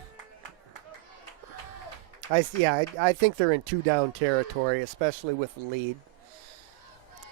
I think they're in 2-down territory, especially with the lead.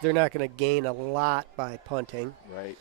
They're not going to gain a lot by punting. Right.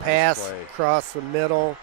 Pass across the middle.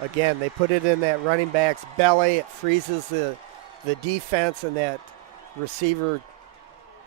Again, they put it in that running back's belly. It freezes the defense, and that receiver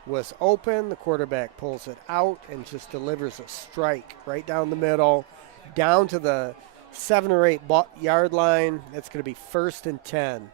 was open. The quarterback pulls it out and just delivers a strike right down the middle, down to the 7 or 8 yard line. It's going to be 1st and 10.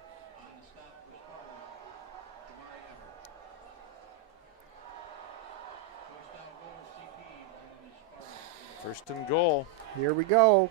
First and goal. Here we go.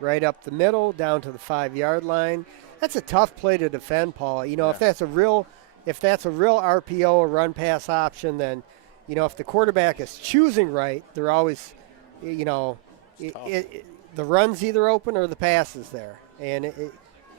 Right up the middle, down to the 5 yard line. That's a tough play to defend, Paul. You know, if that's a real RPO or run pass option, then, you know, if the quarterback is choosing right, they're always, you know, the run's either open or the pass is there. And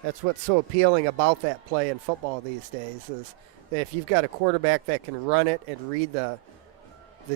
that's what's so appealing about that play in football these days is that if you've got a quarterback that can run it and read the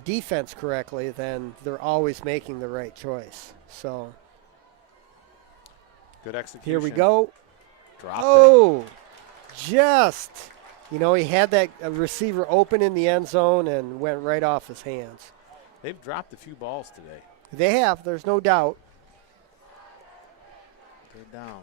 defense correctly, then they're always making the right choice. So good execution. Here we go. Dropped it. Just, you know, he had that receiver open in the end zone and went right off his hands. They've dropped a few balls today. They have, there's no doubt. They're down.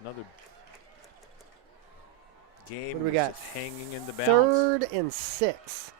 Another game what do we got? Hanging in the balance. 3rd and 6.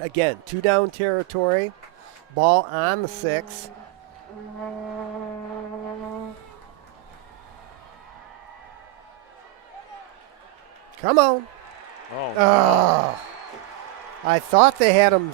Again, 2-down territory. Ball on the 6. Come on. Oh. I thought they had him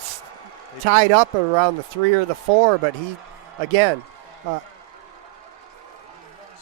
tied up around the 3 or the 4, but he, again.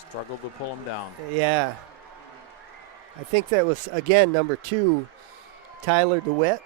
Struggled to pull him down. Yeah. I think that was, again, number 2, Tyler DeWitt.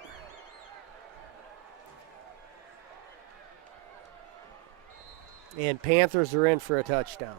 And Panthers are in for a touchdown.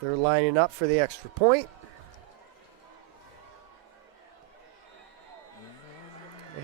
They're lining up for the extra point.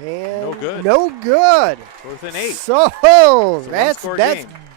And no good. No good. Within 8. So that's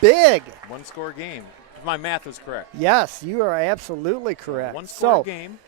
big. 1-score game. If my math is correct. Yes, you are absolutely correct. 1-score game.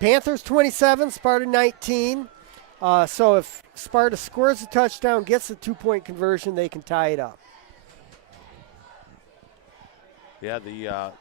Panthers 27, Sparta 19. So if Sparta scores a touchdown, gets a 2-point conversion, they can tie it up. Yeah, the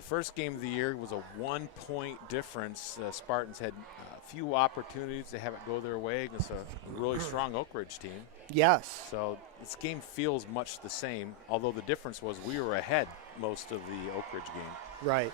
first game of the year was a 1-point difference. Spartans had a few opportunities to have it go their way against a really strong Oak Ridge team. Yes. So this game feels much the same, although the difference was we were ahead most of the Oak Ridge game. Right.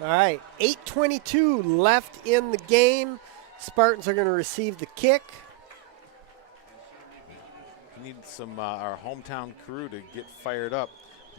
All right, 8:22 left in the game. Spartans are going to receive the kick. We need some our hometown crew to get fired up.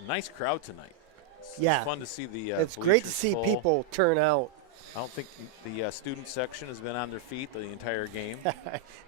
Nice crowd tonight. It's fun to see the it's great to see full. People turn out. I don't think the student section has been on their feet the entire game.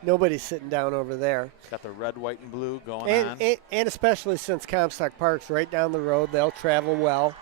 Nobody's sitting down over there. Got the red, white, and blue going on. And especially since Comstock Park's right down the road, they'll travel well.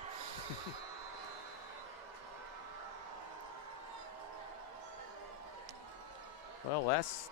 Well, last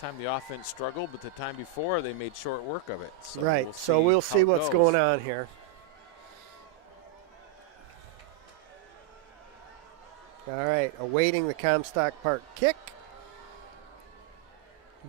time the offense struggled, but the time before they made short work of it. So right, we'll see what's goes. going on here. All right, awaiting the Comstock Park kick.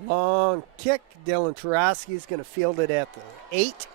Long kick. Dylan Tarosky is going to field it at the 8.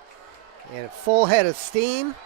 And a full head of steam.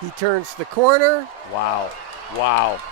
He turns the corner. Wow.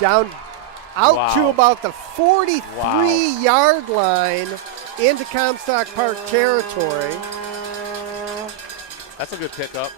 Down out to about the 43-yard line into Comstock Park territory. That's a good pickup.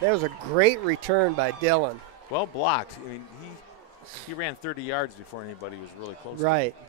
That was a great return by Dylan. Well blocked. I mean, he ran 30 yards before anybody was really close. Right. To him.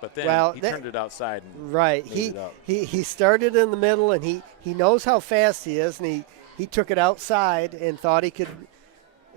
But then he turned it outside. And right. Made it up. He started in the middle, and he knows how fast he is, and he took it outside and thought he could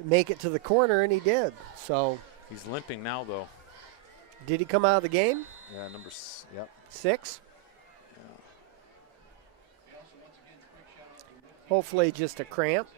make it to the corner, and he did. So he's limping now, though. Did he come out of the game? Yeah, yep. 6? Yeah. Hopefully just a cramp.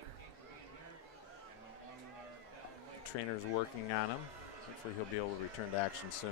Trainer's working on him. Hopefully he'll be able to return to action soon.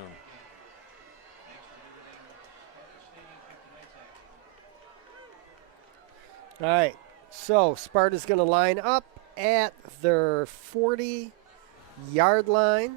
All right, so Sparta's going to line up at their 40-yard line.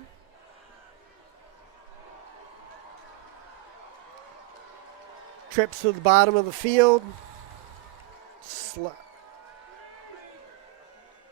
Trips to the bottom of the field.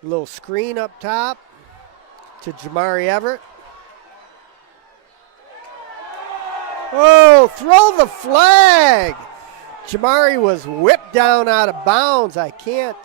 Little screen up top to Jamari Everett. Oh, throw the flag. Jamari was whipped down out of bounds. I can't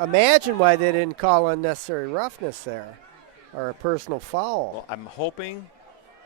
imagine why they didn't call unnecessary roughness there or a personal foul. Well, I'm hoping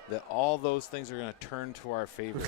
that all those things are going to turn to our favor.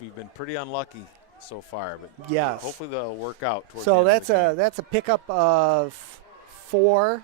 We've been pretty unlucky so far, but yes, hopefully they'll work out. So that's a pickup of 4.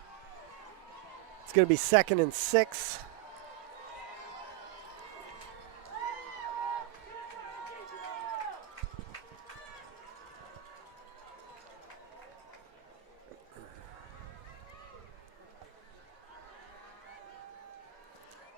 It's going to be 2nd and 6.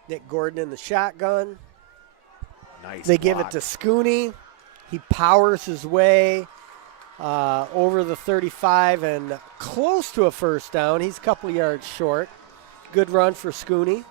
Nick Gordon in the shotgun. Nice. They give it to Scooney. He powers his way over the 35 and close to a first down. He's a couple yards short. Good run for Scooney.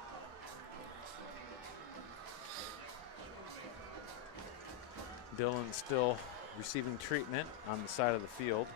Dylan still receiving treatment on the side of the field.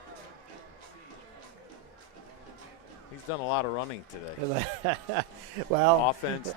He's done a lot of running today. Well, offense,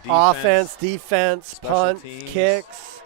defense, punt, teams. kicks.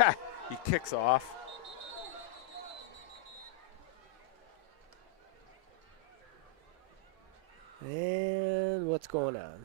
Yeah, He kicks off. And what's going on?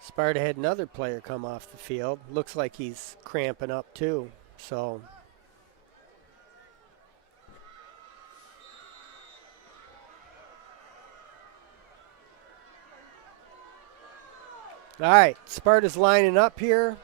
Sparta had another player come off the field. Looks like he's cramping up too. So all right, Sparta's lining up here.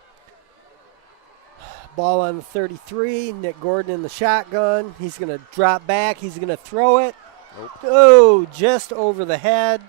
Ball on the 33. Nick Gordon in the shotgun. He's going to drop back. He's going to throw it. Nope. Oh, just over the head.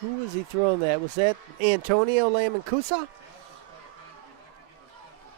Who was he throwing that? Was that Antonio Lamancusa?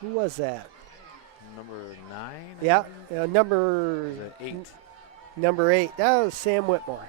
Who was that? Number 9? Yeah, number 8. Number 8. That was Sam Whitmore.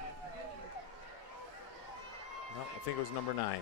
No, I think it was number 9.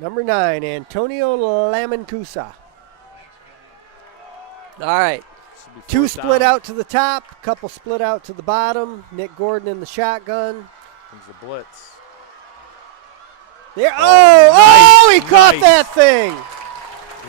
Number 9, Antonio Lamancusa. All right. 2 split out to the top, couple split out to the bottom. Nick Gordon in the shotgun. Comes the blitz. There. Nice, He caught that thing.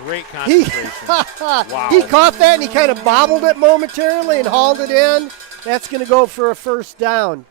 Great concentration. Wow. He caught that and he kind of bobbled it momentarily and hauled it in. That's going to go for a first down.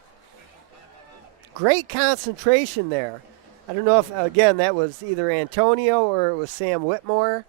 Great concentration there. I don't know if, again, that was either Antonio or it was Sam Whitmore,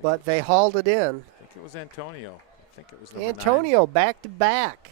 but they hauled it in. I think it was Antonio. I think it was number Antonio 9. back to back.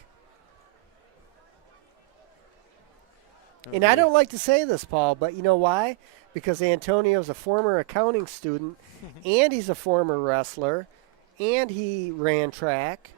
And I don't like to say this, Paul, but you know why? Because Antonio's a former accounting student, and he's a former wrestler, and he ran track.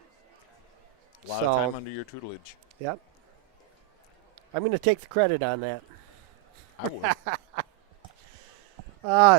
A lot of time under your tutelage. Yep. I'm going to take the credit on that. I would.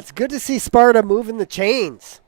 It's good to see Sparta moving the chains.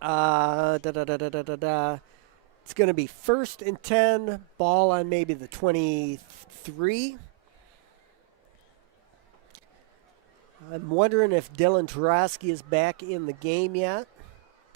It's going to be 1st and 10, ball on maybe the 23. I'm wondering if Dylan Tarosky is back in the game yet.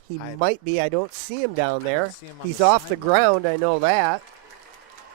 He might be. I don't see him down there. He's off the ground. I know that.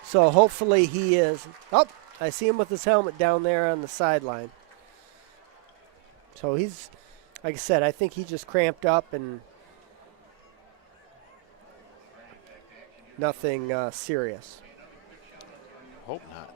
So hopefully he is. Oh, I see him with his helmet down there on the sideline. So he's, like I said, I think he just cramped up and nothing serious. Hope not.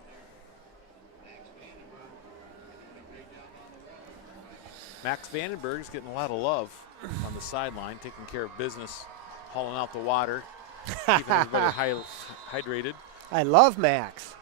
Max Vandenberg's getting a lot of love on the sideline, taking care of business, hauling out the water, keeping everybody hydrated. I love Max.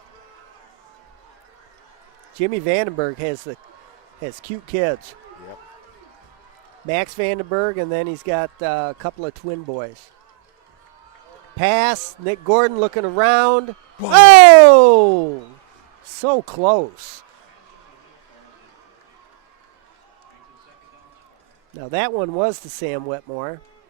Jimmy Vandenberg has cute kids. Yep. Max Vandenberg, and then he's got a couple of twin boys. Pass, Nick Gordon looking around. Whoa. Oh! So close. Now that one was to Sam Whitmore.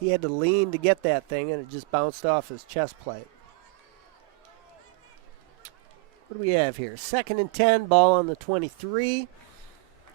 He had to lean to get that thing, and it just bounced off his chest plate. What do we have here? 2nd and 10, ball on the 23.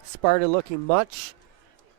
Sparta looking much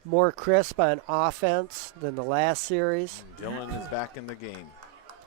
more crisp on offense than the last series. And Dylan is back in the game.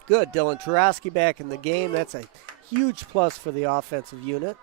Good. Dylan Tarosky back in the game. That's a huge plus for the offensive unit.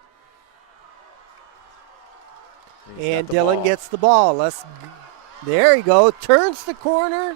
And Dylan gets the ball. There you go. Turns the corner.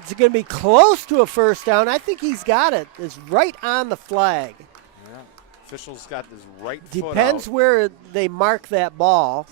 It's going to be close to a first down. I think he's got it. It's right on the flag. Yeah. Official's got his right foot out. Depends where they mark that ball.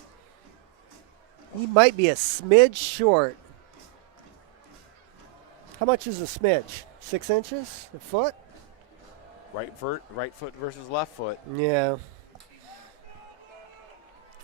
He might be a smidge short. How much is a smidge? 6 inches? A foot? Right foot versus left foot. Yeah.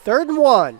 3rd and 1.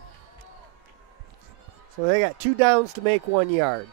So they got 2 downs to make 1 yard.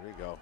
Here we go.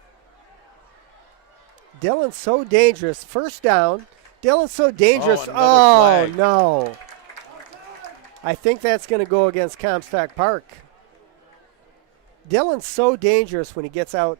Dylan's so dangerous. First down. Dylan's so dangerous. Flag. No. I think that's going to go against Comstock Park. Dylan's so dangerous when he gets out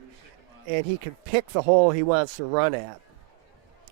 and he can pick the hole he wants to run at.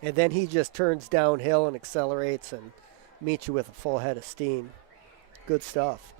And then he just turns downhill and accelerates and meets you with a full head of steam. Good stuff.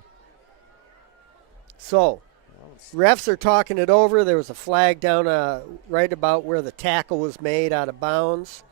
So, refs are talking it over. There was a flag down right about where the tackle was made out of bounds.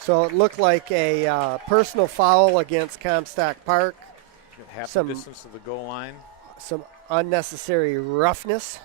So it looked like a personal foul against Comstock Park. Half the distance to the goal line. Some unnecessary roughness.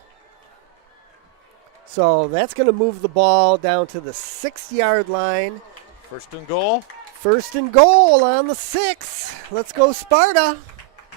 So that's going to move the ball down to the 6-yard line. First and goal. First and goal on the 6. Let's go Sparta.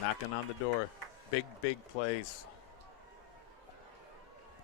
Knocking on the door. Big plays.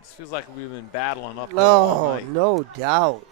This feels like we've been battling up. Oh, no doubt.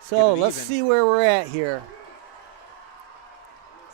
So let's see where we're at here.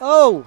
Oh.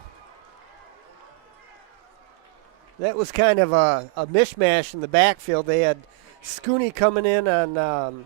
That was kind of a mishmash in the backfield. They had Scooney coming in on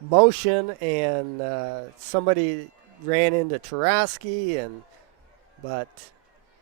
motion, and somebody ran into Tarosky, but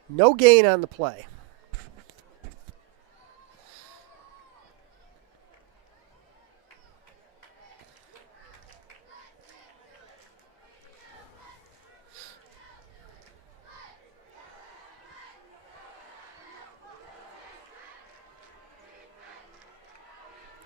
no gain on the play.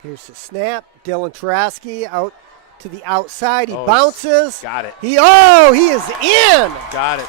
Here's the snap. Dylan Tarosky out to the outside. He bounces. Got it. He is in. Got it.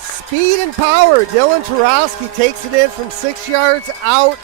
Speed and power. Dylan Tarosky takes it in from 6 yards out,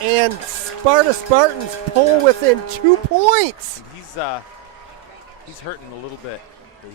and Spartans pull within 2 points. He's hurting a little bit. But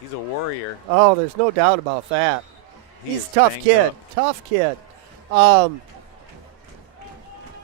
he's a warrior. Oh, there's no doubt about that. He's a tough kid. Up. Tough kid.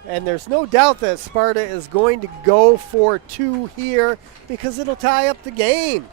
And there's no doubt that Sparta is going to go for 2 here because it'll tie up the game.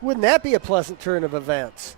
Wouldn't that be a pleasant turn of events?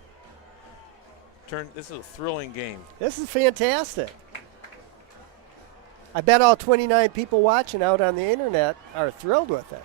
This is a thrilling game. This is fantastic. I bet all 29 people watching out on the internet are thrilled with it.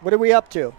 What are we up to?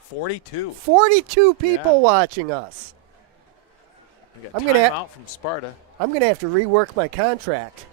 42. 42 people watching us. We got timeout from Sparta. I'm going to have to rework my contract.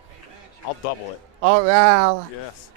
I'll double it. Oh, well. Yes.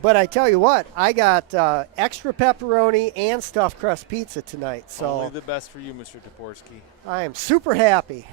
But I tell you what, I got extra pepperoni and stuffed crust pizza tonight. So only the best for you, Mr. Toporski. I am super happy.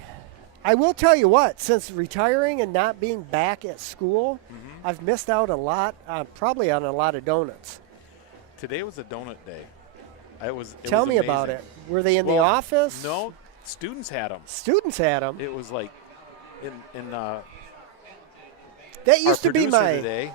I will tell you what, since retiring and not being back at school, I've missed out a lot, probably on a lot of donuts. Today was a donut day. Tell me about it. Were they in the office? No, students had them. Students had them. It was like in that used to be my today,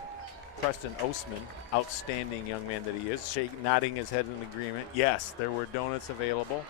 Preston Osman, outstanding young man that he is, nodding his head in agreement. Yes, there were donuts available.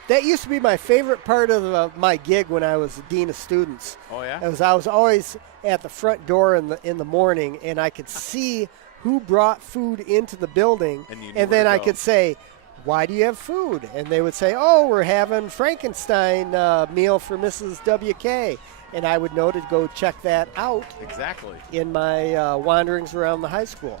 That used to be my favorite part of my gig when I was the dean of students. Oh yeah. I was always at the front door in the morning, and I could see who brought food into the building, and then I could say, "Why do you have food?" And they would say, "Oh, we're having Frankenstein meal for Mrs. WK." And I would know to go check that out. Exactly. In my wanderings around the high school.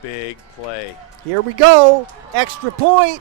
Big play. Here we go. Extra point.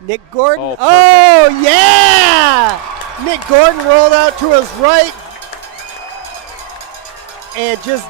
Nick Gordon. Oh, yeah! Nick Gordon rolled out to his right and just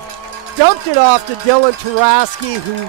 dumped it off to Dylan Tarosky, who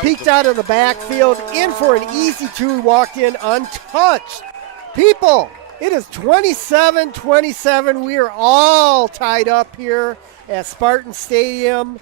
peeked out of the backfield, in for an easy 2. He walked in untouched. People, it is 27-27. We are all tied up here at Spartan Stadium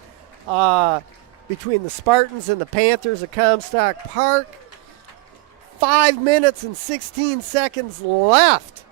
between the Spartans and the Panthers at Comstock Park. 5 minutes and 16 seconds left.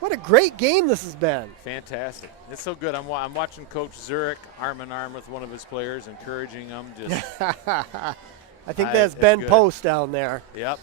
What a great game this has been. Fantastic. It's so good. I'm watching Coach Zurich arm in arm with one of his players, encouraging him. I think that's Ben Post down there. Yep.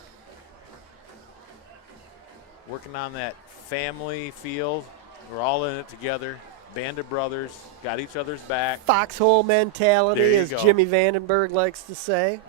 Working on that family field. We're all in it together. Band of brothers. Got each other's back. Foxhole mentality, as Jimmy Vandenberg likes to say.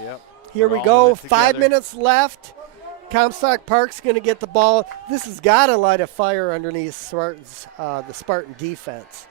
Yep. Here we go. 5 minutes left. Comstock Park's going to get the ball. This has got to light a fire underneath Spartans, the Spartan defense.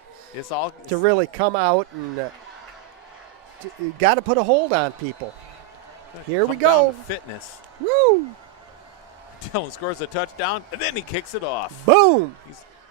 To really come out and got to put a hold on people. Here we go. Fitness. Woo! Dylan scores a touchdown, and then he kicks it off. Boom!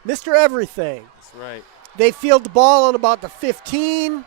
Mr. Everything. That's right. They field the ball on about the 15.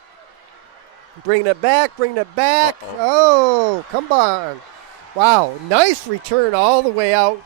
Bringing it back, Uh-oh. Oh, come on. Wow, nice return all the way out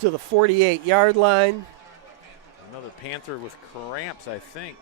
to the 48-yard line. Another Panther with cramps, I think.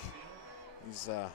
He's a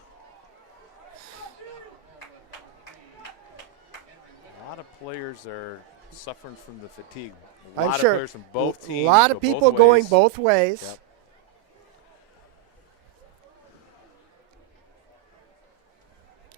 lot of players are suffering from the fatigue. A lot I'm of sure. players from both teams. A lot of go people both going ways. both ways. Yep.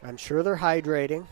I'm sure they're hydrating.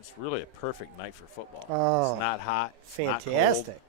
It's really a perfect night for football. Oh, it's not hot. fantastic.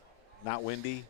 Not cold, not windy.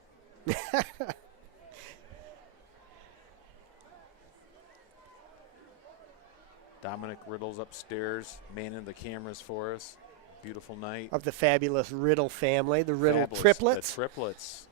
Dominic Riddle's upstairs, manning the cameras for us. Beautiful night. Of the fabulous Riddle family, the Riddle Fabulous. triplets. The triplets.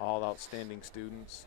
All outstanding students.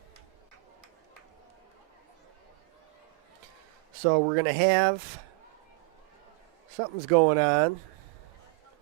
So we're going to have something's going on.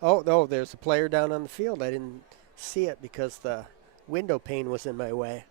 Oh, no, there's a player down on the field. I didn't see it because the window pane was in my way.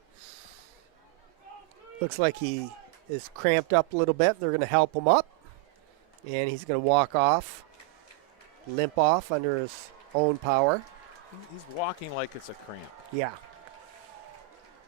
Looks like he is cramped up a little bit. They're going to help him up, and he's going to walk off, limp off under his own power. He's walking like it's a cramp. Yeah.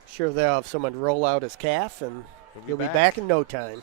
Sure, they'll have someone roll out his calf, and he'll be back. back in no time.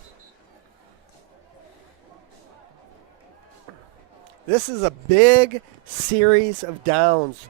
This is a big series of downs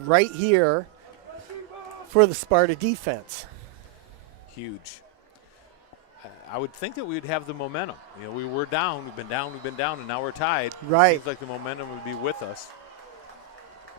right here for the Sparta defense. Huge. I would think that we would have the momentum. You know, we were down, we've been down, and now we're tied. Right. Seems like the momentum would be with us.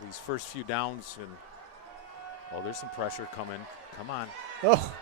These first few downs, and there's some pressure coming. Come on. Oh.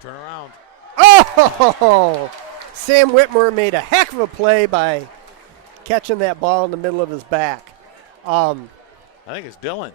Turn around. Oh! Sam Whitmore made a heck of a play by catching that ball in the middle of his back. I think it's Dylan.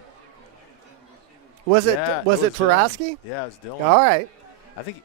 Was it Dylan. Tarosky? Yeah, it was Dylan. All right. I think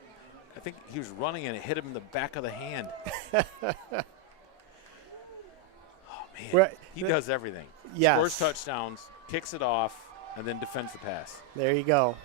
he was running and it hit him in the back of the hand. Man, Right. he does everything. Yes. Scores touchdowns, kicks it off, and then defends the pass. There you go.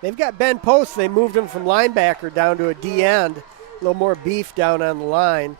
They've got Ben Post. They moved him from linebacker down to a D end. A little more beef down on the line.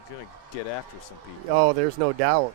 He's going to get after some people. Oh, there's no doubt.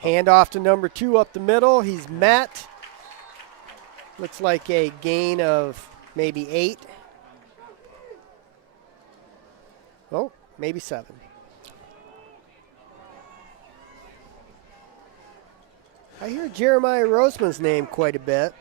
Hand off to number 2 up the middle. He's met. Looks like a gain of maybe 8. Oh, maybe 7. I hear Jeremiah Roseman's name quite a bit.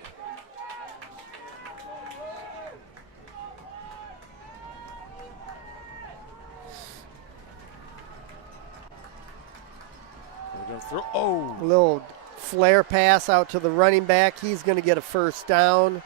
We're going to throw. Oh! A little flare pass out to the running back. He's going to get a first down.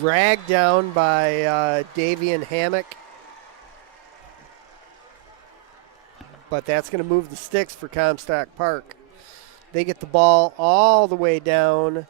Dragged down by Davian Hammock. But that's going to move the sticks for Comstock Park. They get the ball all the way down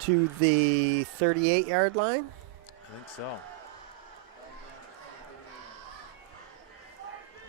to the 38-yard line. I think so.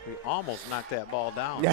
We almost knocked that ball down.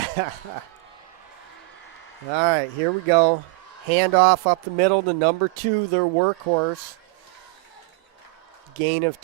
All right, here we go. Handoff up the middle to number 2, their workhorse. Gain of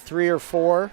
3 or 4.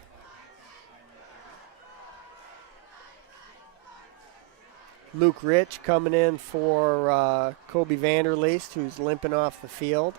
Luke Rich coming in for Kobe Vanderleest, who's limping off the field.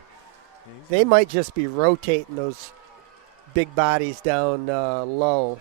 They might just be rotating those big bodies down low,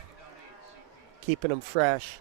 keeping them fresh.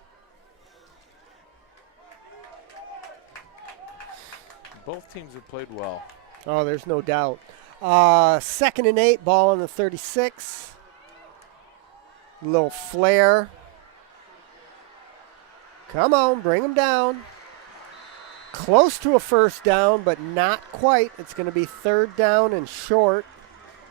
Both teams have played well. Oh, there's no doubt. 2nd and 8, ball on the 36. Little flare. Come on, bring them down. Close to a first down, but not quite. It's going to be 3rd down and short.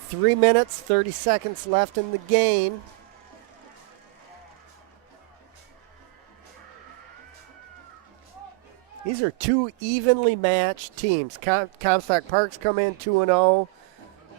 3 minutes, 30 seconds left in the game. These are 2 evenly matched teams. Comstock Park's come in 2-0.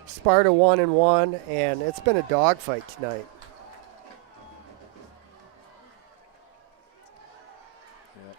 Sparta 1-1, and it's been a dogfight tonight.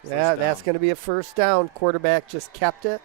Yeah, that's going to be a first down. Quarterback just kept it.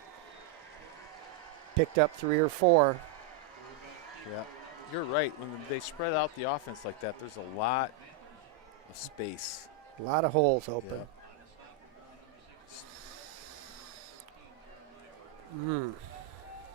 Picked up 3 or 4. Yeah, you're right. When they spread out the offense like that, there's a lot of space. A lot of holes open.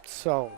So,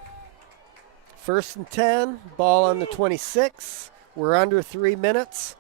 1st and 10, ball on the 26. We're under 3 minutes.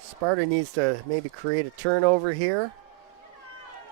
Sparta needs to maybe create a turnover here.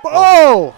Oh!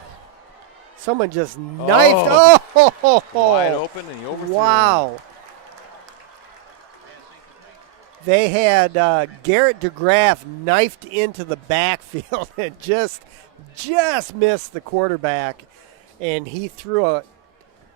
Someone just knifed. Oh! Wide open, and he overthrew. Wow. They had Garrett DeGraff knifed into the backfield and just missed the quarterback. And he threw a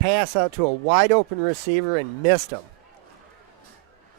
pass out to a wide open receiver and missed him.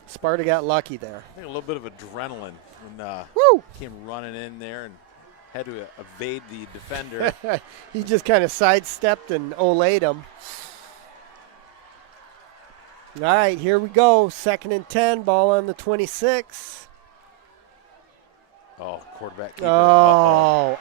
Sparta got lucky there. I think a little bit of adrenaline when came running in there and had to evade the defender. He just kind of sidestepped and olayed him. All right, here we go. 2nd and 10, ball on the 26. Oh, quarterback keeper.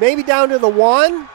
Maybe down to the 1.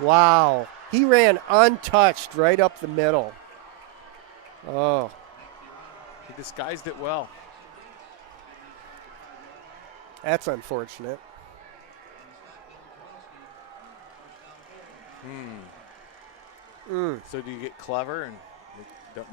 Wow. He ran untouched right up the middle. Oh. He disguised it well. That's unfortunate. So do you get clever and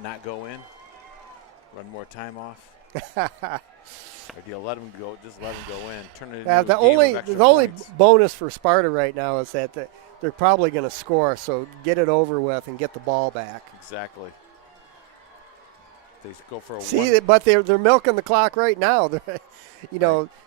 not go in? Run more time off? Or do you let him go? Just let him go in. Turn it into The only bonus for Sparta right now is that they're probably going to score. So get it over with and get the ball back. Exactly. They go for but they're milking the clock right now.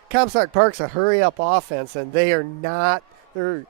Comstock Park's a hurry-up offense, and they are not. They're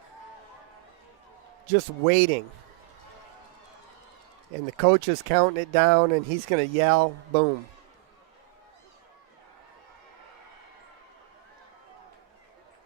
just waiting. And the coach is counting it down, and he's going to yell, boom.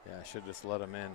Yeah, I should just let him in.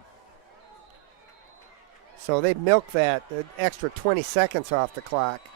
So they milked that extra 20 seconds off the clock.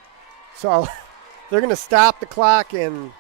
So they're going to stop the clock and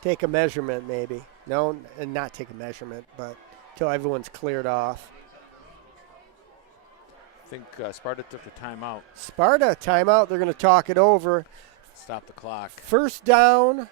take a measurement maybe. No, and not take a measurement, but until everyone's cleared off. I think Sparta took a timeout. Sparta, timeout. They're going to talk it over. Stop the clock. First down.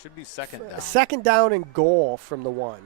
Should be second down. Second down and goal from the 1.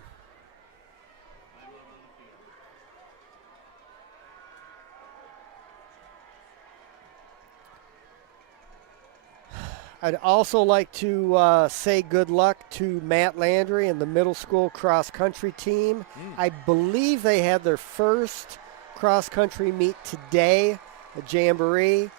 I'd also like to say good luck to Matt Landry and the middle school cross-country team. I believe they had their first cross-country meet today, a jamboree.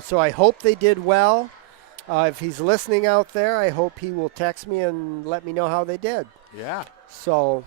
So I hope they did well. If he's listening out there, I hope he will text me and let me know how they did. Yeah. So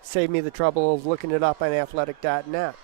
save me the trouble of looking it up on athletic.net.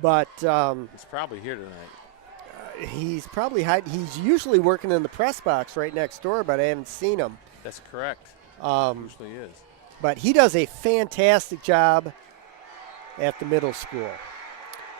But he's probably here tonight. He's he's usually working in the press box right next door, but I haven't seen him. That's correct. Usually is. But he does a fantastic job at the middle school.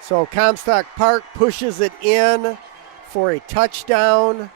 So Comstock Park pushes it in for a touchdown.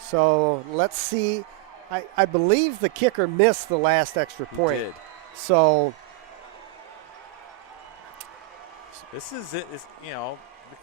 So let's see. I believe the kicker missed the last extra point. He did. So this is it. It's,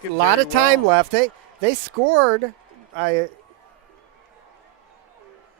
a lot of time left. They scored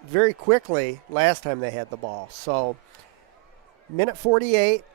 very quickly last time they had the ball. So minute 48.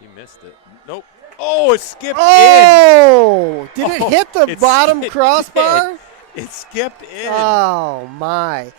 He missed it. Nope. Oh, it skipped in. Oh, did it hit the bottom crossbar? It skipped in. Oh, my.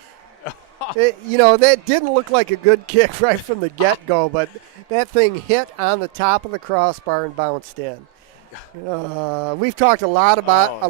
That didn't look like a good kick right from the get-go, but that thing hit on the top of the crossbar and bounced in. We've talked a lot about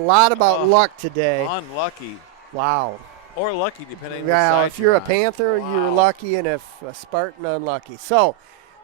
luck today. Unlucky. Wow. Or lucky, depending on what side if you're a on. Panther, you're lucky, and if a Spartan, unlucky. So,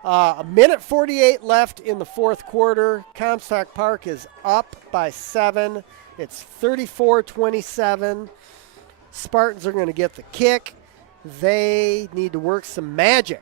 a minute 48 left in the fourth quarter. Comstock Park is up by 7. It's 34-27. Spartans are going to get the kick. They need to work some magic.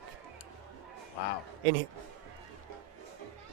Wow. And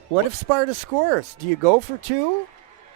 what if Sparta scores? Do you go for 2?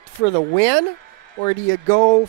for the win, or do you go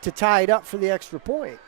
to tie it up for the extra point?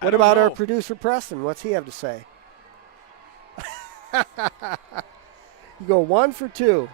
What about our producer Preston? What's he have to say? You go 1 for 2.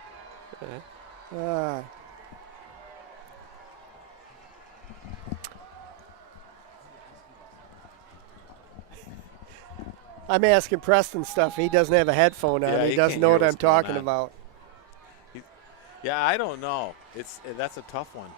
I'm asking Preston stuff. He doesn't have a headphone on. Yeah, he doesn't know what I'm talking about. Yeah, I don't know. That's a tough one.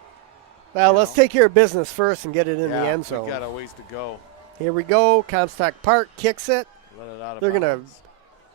Well, let's take care of business first and get it in the end zone. We got a ways to go. Here we go. Comstock Park kicks it. Let it out of They're going bounds. to.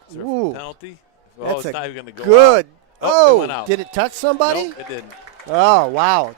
Is there a penalty? That's it's not even going to go good. out. It went out. Did it touch somebody? Nope, it didn't. Oh, wow.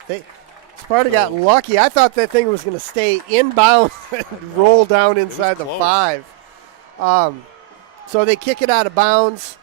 Sparta got lucky. I thought that thing was going to stay inbound and roll down inside the 5. So they kick it out of bounds,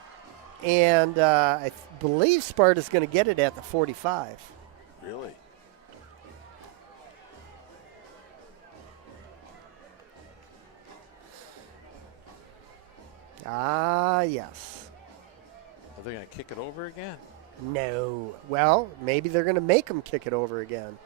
and I believe Sparta's going to get it at the 45. Really? Yes. Are they going to kick it over again? No. Well, maybe they're going to make them kick it over again.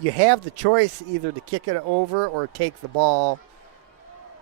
You have the choice either to kick it over or take the ball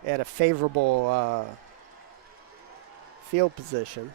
at a favorable field position.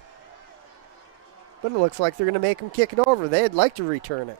But it looks like they're going to make them kick it over. They'd like to return it.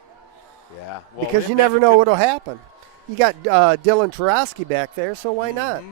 Yeah. Well, because you never know what will happen. You got Dylan Tarowski back there, so why not?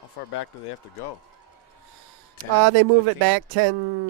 How far back do they have to go? 10, they move 15? it back 10,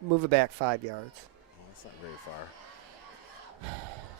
move it back 5 yards. Well, that's not very far.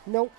Nope.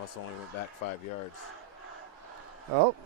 Must only went back 5 yards. Oh,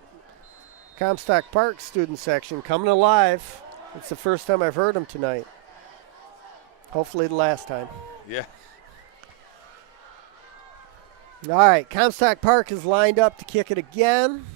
Comstock Park student section coming alive. It's the first time I've heard them tonight. Hopefully the last time. Yeah. All right, Comstock Park is lined up to kick it again.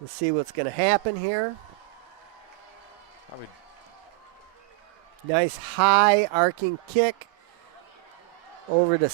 Let's see what's going to happen here. Probably. Nice high arcing kick over to,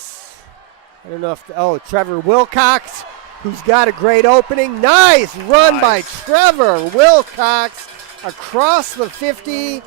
I don't know if, Trevor Wilcox, who's got a great opening. Nice run by Trevor Wilcox across the 50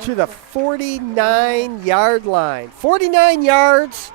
to the 49-yard line. 49 yards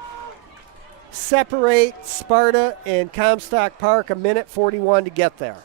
separate Sparta and Comstock Park, 1:41 to get there.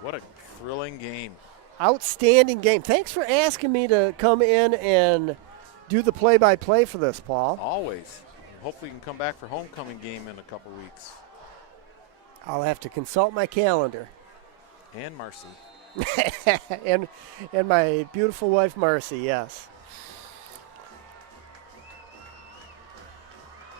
What a thrilling game. Outstanding game. Thanks for asking me to come in and do the play-by-play for this, Paul. Always. Hopefully you can come back for homecoming game in a couple weeks. I'll have to consult my calendar. And Marcy. and my beautiful wife, Marcy, yes.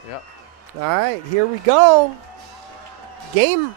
Yep. All right, here we go. Game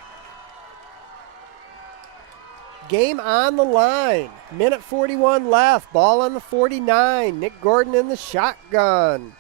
on the line. 1:41 left. Ball on the 49. Nick Gordon in the shotgun.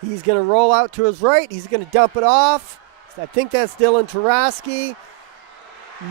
He's going to roll out to his right. He's going to dump it off. I think that's Dylan Tarowski.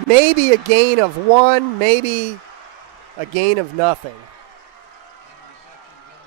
Maybe a gain of 1, maybe a gain of nothing.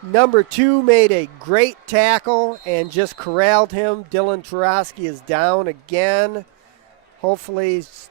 Number 2 made a great tackle and just corralled him. Dylan Tarowski is down again. Hopefully he's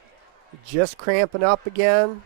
just cramping up again.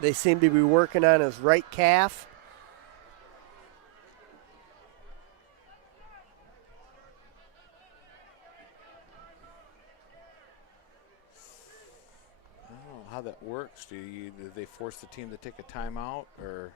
They seem to be working on his right calf. I don't know how that works. Do they force the team to take a timeout, or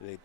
do they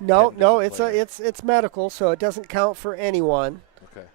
No, it's medical, so it doesn't count for anyone. Okay.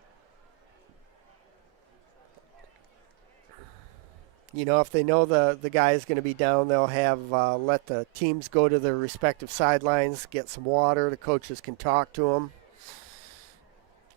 You know, if they know the guy is going to be down, they'll have let the teams go to their respective sidelines, get some water. The coaches can talk to them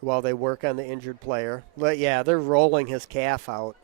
while they work on the injured player. But, yeah, they're rolling his calf out.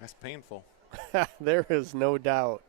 That's painful. There is no doubt.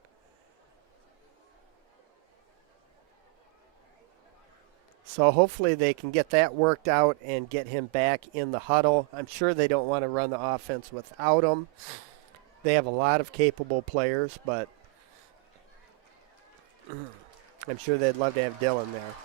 So hopefully they can get that worked out and get him back in the huddle. I'm sure they don't want to run the offense without him. They have a lot of capable players, but I'm sure they'd love to have Dylan there.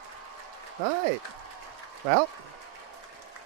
All right. Well,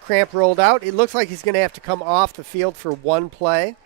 cramp rolled out. It looks like he's going to have to come off the field for one play.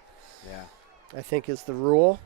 Yeah. I think is the rule.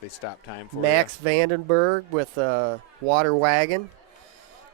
They stop time for Max Vandenberg with a water wagon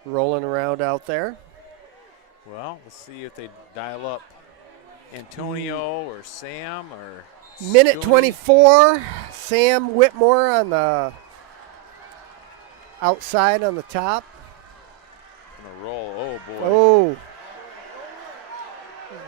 rolling around out there. Well, let's see if they dial up Antonio or Sam or Minute Scooney. 24. Sam Whitmore on the outside on the top. Gonna roll. Oh, boy. Oh.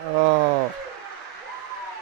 Oh.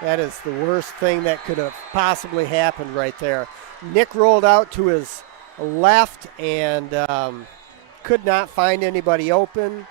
That is the worst thing that could have possibly happened right there. Nick rolled out to his left and could not find anybody open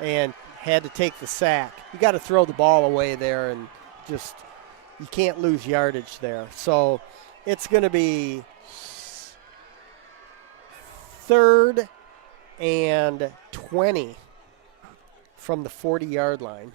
and had to take the sack. You got to throw the ball away there and just, you can't lose yardage there. So it's going to be 3rd and 20 from the 40-yard line.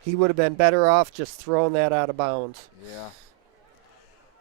He would have been better off just throwing that out of bounds. Yeah.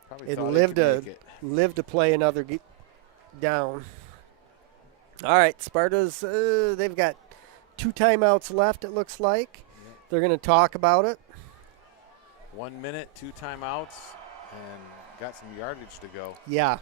Probably And thought he live could make it. to play another down. All right, Sparta's, they've got 2 timeouts left, it looks like. Yep. They're going to talk about it. 1 minute, 2 timeouts, and got some yardage to go. Yeah.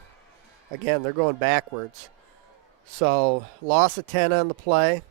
Again, they're going backwards. So, loss of 10 on the play.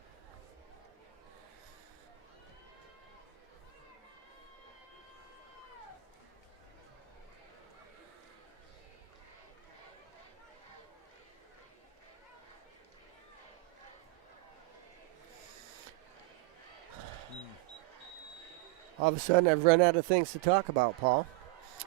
All of a sudden, I've run out of things to talk about, Paul.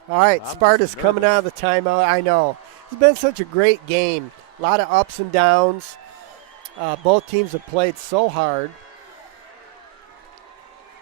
All right, I'm Sparta's just coming out of the timeout. I know. It's been such a great game. A lot of ups and downs. Both teams have played so hard.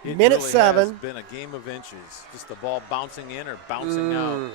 It Minute really 7. has been a game of inches. Just the ball bouncing in or bouncing out.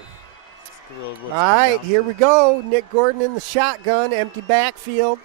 That's really what it's All come right, down here to. we go. Nick Gordon in the shotgun, empty backfield.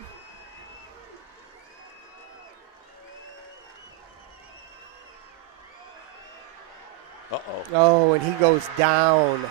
Uh-oh. Oh, and he goes down.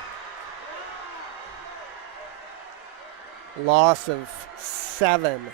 Loss of 7.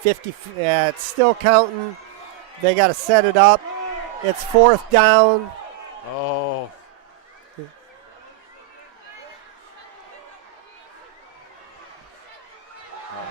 50. It's still counting. They got to set it up. It's 4th down. Oh.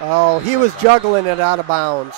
Oh, he was juggling it out of bounds.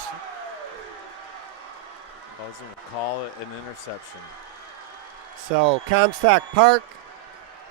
Doesn't call it an interception. So Comstock Park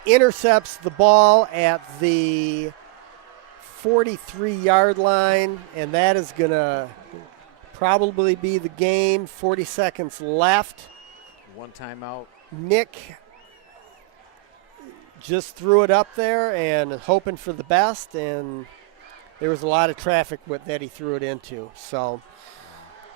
intercepts the ball at the 43-yard line, and that is going to probably be the game. 40 seconds left. 1 timeout. Nick just threw it up there and hoping for the best, and there was a lot of traffic that he threw it into. So,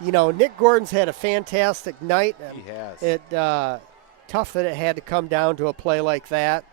you know, Nick Gordon's had a fantastic night. He has. Tough that it had to come down to a play like that.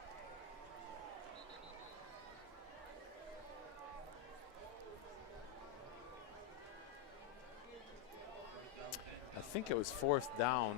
I think it was 4th down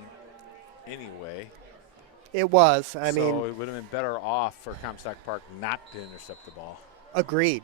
anyway. It was. I so mean, it would have been better off for Comstock Park not to intercept the ball. Agreed.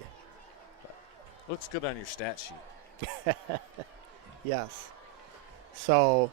Looks good on your stat sheet. Yes. So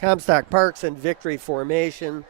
Comstock Park's in victory formation.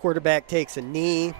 Quarterback takes a knee.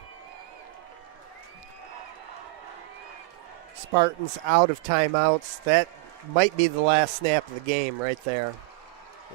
Spartans out of timeouts. That might be the last snap of the game right there.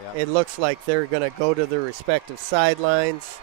Yeah. It looks like they're going to go to their respective sidelines.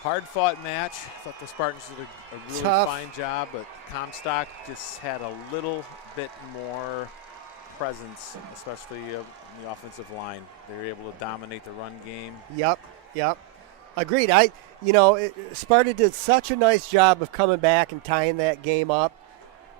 Hard-fought match. I thought the Spartans did a really Tough. fine job, but Comstock just had a little bit more presence, especially in the offensive line. They were able to dominate the run game. Yep. Agreed. Sparta did such a nice job of coming back and tying that game up.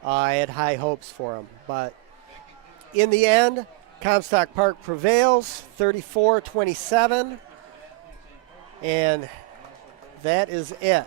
I had high hopes for them. But in the end, Comstock Park prevails 34-27. And that is it.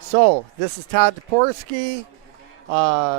So this is Todd Toporski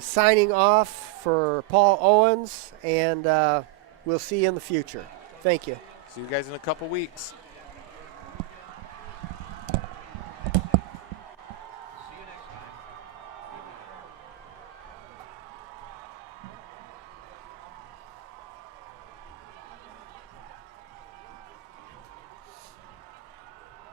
signing off for Paul Owens, and we'll see you in the future. Thank you. See you guys in a couple weeks.